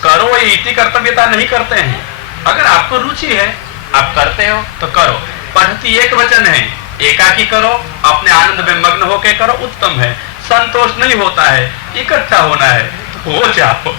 करो ये इति कर्तव्यता नहीं करते हैं। अगर आपको रुचि है, आप करते हो तो करो। पठति एक वचन है, एकाकी करो, अपने आनंद में मग्न होके करो, उत्तम है। संतोष नहीं होता है, इकट्ठा होना है तो हो जाओ।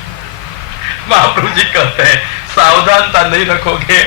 महाप्रभु जी कहते हैं सावधानता नहीं रखोगे,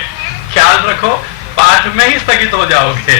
ख्याल रखो, पाठ में ही स्थगित हो जाओगे।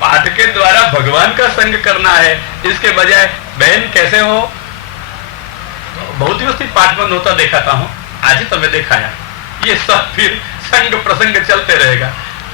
पाठ के द्वारा भगवान का संग करना है, इसके बजाय बहन कैसे हो, तो बहुत व्यवस्थित पाठ बंद होता देखाता हूँ, आज ही तुम्हें दिखाया। ये सब फिर संग प्रसंग चलते रहेगा।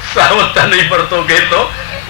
सावधान नहीं बरतोगे तो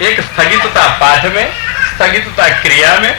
एक स्थगितता पाठ में, स्थगितता क्रिया में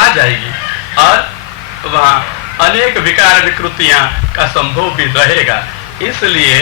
आ जाएगी और वहां अनेक विकार विकृतियां का संभव भी रहेगा। इसलिए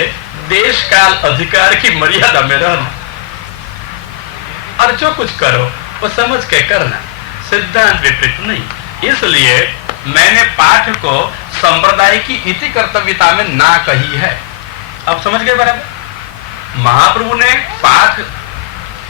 देश काल अधिकार की मर्यादा में रहना और जो कुछ करो वो समझ के करना, सिद्धांत विपरीत नहीं। इसलिए मैंने पाठ को संप्रदाय की इति कर्तव्यता में ना कही है। अब समझ गए बराबर। महाप्रभु ने पाठ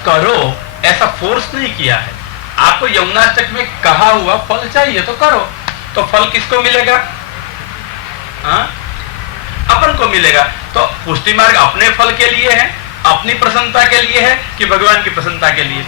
करो ऐसा फोर्स नहीं किया है। आपको यमुनाष्टक में कहा हुआ फल चाहिए तो करो, तो फल किसको मिलेगा? अपन को मिलेगा। तो पुष्टि मार्ग अपने फल के लिए है, अपनी प्रसन्नता के लिए है कि भगवान की प्रसन्नता के लिए?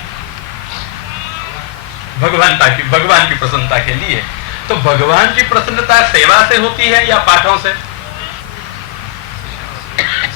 भगवान की प्रसन्नता के लिए। तो भगवान की प्रसन्नता सेवा से होती है या पाठों से?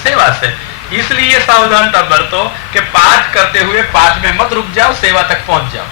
सेवा से। इसलिए सावधानता बरतो कि पाठ करते हुए पाठ में मत रुक जाओ, सेवा तक पहुंच जाओ,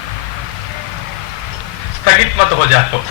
स्थगित मत हो जाओ।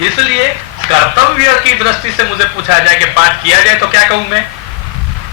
इसलिए कर्तव्य की दृष्टि से मुझे पूछा जाए कि पाठ किया जाए तो क्या कहूं मैं?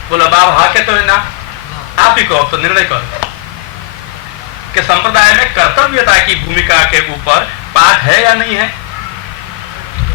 बोला बाब हा के तो ना, आप ही कहो, तो निर्णय करो कि संप्रदाय में कर्तव्यता की भूमिका के ऊपर पाठ है या नहीं है।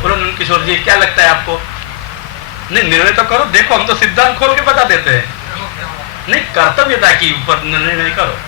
बोलो नंद किशोर जी क्या लगता है आपको? नहीं, निर्णय तो करो। देखो हम तो सिद्धांत खोल के बता देते हैं। नहीं, कर्तव्यता की ऊपर निर्णय करो।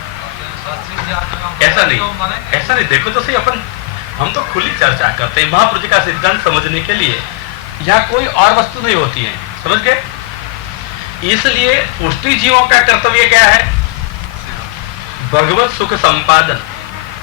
ऐसा नहीं, देखो तो सही, अपन हम तो खुली चर्चा करते हैं महाप्रभु जी का सिद्धांत समझने के लिए। यहाँ कोई और वस्तु नहीं होती है, समझ गए? इसलिए पुष्टि जीवों का कर्तव्य क्या है? भगवत सुख संपादन,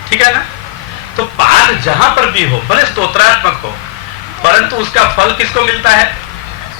ठीक है ना? तो पाठ जहां पर भी हो, भले स्तोत्रात्मक हो, परंतु उसका फल किसको मिलता है?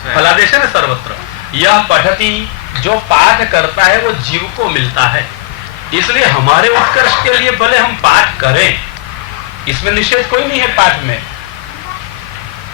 फलादेश है सर्वत्र। यह पठती, जो पाठ करता है वो जीव को मिलता है। इसलिए हमारे उत्कर्ष के लिए भले हम पाठ करें, इसमें निषेध कोई नहीं है। पाठ में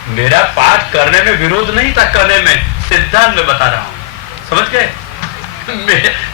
मेरा पाठ करने में विरोध नहीं था, करने में सिद्धांत में बता रहा हूं, समझ गए?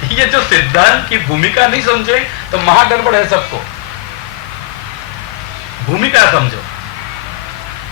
ये जो सिद्धांत की भूमिका नहीं समझे तो महागड़बड़ है सबको। भूमिका समझो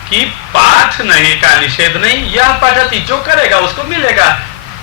कि पाठ नहीं का निषेध नहीं, यह पद्धति जो करेगा उसको मिलेगा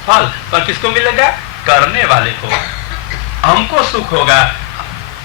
फल, पर किसको मिलेगा? करने वाले को। हमको सुख होगा,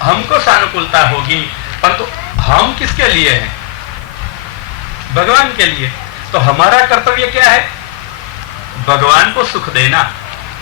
हमको सानुकूलता होगी, परंतु हम किसके लिए हैं? भगवान के लिए। तो हमारा कर्तव्य क्या है? भगवान को सुख देना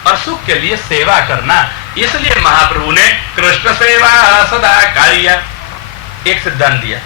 और सुख के लिए सेवा करना। इसलिए महाप्रभु ने कृष्ण सेवा सदा कार्य एक सिद्धांत दिया,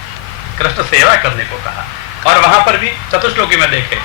कृष्ण सेवा करने को कहा। और वहां पर भी चतुश्लोकी में देखे,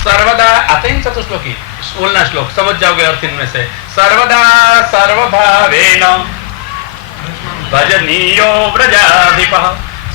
सर्वदा आते हैं चतुश्लोकी, 16वां श्लोक समझ जाओगे अर्थ इनमें से। सर्वदा सर्वभावेन भजनीयो व्रजाधिपः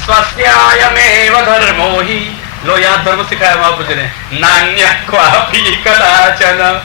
स्वस्यायमेव धर्मो हि। लो यहाँ धर्म सिखाया महाप्रभु जी ने, नान्य क्वापि कदाचन।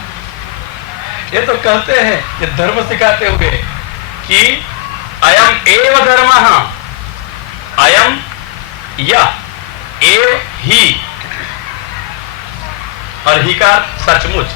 ये तो कहते हैं, ये धर्म सिखाते हुए कि अयम एव धर्मः, अयम यह एव ही, और ही का सचमुच,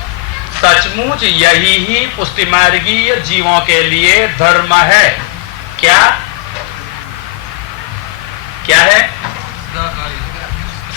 सचमुच यही ही पुष्टि मार्गीय जीवों के लिए धर्म है। क्या क्या है?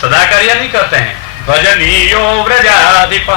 सदा कार्य नहीं करते हैं। भजनीयो व्रजाधिप,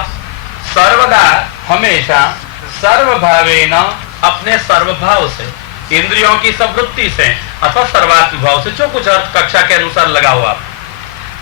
सर्वदा हमेशा सर्वभावेन, अपने सर्वभाव से, इंद्रियों की सबवृत्ति से अथवा सर्वात्म भाव से, जो कुछ अर्थ कक्षा के अनुसार लगाओ आप,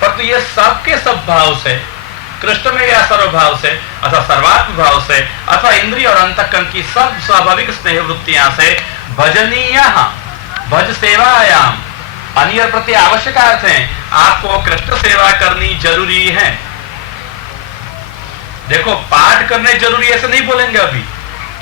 परंतु ये सबके सब भाव से, कृष्ण में या सर्वभाव से अथवा सर्वात्म भाव से अथवा इंद्रिय और अंतःकरण की सब स्वाभाविक स्नेह वृत्तियां से भजनीय, भज सेवायाम, अन्य प्रति आवश्यक अर्थ है, आपको कृष्ण सेवा करनी जरूरी है। देखो पाठ करने जरूरी ऐसे नहीं बोलेंगे अभी,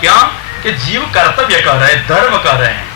क्यों? कि जीव कर्तव्य कर रहे, धर्म कर रहे हैं।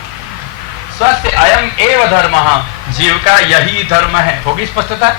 स्वस्थ अयम एव धर्म, जीव का यही धर्म है। होगी स्पष्टता?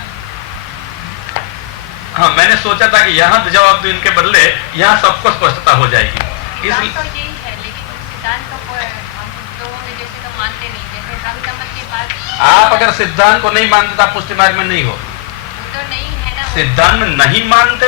हाँ, मैंने सोचा था कि यहाँ जवाब दो इनके बदले, यहाँ सबको स्पष्टता हो जाएगी। इसलिए तो यही है, लेकिन सिद्धांत को हम लोगों ने जैसे तो मानते नहीं, जैसे ब्रह्म के बाद आप अगर सिद्धांत को नहीं मानते तो आप पुष्टि मार्ग में नहीं हो। तो नहीं है ना, सिद्धांत में नहीं मानते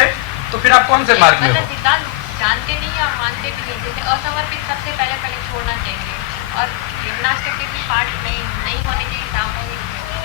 तो फिर आप कौन से मार्ग में हो? सिद्धांत जानते नहीं और मानते भी नहीं। जैसे असमर्पित सबसे पहले छोड़ना चाहिए, और यमुनाष्टक के भी पाठ नहीं होने चाहिए सामूहिक,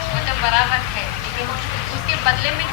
वो तो बराबर है, लेकिन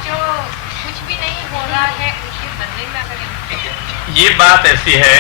जो कुछ भी नहीं हो रहा है उसके बदले में अगर ये बात ऐसी है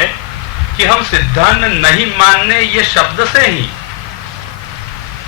कि हम सिद्धांत नहीं मानने ये शब्द से ही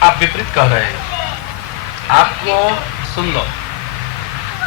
आप विपरीत कह रहे हैं। आपको सुन लो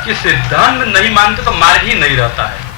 कि सिद्धांत नहीं मानते तो मार्ग ही नहीं रहता है।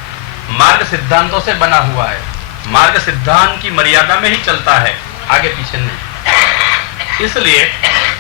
मार्ग सिद्धांतों से बना हुआ है। मार्ग सिद्धांत की मर्यादा में ही चलता है, आगे पीछे नहीं। इसलिए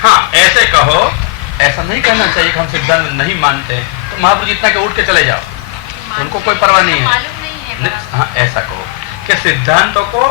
हाँ, ऐसे कहो, ऐसा नहीं कहना चाहिए कि हम सिद्धांत नहीं मानते हैं तो महाप्रभु जी इतना के उठ के चले जाओ, उनको कोई परवाह नहीं है। मालूम नहीं है। हाँ, ऐसा कहो कि सिद्धांतों को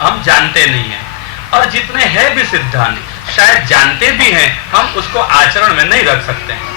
हम जानते नहीं हैं, और जितने हैं भी सिद्धांत शायद जानते भी हैं, हम उसको आचरण में नहीं रख सकते हैं।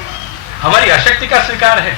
हमारी अशक्ति का स्वीकार है,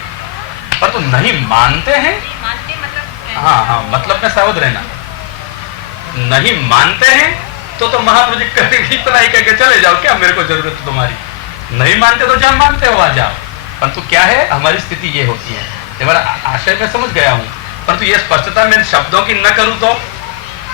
पर तो नहीं मानते हैं। मानते मतलब हाँ, मतलब में सावध रहना। नहीं मानते हैं तो महाप्रभु जी कभी इतना ही कह के चले जाओ, क्या मेरे को जरूरत है तुम्हारी। नहीं मानते तो जहां मानते हो वहां जाओ। परंतु क्या है, हमारी स्थिति ये होती है। हमारा आशय में समझ गया हूं, परंतु ये स्पष्टता मैं शब्दों की न करूं तो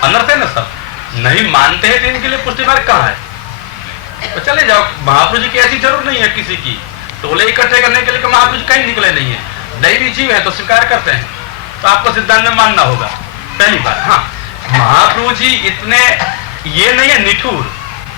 अनर्थ है ना। सब नहीं मानते हैं तो इनके लिए पुष्टि मार्ग कहाँ है, तो चले जाओ। महाप्रभु जी की ऐसी जरूर नहीं है किसी की टोले इकट्ठे करने के लिए कि महाप्रभु जी कहीं निकले नहीं है। दैवी जीव है तो स्वीकार करते हैं, तो आपको सिद्धांत में मानना होगा, पहली बात। हाँ, महाप्रभु जी इतने ये नहीं है निठुर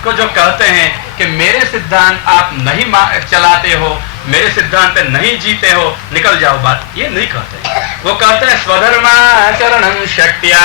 को जो कहते हैं कि मेरे सिद्धांत आप नहीं चलाते हो, मेरे सिद्धांत पे नहीं जीते हो, निकल जाओ बात, ये नहीं कहते। वो कहते हैं स्वधर्माचरणं शक्त्या,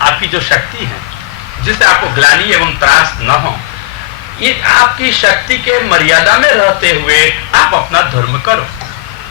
आपकी जो शक्ति है जिससे आपको ग्लानि एवं त्रास न हो, ये आपकी शक्ति के मर्यादा में रहते हुए आप अपना धर्म करो,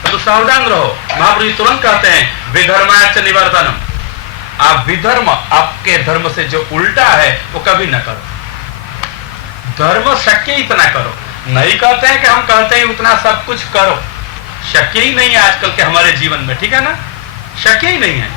तो सावधान रहो। महाप्रभु जी तुरंत कहते हैं विधर्माच निवर्तनम, आप विधर्म, आपके धर्म से जो उल्टा है वो कभी न करो। धर्म शक्य इतना करो, नहीं कहते हैं कि हम कहते हैं उतना सब कुछ करो, शक्य ही नहीं है आजकल के हमारे जीवन में, ठीक है ना, शक्य ही नहीं है।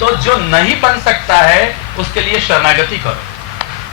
तो जो नहीं बन सकता है उसके लिए शरणागति करो,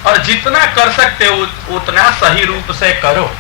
और जितना कर सकते हो उतना सही रूप से करो।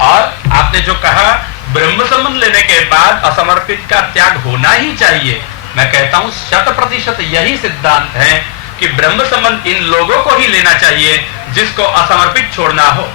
और आपने जो कहा ब्रह्म संबंध लेने के बाद असमर्पित का त्याग होना ही चाहिए, मैं कहता हूं 100% यही सिद्धांत है कि ब्रह्म संबंध इन लोगों को ही लेना चाहिए जिसको असमर्पित छोड़ना हो,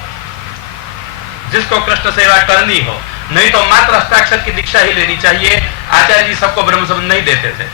जिसको कृष्ण सेवा करनी हो। नहीं तो मात्र हस्ताक्षर की दीक्षा ही लेनी चाहिए। आचार्य जी सबको ब्रह्म संबंध नहीं देते थे।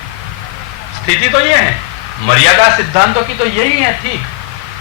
स्थिति तो ये है, मर्यादा सिद्धांतों की तो यही है ठीक,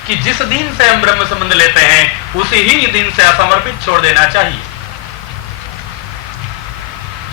कि जिस दिन से हम ब्रह्म संबंध लेते हैं उसी ही दिन से असमर्पित छोड़ देना चाहिए,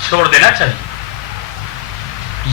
छोड़ देना चाहिए।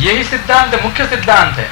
यही सिद्धांत है, मुख्य सिद्धांत है।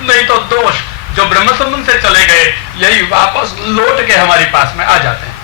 नहीं तो दोष जो ब्रह्म संबंध से चले गए यही वापस लौट के हमारे पास में आ जाते हैं,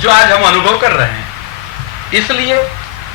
जो आज हम अनुभव कर रहे हैं। इसलिए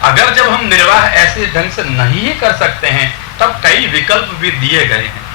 अगर जब हम निर्वाह ऐसे ढंग से नहीं कर सकते हैं तब कई विकल्प भी दिए गए हैं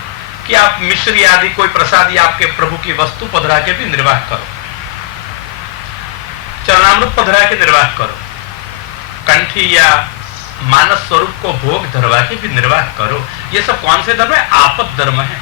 कि आप मिश्री आदि कोई प्रसादी आपके प्रभु की वस्तु पधरा के भी निर्वाह करो, चरणामृत पधरा के निर्वाह करो, कंठी या मानस स्वरूप को भोग धरवा के भी निर्वाह करो। ये सब कौन से धर्म है? आपद धर्म है,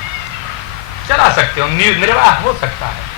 चला सकते हो, निर्वाह हो सकता है,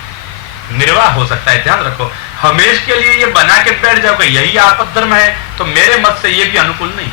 निर्वाह हो सकता है। ध्यान रखो, हमेश के लिए ये बना के बैठ जाओ कि यही आपद धर्म है, तो मेरे मत से ये भी अनुकूल नहीं,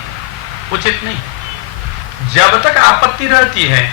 उचित नहीं। जब तक आपत्ति रहती है,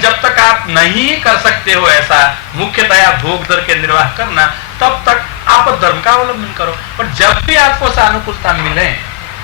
जब तक आप नहीं कर सकते हो ऐसा मुख्यतया भोग धर के निर्वाह करना, तब तक आपद धर्म का अवलंबन करो। पर जब भी आपको अनुकूलता मिले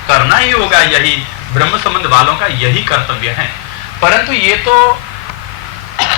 करना ही होगा, यही ब्रह्म संबंध वालों का यही कर्तव्य है। परंतु ये तो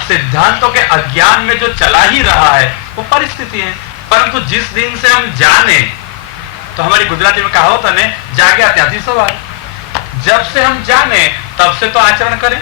सिद्धांतों के अज्ञान में जो चला ही रहा है वो परिस्थिति है। परंतु जिस दिन से हम जाने, तो हमारी गुजराती में कहा होता ने जाग्या त्याथी सवाल, जब से हम जाने तब से तो आचरण करें।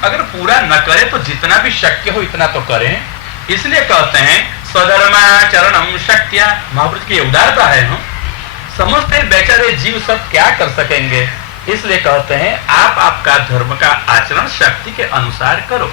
अगर पूरा न करे तो जितना भी शक्य हो इतना तो करें। इसलिए कहते हैं स्वधर्माचरणम शक्त्या, महापुरुष की उदारता है। हम समझते बेचारे जीव सब क्या कर सकेंगे, इसलिए कहते हैं आप आपका धर्म का आचरण शक्ति के अनुसार करो।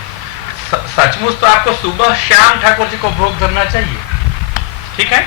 सचमुच तो आपको सुबह शाम ठाकुर जी को भोग धरना चाहिए, ठीक है।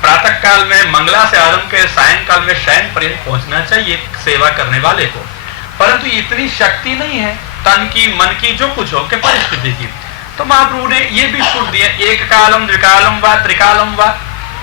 प्रातः काल में मंगला से आरंभ के सायंकाल में शयन पर्यंत पहुंचना चाहिए सेवा करने वाले को। परंतु इतनी शक्ति नहीं है तन की मन की जो कुछ हो के परिस्थिति की। तो महाप्रभु ने ये भी छूट दिया, एक कालम द्विकालम व त्रिकालम व,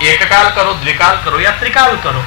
एक काल करो, द्विकाल करो या त्रिकाल करो।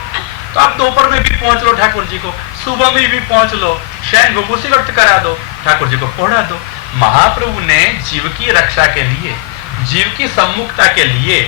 तो आप दोपहर में भी पहुंच लो ठाकुर जी को, सुबह में भी पहुंच लो, शयन भूसी व्यक्त करा दो, ठाकुर जी को पढ़ा दो। महाप्रभु ने जीव की रक्षा के लिए, जीव की सम्मुखता के लिए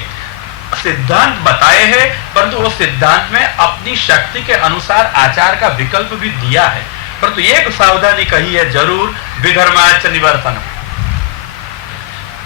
सिद्धांत बताए हैं, परंतु वो सिद्धांत में अपनी शक्ति के अनुसार आचार का विकल्प भी दिया है। परंतु एक सावधानी कही है जरूर, विधर्माच निवर्तन।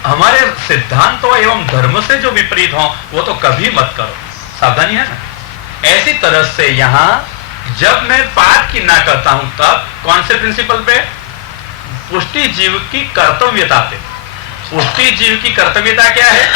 हमारे सिद्धांतों एवं धर्म से जो विपरीत हो वो तो कभी मत करो, सावधानी है ना। ऐसी तरह से यहां जब मैं पाठ की ना करता हूं तब कौन से प्रिंसिपल पे? पुष्टि जीव की कर्तव्यता पे। पुष्टि जीव की कर्तव्यता क्या है?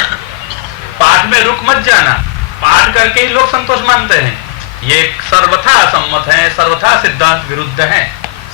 पाठ में रुक मत जाना, पाठ करके ही लोग संतोष मानते हैं, ये सर्वथा असम्मत है, सर्वथा सिद्धांत विरुद्ध है।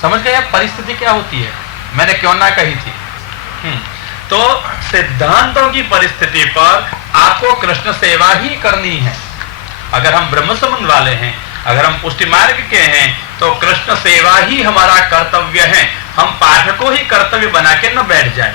समझ गए परिस्थिति क्या होती है, मैंने क्यों ना कही थी। तो सिद्धांतों की परिस्थिति पर आपको कृष्ण सेवा ही करनी है। अगर हम ब्रह्म संबंध वाले हैं, अगर हम पुष्टि मार्ग के हैं, तो कृष्ण सेवा ही हमारा कर्तव्य है। हम पाठ को ही कर्तव्य बना के न बैठ जाए,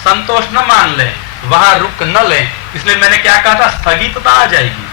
संतोष न मान लें, वहां रुक न लें। इसलिए मैंने क्या कहा था, स्थगितता आ जाएगी,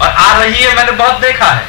और आ रही है, मैंने बहुत देखा है।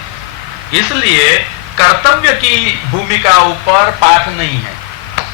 इसलिए कर्तव्य की भूमिका ऊपर पाठ नहीं है,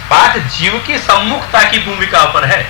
पाठ जीव की सम्मुखता की भूमिका पर है।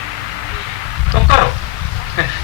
तो करो,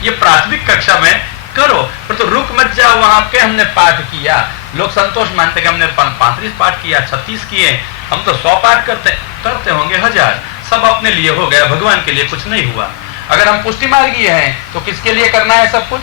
ये प्राथमिक कक्षा में करो, पर तो रुक मत जाओ वहां पे हमने पाठ किया, लोग संतोष मानते कि हमने 35 पाठ किया, 36 किए, हम तो 100 पाठ करते होंगे, 1000, सब अपने लिए हो गया, भगवान के लिए कुछ नहीं हुआ। अगर हम पुष्टि मार्गीय हैं तो किसके लिए करना है सब कुछ?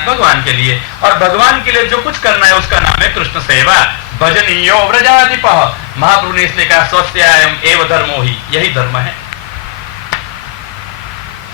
भगवान के लिए। और भगवान के लिए जो कुछ करना है उसका नाम है कृष्ण सेवा। भजनीयो व्रजाधिपः, महाप्रभु ने इसलिए कहा स्वस्यायम एव धर्मो ही, यही धर्म है।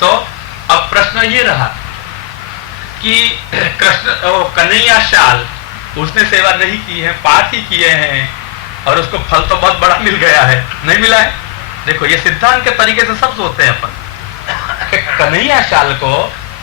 तो अब प्रश्न ये रहा कि कृष्ण कन्हैया शाल, उसने सेवा नहीं की है, पाठ ही किए हैं, और उसको फल तो बहुत बड़ा मिल गया है, नहीं मिला है। देखो ये सिद्धांत के तरीके से सब सोचते हैं अपन, कन्हैया शाल को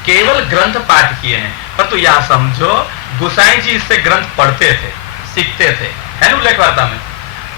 केवल ग्रंथ पाठ किए हैं, पर तो यहां समझो गुसाई जी इससे ग्रंथ पढ़ते थे, सीखते थे, है ना उल्लेख वार्ता में।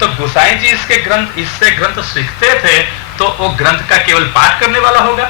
तो गुसाई जी इससे ग्रंथ सीखते थे, तो वो ग्रंथ का केवल पाठ करने वाला होगा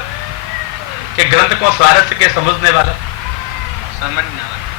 कि ग्रंथ को स्वारस्य के समझने वाला?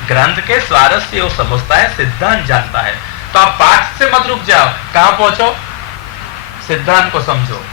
ग्रंथ के स्वारस्य वो समझता है, सिद्धांत जानता है। तो आप पाठ से मत रुक जाओ, कहां पहुंचो? सिद्धांत को समझो।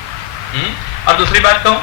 और दूसरी बात कहूं,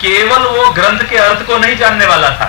केवल वो ग्रंथ के अर्थ को नहीं जानने वाला था,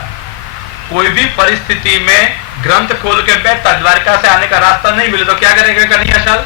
कोई भी परिस्थिति में ग्रंथ खोल के बैठता, द्वारका से आने का रास्ता नहीं मिले तो क्या करेगा कन्हैया शाल?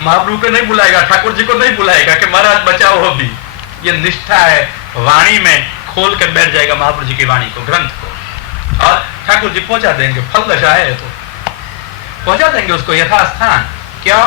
महाप्रभु को नहीं बुलाएगा, ठाकुर जी को नहीं बुलाएगा कि महाराज बचाओ हो भी। ये निष्ठा है, वाणी में खोल के बैठ जाएगा महाप्रभु जी की वाणी को, ग्रंथ को, और ठाकुर जी पहुंचा देंगे। फल दशा है तो पहुंचा देंगे उसको यथास्थान। क्यों?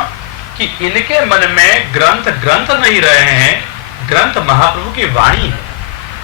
कि इनके मन में ग्रंथ नहीं रहे हैं, ग्रंथ महाप्रभु की वाणी है।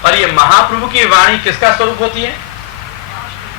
और ये महाप्रभु की वाणी किसका स्वरूप होती है?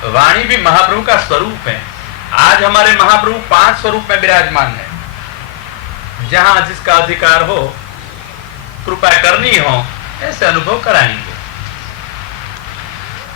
वाणी भी महाप्रभु का स्वरूप है। आज हमारे महाप्रभु 5 स्वरूप में विराजमान है। जहां जिसका अधिकार हो, कृपा करनी हो, ऐसे अनुभव कराएंगे।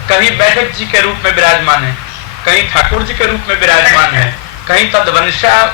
कहीं बैठक जी के रूप में विराजमान है, कहीं ठाकुर जी के रूप में विराजमान है, कहीं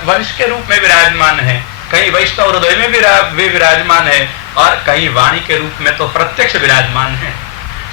वंश के रूप में विराजमान है, कहीं वैष्णव हृदय में वे विराजमान है, और कहीं वाणी के रूप में तो प्रत्यक्ष विराजमान है।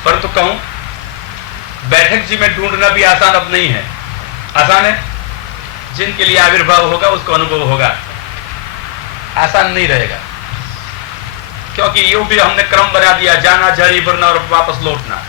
परंतु कहूं बैठक जी में ढूंढना भी आसान अब नहीं है। आसान है? जिनके लिए आविर्भाव होगा उसको अनुभव होगा, आसान नहीं रहेगा। क्योंकि यो भी हमने क्रम बना दिया, जाना, जारी भरना और वापस लौटना।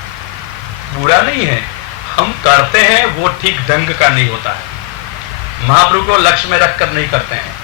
बुरा नहीं है, हम करते हैं, वो ठीक ढंग का नहीं होता है। महाप्रभु को लक्ष्य में रखकर नहीं करते हैं,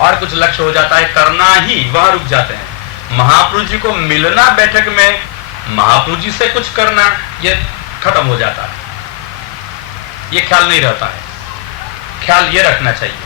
और कुछ लक्ष्य हो जाता है, करना ही, वहां रुक जाते हैं। महाप्रभु जी को मिलना बैठक में, महाप्रभु जी से कुछ करना, ये खत्म हो जाता है। ये ख्याल नहीं रहता है, ख्याल ये रखना चाहिए।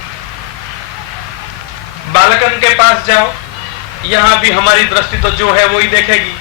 बालकन के पास जाओ, यहां भी हमारी दृष्टि तो जो है वो ही देखेगी,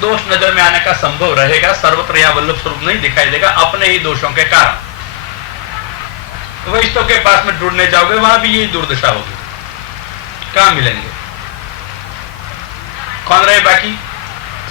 दोष नजर में आने का संभव रहेगा। सर्वत्र यहां वल्लभ स्वरूप नहीं दिखाई देगा, अपने ही दोषों के कारण। वैष्णव के पास में ढूंढने जाओगे, वहां भी यही दुर्दशा होगी, कहां मिलेंगे? कौन रहे बाकी?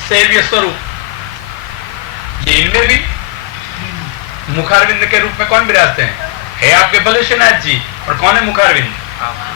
सेव्य स्वरूप, ये इनमें भी मुखारविंद के रूप में कौन विराजते हैं? है आपके बलेशनाथ जी, और कौन है मुखारविंद?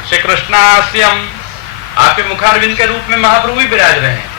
श्री कृष्णास्यम, आपके मुखारविंद के रूप में महाप्रभु ही विराज रहे हैं।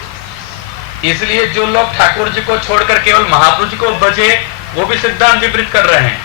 इसलिए जो लोग ठाकुर जी को छोड़कर केवल महाप्रभु जी को भजे, वो भी सिद्धांत विपरीत कर रहे हैं।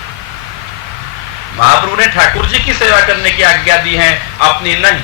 महाप्रभु ने ठाकुर जी की सेवा करने की आज्ञा दी है, अपनी नहीं।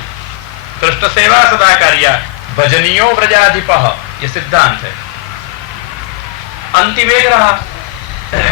कृष्ण सेवा सदा कार्या, भजनीयो व्रजाधिपः, ये सिद्धांत है। अंतिवेग रहा।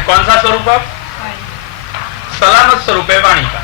कौन सा स्वरूप? अब सलामत स्वरूप है वाणी का।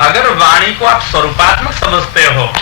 अगर वाणी को आप स्वरूपात्मक समझते हो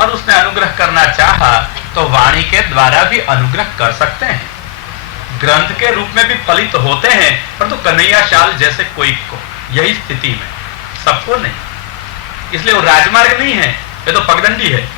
और उसने अनुग्रह करना चाहा तो वाणी के द्वारा भी अनुग्रह कर सकते हैं, ग्रंथ के रूप में भी फलित होते हैं, परंतु कन्हैया शाल जैसे कोई को, यही स्थिति में, सबको नहीं। इसलिए वो राजमार्ग नहीं है, ये तो पगडंडी है।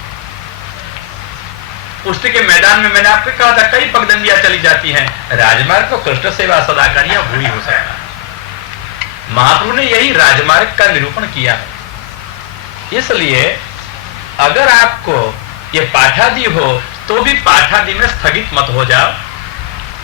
पुष्टि के मैदान में मैंने आपको कहा था कई पगडंडियां चली जाती हैं, राजमार्ग तो कृष्ण सेवा सदा करिया वो ही हो सकता है। महाप्रभु ने यही राजमार्ग का निरूपण किया है। इसलिए अगर आपको ये पाठादि हो तो भी पाठादि में स्थगित मत हो जाओ,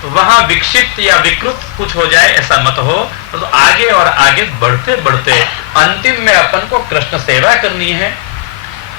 वहां विक्षिप्त या विकृत कुछ हो जाए ऐसा मत हो, तो आगे और आगे बढ़ते बढ़ते अंतिम में अपन को कृष्ण सेवा करनी है,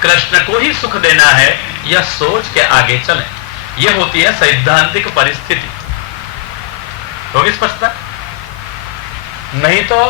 कृष्ण को ही सुख देना है, यह सोच के आगे चलें। यह होती है सैद्धांतिक परिस्थिति। होगी स्पष्टता? नहीं तो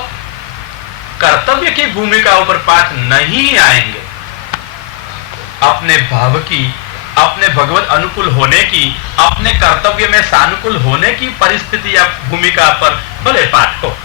कर्तव्य की भूमिका ऊपर पाठ नहीं आएंगे। अपने भाव की, अपने भगवत अनुकूल होने की, अपने कर्तव्य में सानुकूल होने की परिस्थिति या भूमिका पर भले पाठ हो।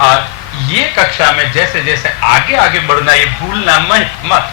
और ये कक्षा में जैसे जैसे आगे आगे बढ़ना, ये भूलना मत,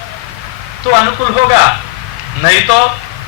तो अनुकूल होगा, नहीं तो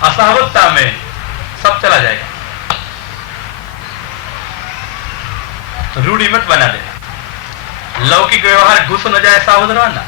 असहवता में सब चला जाएगा। रूढ़ी मत बना देना, लौकिक व्यवहार घुस न जाए सावध रहना,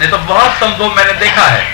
नहीं तो बहुत संभव मैंने देखा है,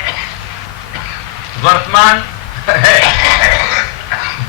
वर्तमान है,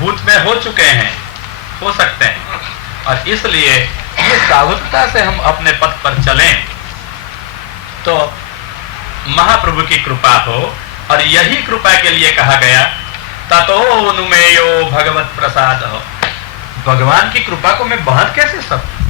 भूत में हो चुके हैं, हो सकते हैं। और इसलिए ये सावधता से हम अपने पथ पर चलें तो महाप्रभु की कृपा हो। और यही कृपा के लिए कहा गया ततोनुमेयो भगवत प्रसाद हो। भगवान की कृपा को मैं बांध कैसे सकूं?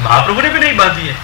महाप्रभु ने भी नहीं बांधी है।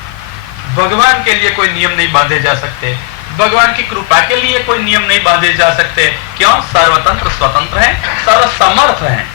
भगवान के लिए कोई नियम नहीं बांधे जा सकते, भगवान की कृपा के लिए कोई नियम नहीं बांधे जा सकते। क्यों? सर्वतंत्र स्वतंत्र है, सर्वसमर्थ है।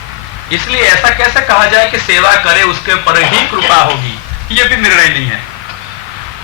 इसलिए ऐसा कैसे कहा जाए कि सेवा करे उसके पर ही कृपा होगी? ये भी निर्णय नहीं है।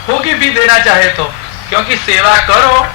होगी भी देना चाहे तो, क्योंकि सेवा करो,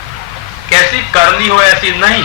कैसी करनी हो ऐसी नहीं,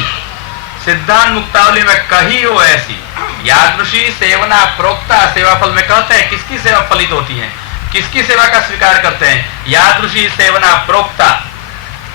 सिद्धांत मुक्तावली में कही हो ऐसी। यादृशी सेवना प्रोक्ता, सेवा फल में कहते हैं किसकी सेवा फलित होती है, किसकी सेवा का स्वीकार करते हैं? यादृशी सेवना प्रोक्ता।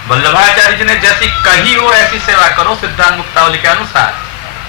वल्लभाचार्य जी ने जैसी कही हो ऐसी सेवा करो सिद्धांत मुक्तावली के अनुसार।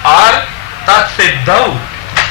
और तत्सिद्धौ,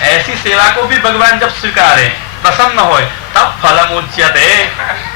ऐसी सेवा को भी भगवान जब स्वीकारे, प्रसन्न हो, तब फलम उच्यते।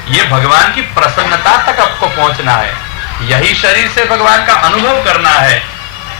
ये भगवान की प्रसन्नता तक आपको पहुंचना है, यही शरीर से भगवान का अनुभव करना है,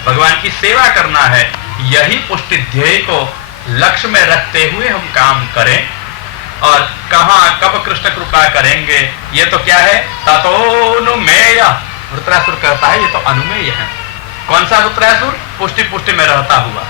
भगवान की सेवा करना है। यही पुष्टि ध्येय को लक्ष्य में रखते हुए हम काम करें। और कहाँ कब कृष्ण कृपा करेंगे, ये तो क्या है? ततोनुमेय। वृत्रासुर कहता है ये तो अनुमेय है। कौन सा वृत्रासुर? पुष्टि पुष्टि में रहता हुआ।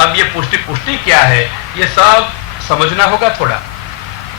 अब ये पुष्टि पुष्टि क्या है, ये सब समझना होगा थोड़ा,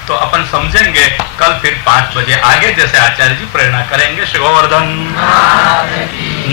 तो अपन समझेंगे कल फिर 5 बजे आगे, जैसे आचार्य जी प्रेरणा करेंगे। शिव गोवर्धन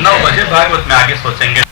9 बजे भागवत में आगे सोचेंगे।